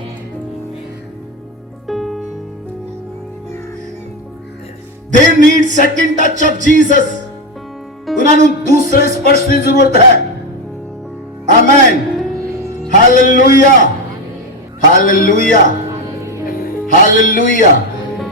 They need second touch of Jesus. ਉਹਨਾਂ ਨੂੰ ਦੂਸਰੇ ਸਪਰਸ਼ ਦੀ ਜ਼ਰੂਰਤ ਹੈ। Amen, hallelujah, hallelujah, hallelujah.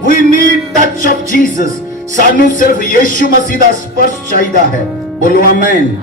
We need touch of Jesus. ਸਾਨੂੰ ਸਿਰਫ ਯਿਸੂ ਮਸੀਹ ਦਾ ਸਪਰਸ਼ ਚਾਹੀਦਾ ਹੈ। ਬੋਲੋ ਆਮੇਨ।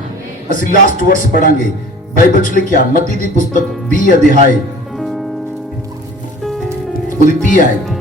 ਅਸੀਂ ਲਾਸਟ ਵਰਸ ਪੜਾਂਗੇ। ਬਾਈਬਲ 'ਚ ਲਿਖਿਆ, ਮਤੀ ਦੀ ਪੁਸਤਕ 20 ਅਧਿਆਇ ਉਹਦੀ 30 ਆਇਤ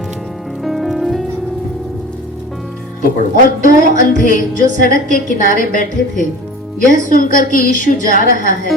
तो पढ़ो। और 2 अंधे जो सड़क के किनारे बैठे थे, यह सुनकर कि यीशु जा रहा है,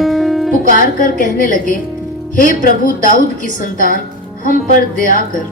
पुकार कर कहने लगे, हे प्रभु दाऊद की संतान, हम पर दया कर।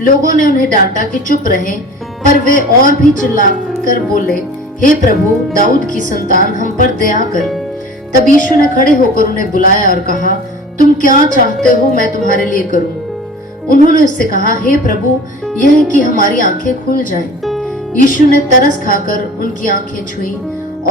लोगों ने उन्हें डांटा कि चुप रहें, पर वे और भी चिल्लाकर बोले, हे प्रभु दाऊद की संतान, हम पर दया कर। तब यीशु ने खड़े होकर उन्हें बुलाया और कहा, तुम क्या चाहते हो मैं तुम्हारे लिए करूं? उन्होंने उससे कहा, हे प्रभु, यह है कि हमारी आंखें खुल जाएं। यीशु ने तरस खाकर उनकी आंखें छुई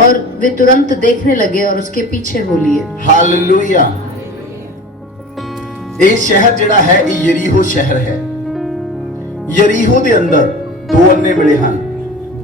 और वे तुरंत देखने लगे और उसके पीछे हो लिए। हालेलुया। ਇਹ ਸ਼ਹਿਰ ਜਿਹੜਾ ਹੈ, ਇਹ ਯਰੀਹੋ ਸ਼ਹਿਰ ਹੈ। ਯਰੀਹੋ ਦੇ ਅੰਦਰ 2 ਅੰਨੇ ਮਿਲੇ ਹਨ।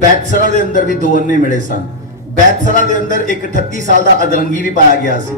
ਬੈਤਸਰਾ ਦੇ ਅੰਦਰ ਵੀ 2 ਅੰਨੇ ਮਿਲੇ ਸਨ। ਬੈਤਸਰਾ ਦੇ ਅੰਦਰ ਇੱਕ 38 ਸਾਲ ਦਾ ਅਧਰੰਗੀ ਵੀ ਪਾਇਆ ਗਿਆ ਸੀ।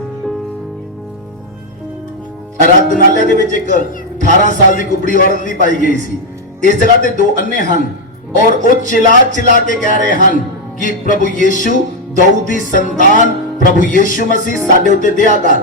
ਅਰਾਧਨਾਲय ਦੇ ਵਿੱਚ ਇੱਕ 18 ਸਾਲ ਦੀ ਕੁਬੜੀ ਔਰਤ ਵੀ ਪਾਈ ਗਈ ਸੀ। ਇਸ ਜਗ੍ਹਾ ਤੇ 2 ਅੰਨੇ ਹਨ और वो चिल्ला चिल्ला के कह रहे हैं कि प्रभु यीशु दाऊद दी संतान, प्रभु यीशु मसीह साडे उत्ते दया कर,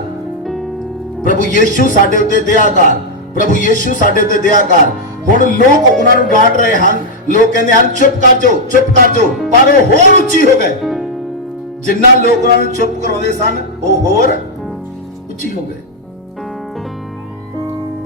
प्रभु यीशु साडे उत्ते दया कर, प्रभु यीशु साडे उत्ते दया कर। हुण लोग उन्हां नूं डांट रहे हैं, लोग कहंदे हैं चुप कर जाओ, चुप कर जाओ, पर वो होर ਉੱਚੀ हो गए। जिन्ना लोग उन्हां नूं चुप कराउंदे सन, वो होर ਉੱਚੀ हो गए।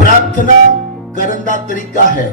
प्रार्थना करन दा तरीका है।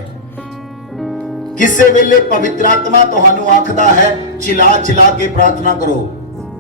ਕਿਸੇ ਵੇਲੇ ਪਵਿੱਤਰ ਆਤਮਾ ਤੁਹਾਨੂੰ ਆਖਦਾ ਹੈ ਚਿਲਾ ਚਿਲਾ ਕੇ ਪ੍ਰਾਰਥਨਾ ਕਰੋ,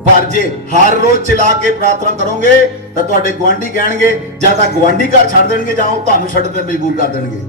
ਪਰ ਜੇ ਹਰ ਰੋਜ਼ ਚਿਲਾ ਕੇ ਪ੍ਰਾਰਥਨਾ ਕਰੋਗੇ ਤਾਂ ਤੁਹਾਡੇ ਗੁਆਂਢੀ ਕਹਿਣਗੇ, ਜਾਂ ਤਾਂ ਗੁਆਂਢੀ ਘਰ ਛੱਡ ਦੇਣਗੇ, ਜਾਂ ਉਹ ਤੁਹਾਨੂੰ ਛੱਡਣ ਤੇ ਮਜਬੂਰ ਕਰ ਦੇਣਗੇ।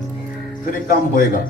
ਫਿਰ ਇਹ ਕੰਮ ਹੋਏਗਾ।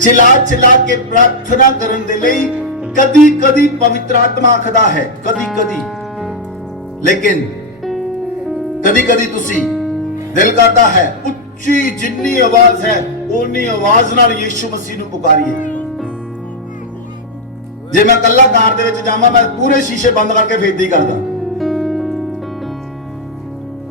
ਚਿਲਾ ਚਿਲਾ ਕੇ ਪ੍ਰਾਰਥਨਾ ਕਰਨ ਦੇ ਲਈ ਕਦੀ ਕਦੀ ਪਵਿੱਤਰ ਆਤਮਾ ਆਖਦਾ ਹੈ, ਕਦੀ ਕਦੀ। ਲੇਕਿਨ ਕਦੀ ਕਦੀ ਤੁਸੀਂ ਦਿਲ ਕਰਦਾ ਹੈ ਉੱਚੀ ਜਿੰਨੀ ਆਵਾਜ਼ ਹੈ ਉਨੀ ਆਵਾਜ਼ ਨਾਲ ਯਿਸੂ ਮਸੀਹ ਨੂੰ ਪੁਕਾਰੀਏ। ਜੇ ਮੈਂ ਕੱਲਾ ਕਾਰ ਦੇ ਵਿੱਚ ਜਾਵਾਂ, ਮੈਂ ਪੂਰੇ ਸ਼ੀਸ਼ੇ ਬੰਦ ਕਰਕੇ ਫੇਰ ਹੀ ਕਰਦਾ।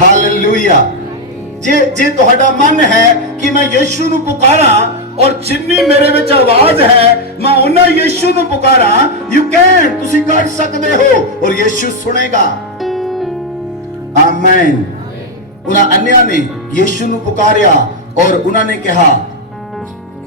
ਹਾਲੇਲੂਇਆ। ਜੇ ਤੁਹਾਡਾ ਮਨ ਹੈ ਕਿ ਮੈਂ ਯਿਸੂ ਨੂੰ ਪੁਕਾਰਾਂ ਔਰ ਜਿੰਨੀ ਮੇਰੇ ਵਿੱਚ ਆਵਾਜ਼ ਹੈ ਮੈਂ ਉਹਨਾਂ ਯਿਸੂ ਨੂੰ ਪੁਕਾਰਾਂ, ਯੂ ਕੈਨ, ਤੁਸੀਂ ਕਰ ਸਕਦੇ ਹੋ ਔਰ ਯਿਸੂ ਸੁਣੇਗਾ। ਆਮੇਨ। ਉਹਨਾਂ ਅੰਨਿਆਂ ਨੇ ਯਿਸੂ ਨੂੰ ਪੁਕਾਰਿਆ ਔਰ ਉਹਨਾਂ ਨੇ ਕਿਹਾ,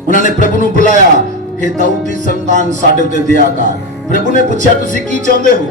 ਉਹਨਾਂ ਨੇ ਪ੍ਰਭੂ ਨੂੰ ਬੁਲਾਇਆ, हे दाऊद ਦੀ ਸੰਤਾਨ ਸਾਡੇ ਉੱਤੇ ਦਇਆ ਕਰ। ਪ੍ਰਭੂ ਨੇ ਪੁੱਛਿਆ, ਤੁਸੀਂ ਕੀ ਚਾਹੁੰਦੇ ਹੋ?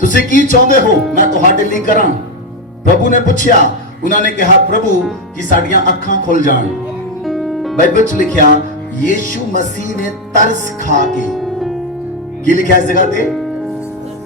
ਤੁਸੀਂ ਕੀ ਚਾਹੁੰਦੇ ਹੋ ਮੈਂ ਤੁਹਾਡੇ ਲਈ ਕਰਾਂ? ਪ੍ਰਭੂ ਨੇ ਪੁੱਛਿਆ। ਉਹਨਾਂ ਨੇ ਕਿਹਾ, ਪ੍ਰਭੂ ਕਿ ਸਾਡੀਆਂ ਅੱਖਾਂ ਖੁੱਲ ਜਾਣ। ਬਾਈਬਲ 'ਚ ਲਿਖਿਆ, ਯਿਸੂ ਮਸੀਹ ਨੇ ਤਰਸ ਖਾ ਕੇ, ਕੀ ਲਿਖਿਆ ਇਸ ਜਗ੍ਹਾ ਤੇ?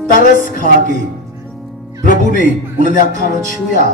ਤਰਸ ਖਾ ਕੇ ਪ੍ਰਭੂ ਨੇ ਉਹਨਾਂ ਦੀਆਂ ਅੱਖਾਂ ਨੂੰ ਛੂਇਆ,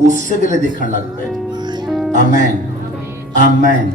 ਉਸੇ ਵੇਲੇ ਦੇਖਣ ਲੱਗ ਪਏ। Amen, amen.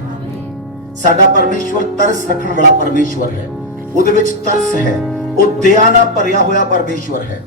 ਸਾਡਾ ਪਰਮੇਸ਼ਵਰ ਤਰਸ ਰੱਖਣ ਵਾਲਾ ਪਰਮੇਸ਼ਵਰ ਹੈ। ਉਹਦੇ ਵਿੱਚ ਤਰਸ ਹੈ, ਉਹ ਦਇਆ ਨਾਲ ਭਰਿਆ ਹੋਇਆ ਪਰਮੇਸ਼ਵਰ ਹੈ।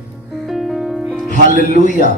हालेलुया।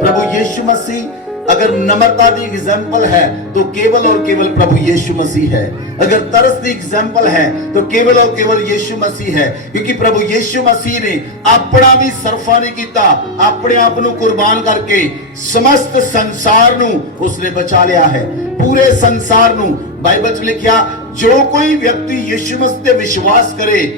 प्रभु यीशु मसीह अगर नम्रता की एग्जाम्पल है तो केवल और केवल प्रभु यीशु मसीह है। अगर तरस की एग्जाम्पल है तो केवल और केवल यीशु मसीह है, क्योंकि प्रभु यीशु मसीह ने अपना भी सरफा नहीं किया, अपने आप को कुर्बान करके समस्त संसार नू उसने बचा लिया है। पूरे संसार नू बाइबल च लिखा, जो कोई व्यक्ति यीशु मसीह पे विश्वास करे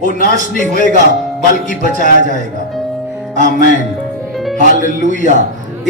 वो नाश नहीं होएगा बल्कि बचाया जाएगा। आमीन, हालेलुया।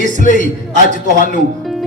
इसलिए आज तुहानू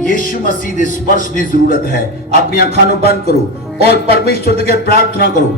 यीशु मसीह दे स्पर्श की जरूरत है। अपनी अखां नू बंद करो और परमेश्वर अगे प्रार्थना करो।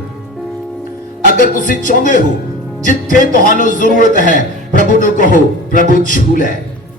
अगर तुसी चाहते हो जिथे तुहानू जरूरत है, प्रभु नू कहो प्रभु छू ले,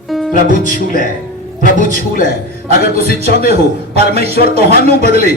प्रभु छू ले, प्रभु छू ले। अगर तुसी चाहते हो परमेश्वर तुहानू बदले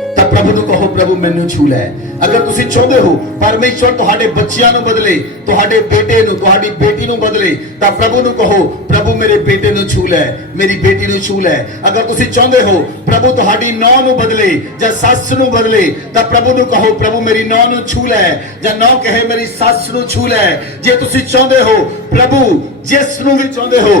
तो प्रभु नू कहो प्रभु मैनू छू ले। अगर तुसी चाहते हो परमेश्वर तुहाडे बच्चियां नू बदले, तुहाडे बेटे नू, तुहाडी बेटी नू बदले, तो प्रभु नू कहो प्रभु मेरे बेटे नू छू ले, मेरी बेटी नू छू ले। अगर तुसी चाहते हो प्रभु तुहाडी नौ नू बदले या सस नू बदले, तो प्रभु नू कहो प्रभु मेरी नौ नू छू ले, या नौ कहे मेरी सस नू छू ले। जे तुसी चाहते हो प्रभु जिस नू भी चाहते हो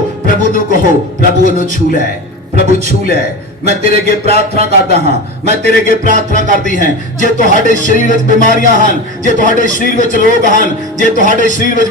प्रभु नू कहो प्रभु नू छू ले, प्रभु छू ले। मैं तेरे के प्रार्थना करता हाँ, मैं तेरे के प्रार्थना करती हैं। जे तुहाडे शरीर विच बीमारियां हन, जे तुहाडे शरीर विच रोग हन, जे तुहाडे शरीर विच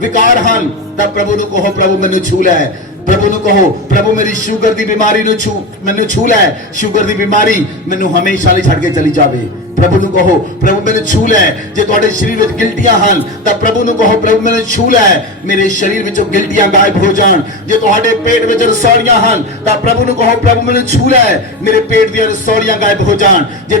विकार हन, तब प्रभु नू कहो प्रभु मैनू छू ले। प्रभु नू कहो प्रभु मेरी शुगर दी बीमारी नू छू, मैनू छू ले। शुगर दी बीमारी मैनू हमेशा लई छड़ के चली जावे। प्रभु नू कहो प्रभु मैनू छू ले। जे तुहाडे शरीर विच गिल्टियां हन तां प्रभु नू कहो प्रभु मैनू छू ले, मेरे शरीर विचों गिल्टियां गायब हो जाण। जे तुहाडे पेट विच रसौलियां हन तां प्रभु नू कहो प्रभु मैनू छू ले, मेरे पेट दी रसौलियां गायब हो जाण। जे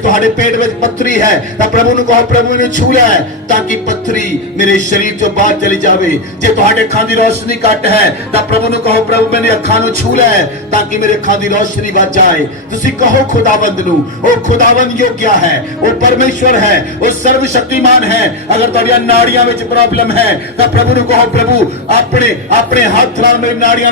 तुहाडे पेट विच पत्थरी है तां प्रभु नू कहो प्रभु मैनू छू ले, ताकि पत्थरी मेरे शरीर चों बाहर चली जावे। जे तुहाडे अखां दी रोशनी घट है तां प्रभु नू कहो प्रभु मेरे अखां नू छू ले, ताकि मेरे अखां दी रोशनी वध जाए। तुसीं कहो खुदावंद नू, ओ खुदावंद योग्य है, वो परमेश्वर है, वो सर्वशक्तिमान है। अगर तुहाडीआं नाड़ियां विच प्रॉब्लम है तो प्रभु नू कहो प्रभु अपने अपने हाथ नाल मेरी नाड़ियां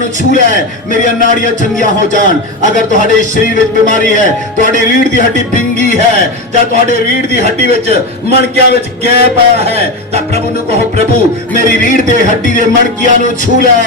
नू छू ले, मेरी नाड़ियां चंगियां हो जाण। अगर तुहाडे शरीर विच बीमारी है, तुहाडी रीढ़ दी हड्डी बिंगी है, जां तुहाडे रीढ़ दी हड्डी विच मणकियां विच गैप आया है, तो प्रभु नू कहो प्रभु मेरी रीढ़ दे हड्डी दे मणकियां नू छू ले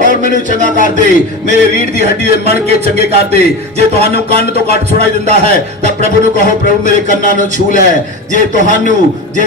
और मैनू चंगा कर दे, मेरे रीढ़ दी हड्डी दे मणके चंगे कर दे। जे तुहानू कंन तो घट सुनाई दिंदा है तो प्रभु नू कहो प्रभु मेरे कन्नां नू छू ले। जे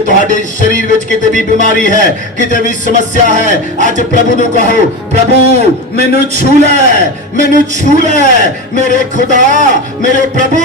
तुहाडे शरीर विच किते भी बीमारी है, किते भी समस्या है, आज प्रभु नू कहो प्रभु मैनू छू ले, मैनू छू ले। मेरे खुदा, मेरे प्रभु,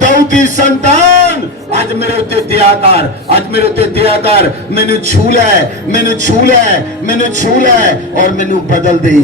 दाऊद दी संतान, आज मेरे उत्ते दया कर, आज मेरे उत्ते दया कर। मैनू छू ले, मैनू छू ले, मैनू छू ले और मैनू बदल दे।